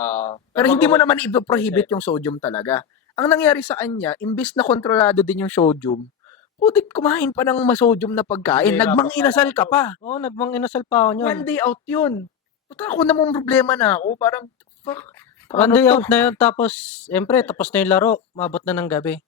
Pero hindi mo naman i-prohibit yung sodium talaga. Ang nangyari sa kanya, imbis na kontrolado din yung sodium, putik kumain pa ng masodium na pagkain. Nagmang inasal ka pa. Oo, nagmang inasal pa ako One yun. day out yun. Puta ako namang problema na ako. Parang, fuck. One Paano day to? out na yun, tapos, siyempre, tapos na yung laro, mabot na ng gabi.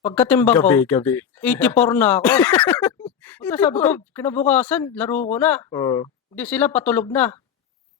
Pagkatimbang ko, Gabi. 84 na ako. Tapos sabi ko, kinabukasan, laro ko na. Oh. Hindi sila, patulog na.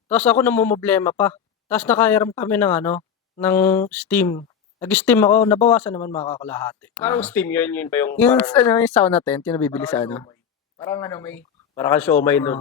Tapos ako namumblema pa. Tapos nakairam kami ng Steam. Nag-Steam ako, nabawasan naman mga kakalahati. Parang steam yun ba yung Yung, parang... yung sauna tent, yung nabibili sa ano. Parang may... Parang kang siomay nun.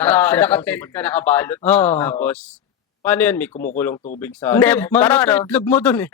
Naka-tent ka, nakabalot. Oo. Tapos, paano yan? May kumukulong tubig sa... Hindi, parang ano. Itlog mo dun eh.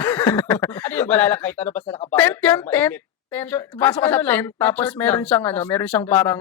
Ano yun? Wala lang kahit ano basta nakabalot. Tent yun, parang mainit. tent. Pasok ka sa ano lang, tent, tapos short meron lang. siyang ano, meron siyang parang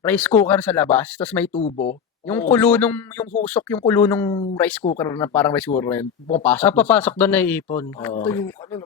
rice cooker sa labas, tapos may tubo. Yung kulo nung, yung husok, yung kulo nung rice cooker na parang rice cooker, pumapasok. Papasok doon na iipon.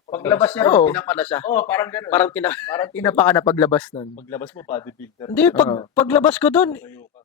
Paglabas niya, Oo. tinapa na siya. Parang gano'n. Parang Parang tinapa ka na paglabas nun. paglabas mo, bodybuilder. Hindi, paglabas ko doon,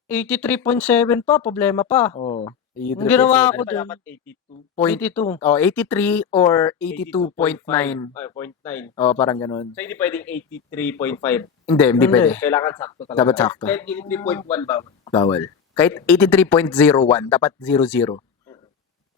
83.7 pa, problema pa. Oo. Ang ginawa ko Ano pa doon, dapat 82? 82. 83 or 82.9. 0.9. Parang gano'n. So, hindi pwedeng 83.5. Hindi pwede. Kailangan sakto talaga. Dapat sakto. Kahit 83.1 ba? Bawal. Kahit 83.01, dapat 00.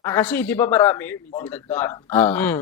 Kasi di ba marami yun?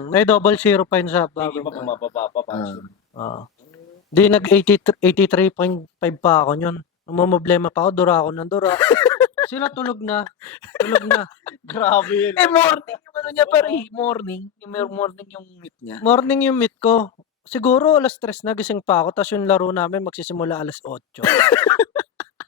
May double zero pa yun sa Hindi ba bumababa pa? Di nag-83.5 pa ako yun. Namumblema pa ako, dura ako ng dura. Sila tulog na. Grabe yun. Morning yung ano niya pare. Morning yung meet niya. Morning yung meet ko. Siguro alas 3 na gising pa ako, tapos yung laro namin magsisimula alas 8.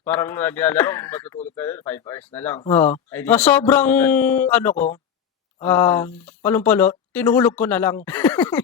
Parang naglalaro, kung matutulog ka 5 hours na lang. Oo. Ay, di Sobrang ano ko, Palumpalo, tinulog ko na lang.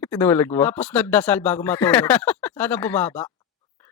Tinulog mo. Tapos nagdasal bago matulog. Sana bumaba.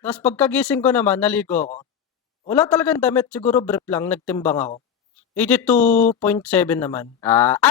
Tapos pagkagising ko naman, naligo ako. Wala talagang damit, siguro brief lang, nagtimbang ako. 82.7 naman.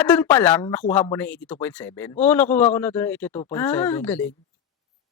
Doon pa lang, nakuha mo na yung 82.7? Oo, nakuha ko na doon 82.7. Galing.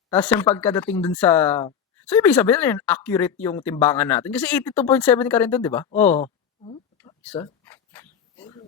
Tapos yung pagkadating dun sa... So, ibig sabihin, yun, accurate yung timbangan natin. Kasi 82.7 ka rin dun, di ba? Oo. Isa.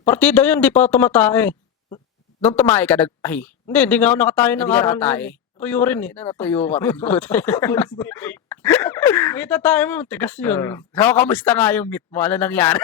Partida yun, di pa tumatae. Nung tumae ka, Hindi nga ako nakatayo ng Hindi ka araw na nakatae. yun. Tuyo rin eh. natuyo ka rin. Kita tayo mo, tigas yun. So, kamusta nga yung meet mo? Ano nangyari?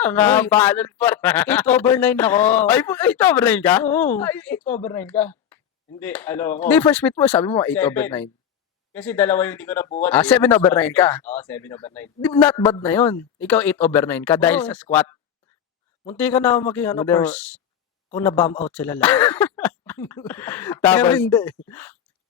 Ang balon pa na. 8/9 ako. Ay, 8/9 ka? Oo. Ay, 8/9 ka. Hindi, ako. Hindi, first meet mo, sabi mo, 8/9. Kasi dalawa yung hindi ko nabuhat. 7/9 ka. Oo, 7/9. Not bad na yun. Ikaw 8/9 ka dahil Oo. sa squat. Munti ka na maging Hindi. first. Kung na-bomb out sila lang. Pero Tapos, hindi.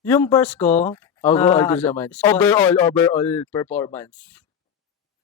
Yung first ko, overall goods naman. squat. Overall performance.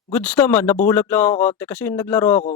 Goods naman, nabulag lang ako konti kasi yung naglaro ako.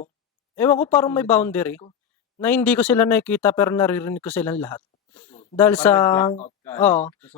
Ewan ko parang may boundary. Na hindi ko sila nakikita pero naririnig ko silang lahat. Dahil sa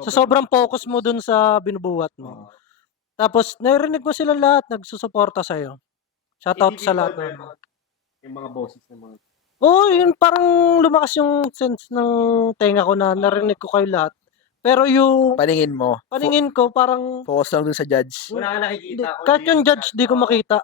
sobrang focus mo dun sa binubuhat mo. Tapos naririnig mo silang lahat, nagsusuporta sa'yo. Shoutout sa lahat. Yung mga bosses ng mga... Oo, yun parang lumakas yung sense ng tenga ko na narinig ko kayo lahat. Pero yung Paningin mo. paningin ko parang Focus lang dun sa judge. Wala ka nakikita. kahit yung judge di ko makita.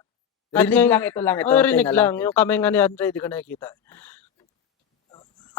Kahit Rinig ngayon- lang, ito lang. Ito, Oh, rinig tenga lang. Yung kamay nga ni Andre, di ko nakikita.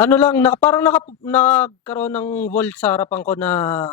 Ano lang, parang nagkaroon ng wall sa harapan ko na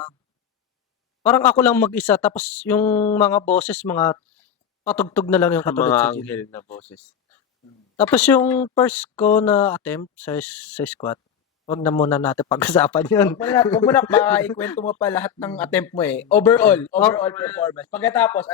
parang ako lang mag-isa. Tapos yung mga boses, mga patugtog na lang yung katulad Mga sa gym. anghel na bosses. Tapos yung first ko na attempt sa squat, wag na muna natin pag-usapan yun. Huwag mo na, baka ikwento mo pa lahat ng attempt mo eh. Overall performance. Pagkatapos,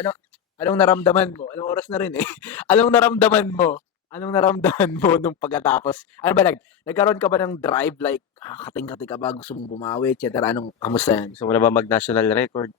anong naramdaman mo? Anong oras na rin eh? Anong naramdaman mo? Anong naramdaman mo nung pagkatapos? Ano ba, nagkaroon ka ba ng drive like, kating-kating ka ba, gusto mong bumawi, etc. Kamusta yan? Gusto mo na ba mag-national record?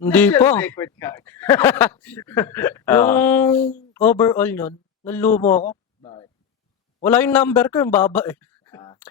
Hindi po. Record ka. Yung overall yun, nalumo ako. Bakit? Wala yung number ko, yung baba eh.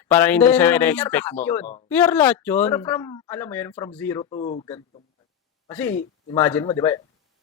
Parang hindi Hindi, siya yung ina-expect mo. yun. Oo. PR lahat yun. Pero alam mo yun, from 0 to ganito. Kasi, imagine mo, di ba,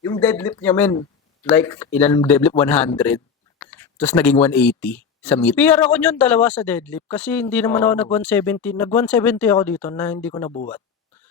yung deadlift niya, men, like, ilan deadlift? 100. Tapos naging 180 sa meet. PR ako yun, dalawa sa deadlift. Kasi hindi naman Oo. ako nag-170. Nag-170 ako dito na hindi ko nabuhat.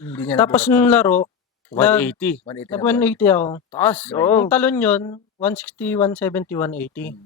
Hindi niya Tapos nung laro, 180. 180 na. nag-180 ako. Taas. Yung talon yun, 160, 170, 180.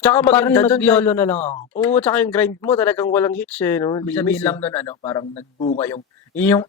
Tsaka Parang maganda doon. nag-yolo na lang ako. Oo, tsaka yung grind mo talagang walang hits eh. No? Ibig sabihin lang nun, parang nagbunga yung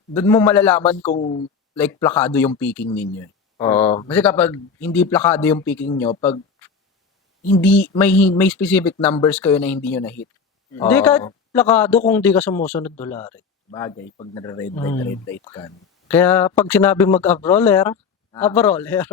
doon mo malalaman kung like plakado yung picking ninyo. Oo. Kasi kapag hindi plakado yung picking nyo, pag hindi may specific numbers kayo na hindi nyo na-hit. Hindi kahit plakado kung di ka sumusunod dolari. Bagay, pag nare-red Mm. light ka. Kaya pag sinabing mag-ab-roller, Ah. ab-roller.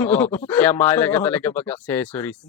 Oo. Kaya mahalaga talaga mag-accessories.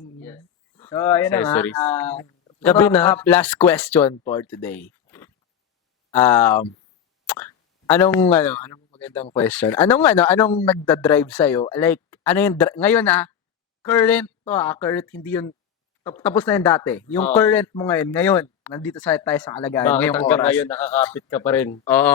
So, ayun na nga. Accessories. Gabi na. Last question for today. Anong magandang question? Anong nagda-drive sa'yo? Like, ano yung, ngayon current hindi yun, tapos na yung dati. Yung Oo. current mo ngayon, nandito tayo sa kalagayan, Bakit ngayong hanggang oras. ngayon nakakapit ka pa rin? Oo,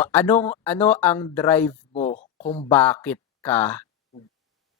ano ang drive mo kung bakit ka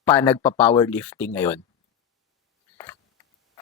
pa nagpa-powerlifting ngayon?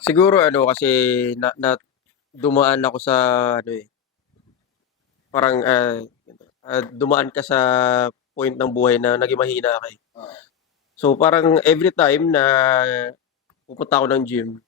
Siguro kasi dumaan ako sa parang dumaan ka sa point ng buhay na naging mahina ka eh. So parang every time na pupunta ako ng gym,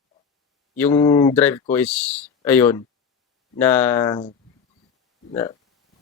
yung drive ko is ayun na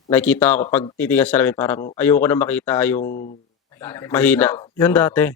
nakikita ako pag titingnan sa salamin parang ayoko na makita yung mahina. Yun dati.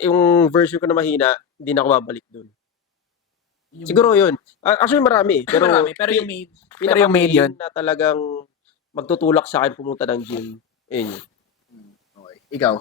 Yung version ko na mahina, hindi na ako babalik doon. Siguro yun. Actually marami. Pero yung main. pero yung main yun. na talagang magtutulak sa akin pumunta ng gym. Ayun yun. Okay. Ikaw?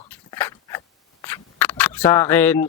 Sa akin,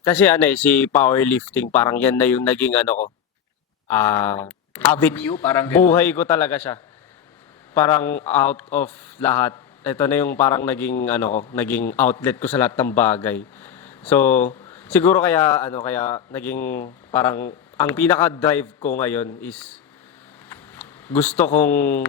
kasi si powerlifting, parang yan na yung naging Avenue, parang buhay ko talaga siya. Parang out of lahat. Ito na yung parang naging naging outlet ko sa lahat ng bagay. So, Siguro kaya naging parang ang pinaka-drive ko ngayon is gusto kong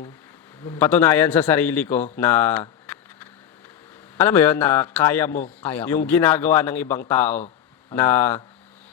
patunayan sa sarili ko na alam mo yun, na kaya mo Kaya ko. yung ginagawa ng ibang tao na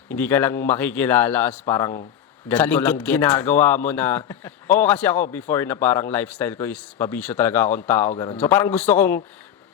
hindi ka lang makikilala as parang ganito lang Salingkit-kit. ginagawa mo na oo, kasi ako before na parang lifestyle ko is pabisyo talaga akong tao ganun. So parang gusto kong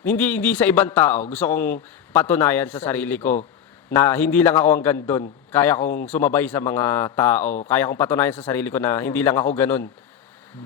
hindi sa ibang tao, gusto kong patunayan sa sarili ko na hindi lang ako hanggang doon. Kaya kong sumabay sa mga tao. Kaya kong patunayan sa sarili ko na hindi lang ako ganun.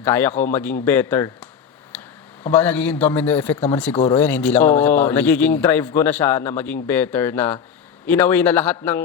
Kaya ko maging better. Kung ba nagiging domino effect naman siguro yan, hindi lang naman sa Oo, powerlifting. nagiging drive ko na siya na maging better na in a way na lahat ng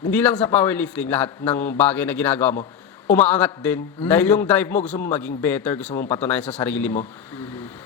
hindi lang sa powerlifting, lahat ng bagay na ginagawa mo, umaangat din. Dahil yung drive mo, gusto mo maging better, gusto mong patunayan sa sarili mo.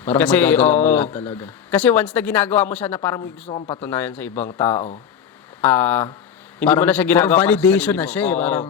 Parang Kasi, magagalaw mo oo. lahat talaga. Kasi once na ginagawa mo siya na parang may gusto kong patunayan sa ibang tao, hindi Parang mo na siya ginagawa for para sa validation sarili na mo. siya eh. Oo. Parang,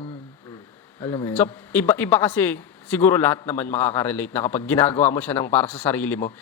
alam mo yun. So, iba kasi, siguro lahat naman makaka-relate na kapag ginagawa mo siya ng para sa sarili mo,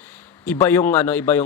iba yung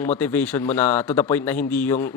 motivation mo na to the point na hindi yung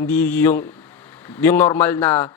normal na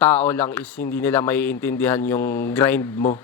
tao lang is hindi nila maiintindihan yung grind mo.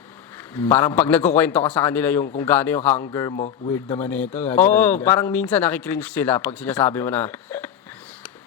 Parang pag nagkukwento ka sa kanila yung kung gaano yung hunger mo. Weird naman na ito. Oo, parang minsan nakikringe sila pag sinasabi mo na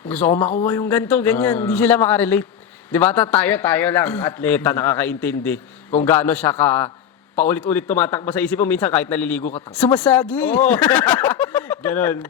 gusto ko makuha yung ganito, ganyan. Hindi sila makarelate. Di ba? Tayo lang, atleta, nakakaintindi kung gaano siya paulit-ulit tumatakbo sa isip mo. Minsan kahit naliligo ka, Sumasagi! Oo. Ganon.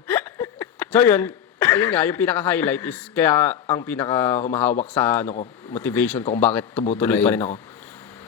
So yun, ayun nga, yung pinaka-highlight is kaya ang pinaka-humahawak sa motivation ko kung bakit tumutuloy pa rin ako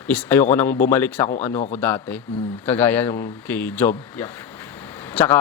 is ayoko nang bumalik sa kung ano ako dati. Kagaya yung kay Job. Yeah. Tsaka,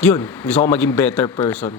yun, gusto ko maging better person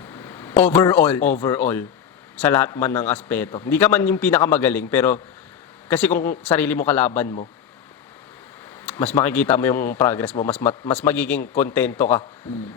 overall sa lahat man ng aspeto. Hindi ka man yung pinakamagaling, pero kasi kung sarili mo kalaban mo, mas makikita mo yung progress mo, mas magiging kontento ka.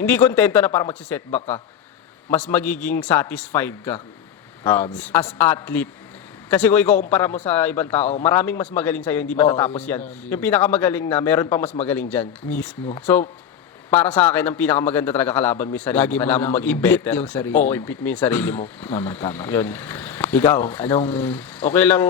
Hindi kontento na parang magsi-setback ka. Mas magiging satisfied ka as athlete. Kasi kung ikaw kumpara mo sa ibang tao, maraming mas magaling sa'yo, hindi matatapos yan. Yung pinakamagaling na, meron pa mas magaling dyan. Mismo. So, para sa akin, ang pinakamaganda talaga kalaban mo yung sarili Lagi mo. mo Kailangan mo lang maging i-beat better. yung sarili Oo, mo. i-beat mo yung sarili mo. Tama. Yun. Ikaw, anong... Okay lang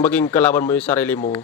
maging kalaban mo yung sarili mo.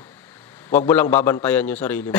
Huwag mo lang babantayan yung sarili mo.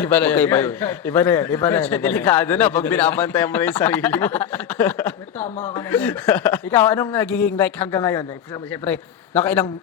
Iba na Okay ba yun? Iba na yan. Medyo delikado na pag binabantayan mo na yung sarili mo. May tama ka na yan. Ikaw, anong nagiging like hanggang ngayon? Like, siyempre,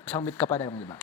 isang meet ka pa na, di ba?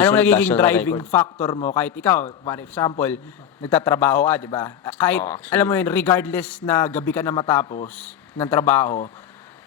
Anong nagiging national driving factor mo kahit ikaw, for example, nagtatrabaho ka, di ba? Kahit, alam mo yun, regardless na gabi ka na matapos ng trabaho,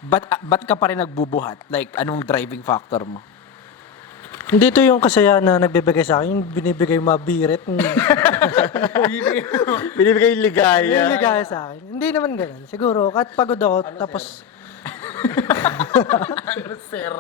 ba't ka pa rin nagbubuhat? Like, anong driving factor mo? Dito yung kasayahan na nagbibigay sa akin, yung binibigay yung mabirit. Binibigay yung ligaya. Binibigay sa akin. Hindi naman ganun. Siguro, kahit pagod ako, tapos... Sir.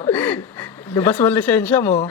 Lubas mo lisensya mo.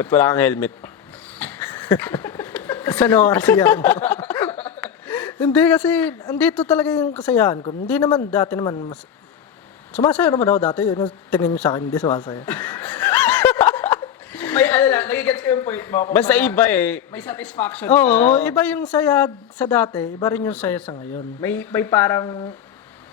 Ba't wala kang helmet? Sa no RCR mo. Hindi kasi, andito talaga yung kasayahan ko. Hindi naman, dati naman, sumasaya naman ako dati. Yun, tingnan nyo sa akin, hindi sumasaya. May lang, nagigets ko yung point mo. Basta iba eh. May satisfaction Oo, iba yung saya sa dati, iba rin yung saya sa ngayon. May parang,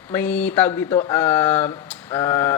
may tawag dito,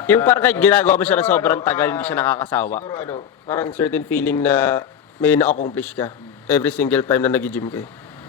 Yung parang kahit ginagawa mo siya na sobrang tagal, hindi siya nakakasawa. Siguro parang certain feeling na may na-accomplish ka every single time na nag-gym ka.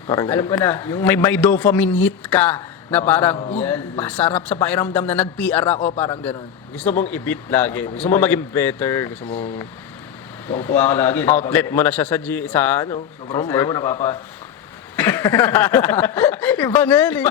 Parang alam ko na, yung may dopamine hit ka, na parang, masarap sa pakiramdam na nag-PR ako, parang gano'n. Gusto mong i-beat lagi. Gusto mong maging better. Gusto mong tuwa ka lagi. outlet mo na siya sa Sobrang saya mo, napapa... Iba na yan eh. Iba.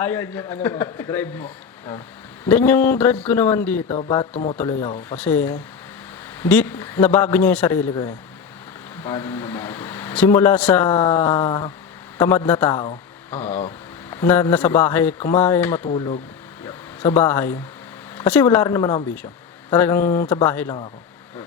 Ayun yung drive mo. Then yung drive ko naman dito, bakit tumutuloy ako? Kasi, nabago niya yung sarili ko eh. Paano nabago? Simula sa tamad na tao, Oo. na nasa bahay, kumain, matulog. Sa bahay. Kasi wala rin naman akong bisyo. Talagang sa bahay lang ako.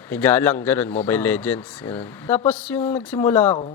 Higa lang, ganun. Mobile Legends, ganun. Tapos yung nagsimula ako,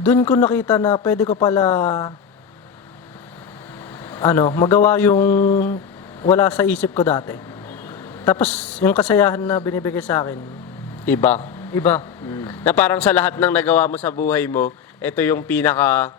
dun ko nakita na pwede ko pala magawa yung wala sa isip ko dati. Tapos yung kasayahan na binibigay sa akin, Iba. iba. Na parang sa lahat ng nagawa mo sa buhay mo, ito yung pinaka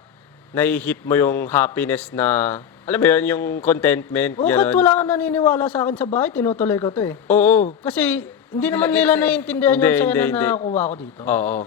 nai-hit mo yung happiness na, alam mo yun, yung contentment, Oo, kahit gano'n. wala kang naniniwala sa akin sa bahay, tinutuloy ko to eh. Oo. Kasi hindi naman nila naiintindihan yung saya na Hindi. nakakuha ko dito. Oo.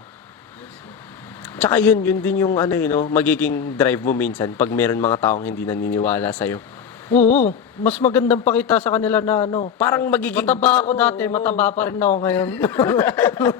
Tsaka yun din yung ano yun, no, magiging drive mo minsan pag meron mga taong hindi naniniwala sa'yo. Oo, mas magandang pakita sa kanila na ano. Parang magiging... Mataba ako dati, mataba pa rin ako ngayon.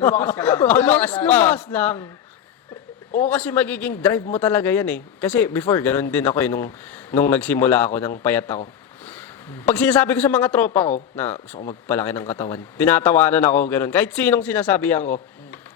Lumakas ka lang. Lumakas lang. Oo, kasi magiging drive mo talaga yan eh. Kasi before, ganun din ako eh, nung nagsimula ako, nang payat ako. Pag sinasabi ko sa mga tropa ko na gusto ko magpalaki ng katawan, tinatawanan ako, ganun. Kahit sinong sinasabihan ko.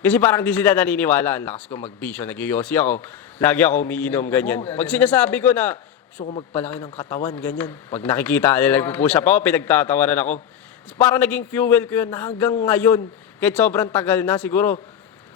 Kasi parang di sila naniniwala. Ang lakas ko magbisyo, nagyoyosi ako. Lagi ako umiinom, ganyan. Pag sinasabi ko na gusto ko magpalaki ng katawan, ganyan. Pag nakikita nila, nagpupush up ako, pinagtatawanan ako. Tapos parang naging fuel ko yun na hanggang ngayon. Kahit sobrang tagal na, siguro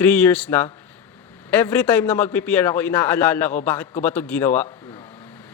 3 years na. Every time na mag-prepare ako, inaalala ko, bakit ko ba ito ginawa?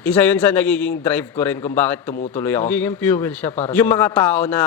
Isa yun sa nagiging drive ko rin kung bakit tumutuloy ako. Magiging fuel siya para Yung mga tao na...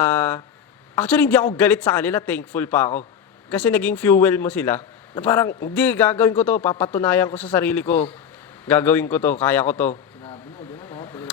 Actually, hindi ako galit sa kanila. Thankful pa ako. Kasi naging fuel mo sila. Na parang, hindi, gagawin ko to. Papatunayan ko sa sarili ko. Gagawin ko to. Kaya ko to.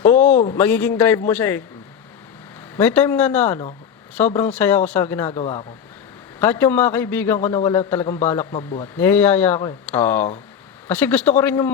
Oo, magiging drive mo siya eh. May time nga na ano, sobrang saya ko sa ginagawa ko. Kahit yung mga kaibigan ko na wala talagang balak magbuhat, niyayaya ko eh. Oo. Kasi gusto ko rin yung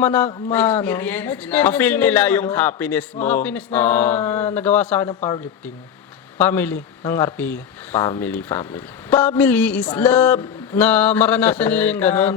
Ma-feel nila yung happiness mo. happiness na nagawa sa akin ng powerlifting. Family ng RPE. Family. Family is love. Na maranasan nila yung ganun.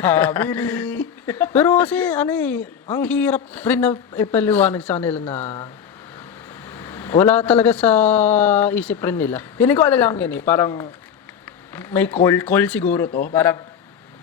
Family. Pero kasi ano eh, ang hirap rin na ipaliwanag sa kanila na wala talaga sa isip rin nila. Feeling ko lang yan eh, parang may call siguro to. Parang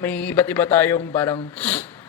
may iba't iba tayong parang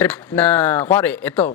trip na, kuwari, ikaw,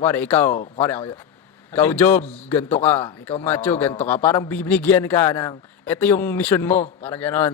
ikaw Job, ganito ka. Ikaw Macho, ganito ka. Parang bibigyan ka ng, ito yung mission mo. Parang ganon.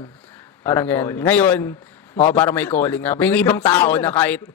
Parang ganon. Ngayon, parang may calling nga. May ibang tao na kahit,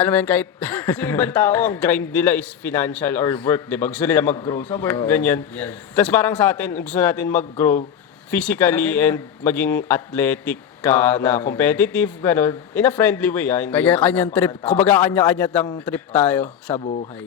alam mo yun, kahit, Kasi ibang tao, ang grind nila is financial or work, di ba? Gusto nila mag-grow sa work, ganyan. Yes. Tapos parang sa atin, gusto natin mag-grow physically and maging athletic ka na competitive, gano'n. In a friendly way, ah. Hindi yung kanya-kanyang trip. napakatao. Kumbaga kanya-kanya tang trip tayo sa buhay.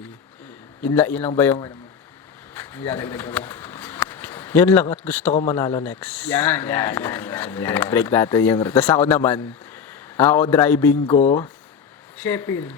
Yun lang ba yung, ano mo? Ilalagdag ka ba? Yun lang at gusto ko manalo next. Yan. Break natin yung... Tapos ako naman, driving ko, Sheffield.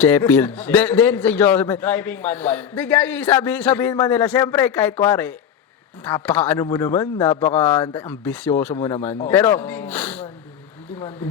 Then si Joseph, Driving manual. di gagi sabihin man nila, syempre kahit kuwari, napaka-ano mo naman, ambisyoso mo naman. Pero,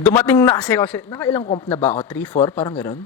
dumating na kasi, nakailang comp na ba ako? 3, 4? Parang gano'n?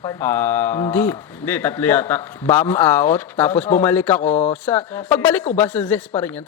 Hindi. Hindi, 3 yata. Bum out, tapos bumalik ako sa... Pagbalik ko ba, sa Zest pa rin yun.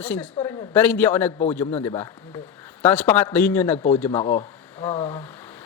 Pero hindi ako nag-podium nun, di ba? Tapos pangatlo, yun yung nag-podium ako.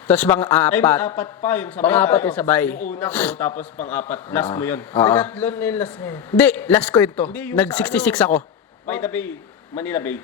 Tapos Ay, may pang-apat. 4 pa yung sabay. Pang-apat yung sabay. Yung una ko, tapos pang-4. Last mo yun. Decathlon na yung last niya. Hindi, last ko yun to. Hindi, yung Nag-66 sa ako. By the Bay, Manila Bay.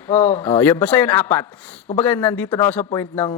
Yun, basta yun 4. Kumbaga, nandito na ako sa point ng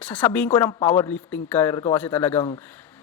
sasabihin ko ng powerlifting career ko kasi talagang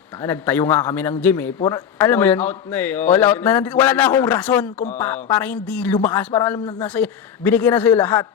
nagtayo nga kami ng gym eh. Alam mo yun? All out na eh. All out na. Wala na akong rason kung para hindi lumakas. Parang alam na nasa binigay na sa'yo lahat.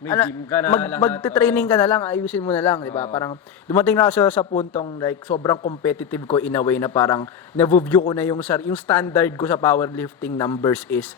May gym ka na lahat. Magte-training ka na lang, ayusin mo na lang, di ba? Parang dumating na ako sa puntong like sobrang competitive ko in a way na parang na-view ko na yung standard ko sa powerlifting numbers is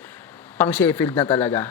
pang Sheffield na talaga.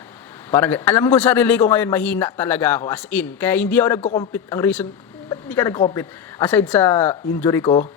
Parang alam ko sarili ko ngayon mahina talaga ako as in. Kaya hindi ako nagko-compete. Ang reason ba't hindi ka nagko-compete aside sa injury ko,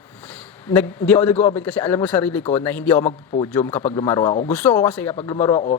hindi ako nagko-compete kasi alam ko sarili ko na hindi ako mag-podium kapag lumaro ako. Gusto ko kasi kapag lumaro ako,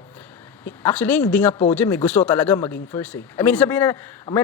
actually, hindi nga podium eh. Gusto ko talaga maging first eh. I mean, sabihin na,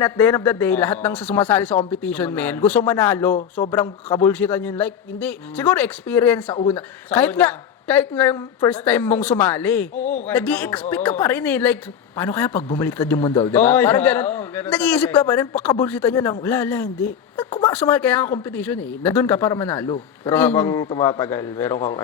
at the end of the day, lahat ng sumasali sa competition, men, gusto manalo. Sobrang kabulshitan yun. Like, hindi. Siguro experience sa una. Kahit nga yung first time mong sumali, nag-i-expect ka pa rin eh. Like, paano kaya pag bumaliktad yung mundo? Diba? Parang ganun. Nag-iisip ka pa rin, pagkabulsitan nyo ng, wala, hindi. Sumali kaya ang competition eh. Nandun ka para manalo. Pero habang tumatagal, meron kang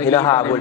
hinahabol.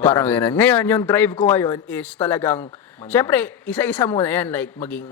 Parang ganun. Ngayon, yung drive ko ngayon is talagang, syempre, isa-isa muna yan. Like, maging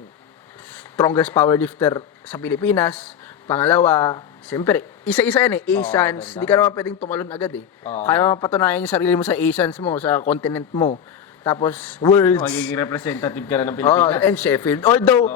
strongest powerlifter sa Pilipinas. Pangalawa, siyempre, isa-isa yan eh. Asians, hindi ka naman pwedeng tumalon agad eh. Kaya mapatunayan yung sarili mo sa Asians mo, sa continent mo. Tapos, worlds. Magiging representative ka na ng Pilipinas. And Sheffield. Although,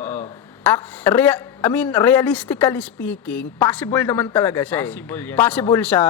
realistically speaking, possible naman talaga siya eh. Possible yan. Possible siya.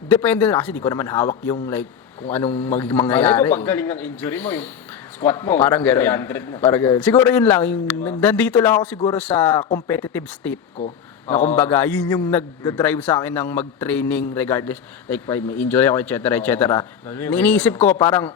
depende na kasi di ko naman hawak yung like kung anong magiging Malay mangyayari. mo, pag galing ng injury mo, yung squat mo, Parang gano'n. 300 na. Parang gano'n. Siguro yun lang. Yung, nandito lang ako siguro sa competitive state ko. Na kumbaga, yun yung nag-drive sa akin ng mag-training regardless. Like, may injury ako, etc. Iniisip ko parang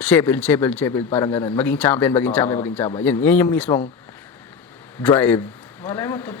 Sheffield, parang gano'n. Maging champion. Yun yung mismong drive. Malay mo, to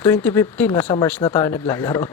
2015, nasa Mars na tayo naglalaro.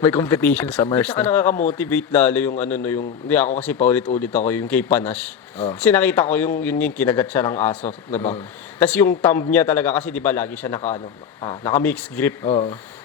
May competition sa Mars. Saka nakaka-motivate lalo yung hindi ako kasi paulit-ulit ako yung kay Panache. Kasi nakita ko yung kinagat siya ng aso, 'di ba? Tapos yung thumb niya talaga kasi 'di ba lagi siya naka mixed grip.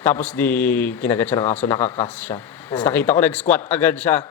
Tapos kinagat siya ng aso, nakakas siya. Tapos nakita ko nag-squat agad siya.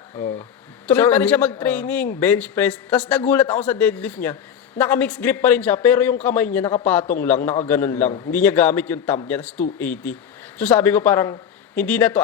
Tuloy pa rin siya mag-training, bench press. Tapos nagulat ako sa deadlift niya. Naka-mixed grip pa rin siya, pero yung kamay niya nakapatong lang, nakaganon lang. Hindi niya gamit yung thumb niya, tas 280. So sabi ko parang, hindi na to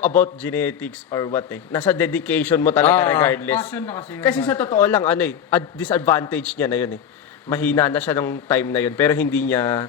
about genetics or what Nasa dedication mo talaga regardless. Passion na kasi yun. Kasi sa totoo lang, disadvantage niya na yun Mahina na siya ng time na yun, pero hindi niya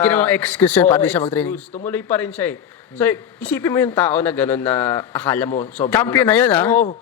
ginawang excuse yun para di siya mag-training. Tumuloy pa rin siya So, isipin mo yung tao na gano'n na akala mo sobrang Champion na yun, Oo.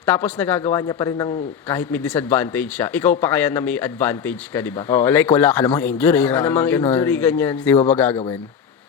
Tapos nagagawa niya pa rin ng kahit may disadvantage siya. Ikaw pa kaya na may advantage ka, di ba? Like wala ka namang injury. Wala ka namang injury, ganyan. Hindi mo ba gagawin?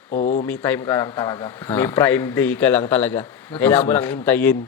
Oo, may time ka lang talaga. May prime day ka lang talaga. Kailangan mo lang hintayin.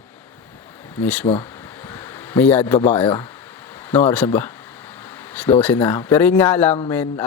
Mismo. May yad pa ba kayo? No oras na ba? 12 na. Pero yun nga lang, men.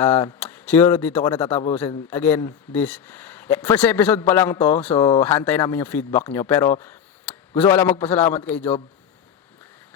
Siguro dito ko natatapusin. Again, first episode pa lang to. So, hantay namin yung feedback nyo. Pero, gusto ko lang magpasalamat kay Job.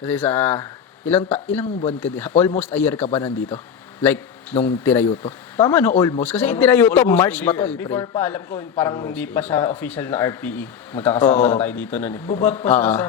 Kasi sa ilang buwan ka din? Almost a year ka pa nandito. Like, nung tinayo to. Tama no, almost. Kasi tinayo to, March ba to? Before pa, alam ko, parang hindi pa siya official na RPE. Magkakasama na tayo dito nun Bubat pa siya sa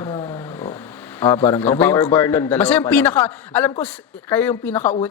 Parang Ang power bar nun, dalawa Basta yung pa lang. alam ko,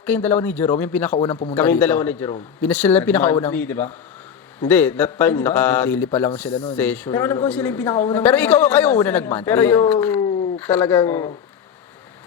kayong dalawa ni Jerome, yung pinakaunang pumunta Kaming dito. dalawa ni Jerome. Sila pinakaunang. Monthly, di ba? Hindi, that time Daily pa lang sila noon. session. Pero alam ko sila yung pinakaunang. Pero kayo una nag-monthly. Pero yung talagang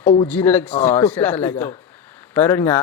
OG na siya nagsimula talaga. dito. Pero nga,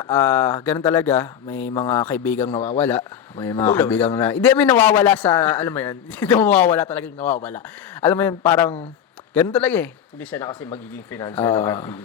ganun talaga, may mga kaibigang nawawala, may mga kaibigang hindi may nawawala sa, alam mo yun, hindi mawawala talagang nawawala. Alam mo yun, parang, ganun talaga Hindi siya na kasi magiging financial ng RPE.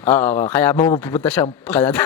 Kaya pupunta siyang Canada.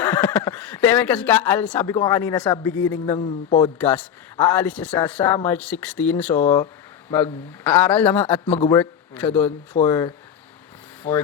Temen kasi sabi ko nga kanina sa beginning ng podcast, aalis siya sa March 16, so mag-aaral naman at mag-work siya doon for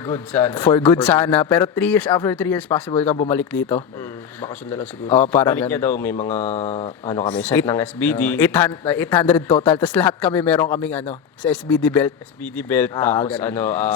good sana. Pero 3 years, after 3 years, possible kang bumalik dito. Bakasyon na lang siguro. Parang Balik niya daw, may mga, set ng SBD. 800 total. Tapos lahat kami, meron kaming sa SBD belt. SBD belt, tapos ganun.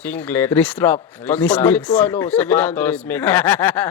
Singlet. Wrist strap. Knee Pagbalik sleeves. ko, 700.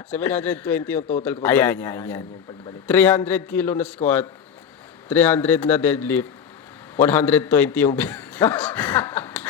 720 yung total ko. Ayan. Yung pagbalik. 300 kilo na squat, 300 na deadlift, 120 yung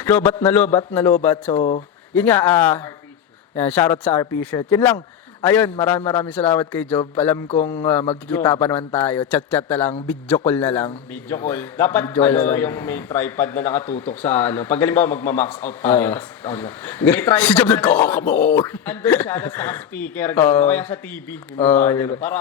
lobat na lobat. So, yun nga, yan, shoutout sa RP shirt. Yun lang. Ayun, maraming salamat kay Job. Alam kong magkikita pa naman tayo. Chat-chat na lang, video call na lang. video call. Dapat Video call. yung may tripod na nakatutok sa pag halimbawa magma-max out tayo, may tripod. Si Job come on! Andun siya, tapos naka-speaker, o kaya sa TV. Yung mga ganun. Para,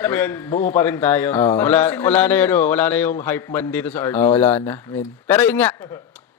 alam mo yun, buo pa rin tayo. Wala na yung hype man dito sa RP. Wala na, men. Pero yun nga,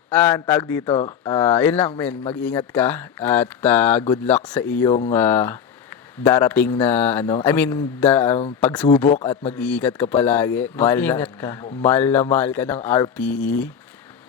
ang tawag dito, yun lang, men. Mag-ingat ka at good luck sa iyong darating na pagsubok at mag-iingat ka palagi. Mag-ingat ka. Mahal ka ng RPE.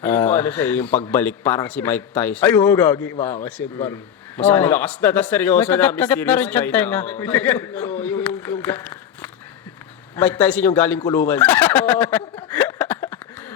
Siya, yung pagbalik, parang si Mike Tyson. Ay, gagi. Makakas yun, parang. Masyadong lakas na, tapos seryoso na, Kagat na rin mysterious siyang guy tenga. Mike Tyson yung galing kulungan.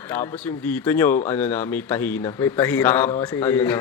Tapos yung dito nyo, may tahina. May tahira, kasi na.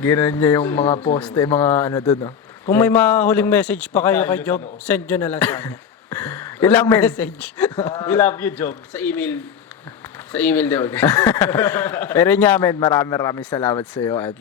ginanon niya yung mga poste, mga dun, Kung may mahuling message pa kayo kay Job, send nyo na lang sa kanya. Yun lang, men. Message. We love you, Job. Sa email daw. Pero yun nga, men, maraming salamat sa iyo at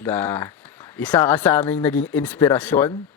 isa ka sa aming naging inspirasyon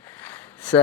sa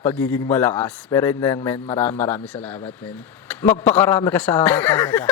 pagiging malakas. Pero yun lang, men, maraming salamat, men. Magpakarami ka sa Canada.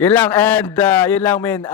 Yun lang, and yun lang, men,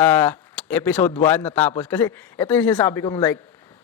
episode 1 natapos. Kasi ito yung sinasabi kong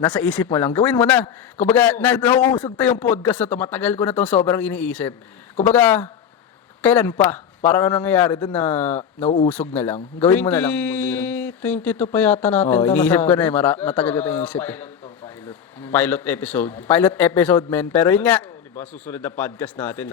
nasa isip mo lang, gawin mo na. Kumbaga, nauusog to yung podcast na to, matagal ko na tong sobrang iniisip. Kumbaga, kailan pa? Parang ano nangyayari doon na nauusog na lang. Gawin mo na lang. 22 pa yata natin. Oh, to iniisip ko nasabi. na matagal ko ito iniisip. Pilot episode. Pilot episode, men. Pero yun nga. Di ba, susunod na podcast natin,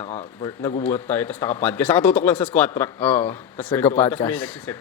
nagubuhat tayo, tapos naka-podcast. Nakatutok lang sa squat track. Oo. Tapos Nagka-podcast. may nagsiset.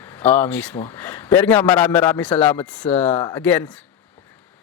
Mismo. Pero nga, maraming salamat sa, again,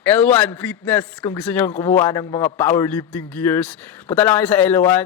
L1 Fitness. Kung gusto nyo kumuha ng mga powerlifting gears, punta lang kayo sa L1.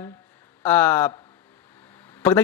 Pag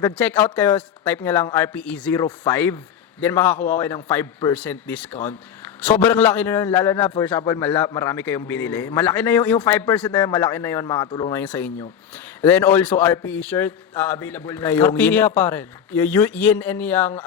nag-check out kayo, type nyo lang RPE05, then makakuha kayo ng 5% discount. Sobrang laki na yun, lalo na, for example, marami kayong binili. Malaki na yung 5% na yun, malaki na yun, makatulong na yun sa inyo. And then also, RPE shirt, available na yung RPE pa rin. Yin and Yang,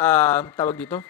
tawag dito,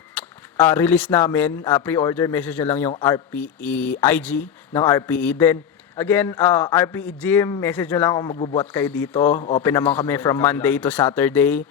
release namin, pre-order, message nyo lang yung RPE IG ng RPE. Then, again, RPE Gym, message nyo lang kung magbubuhat kayo dito. Open naman kami from Monday to Saturday.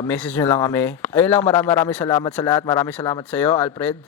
Message nyo lang kami. Ayun lang, maraming salamat sa lahat. Maraming salamat sa iyo, Alfred.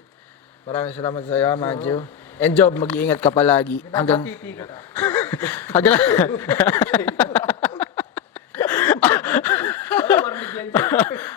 Maraming salamat sa iyo, Manju. And Job, mag-iingat ka palagi. Hanggang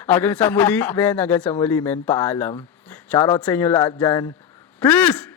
hanggang sa muli, men. Hanggang sa muli, men. Paalam. Shoutout sa inyo lahat dyan. Peace!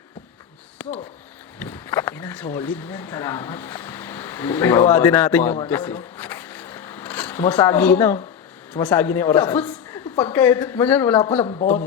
Solid, men. Salamat. Nagawa din natin yung Sumasagi na. Sumasagi na yung oras. Tapos, pagka-edit mo yan, wala palang bota.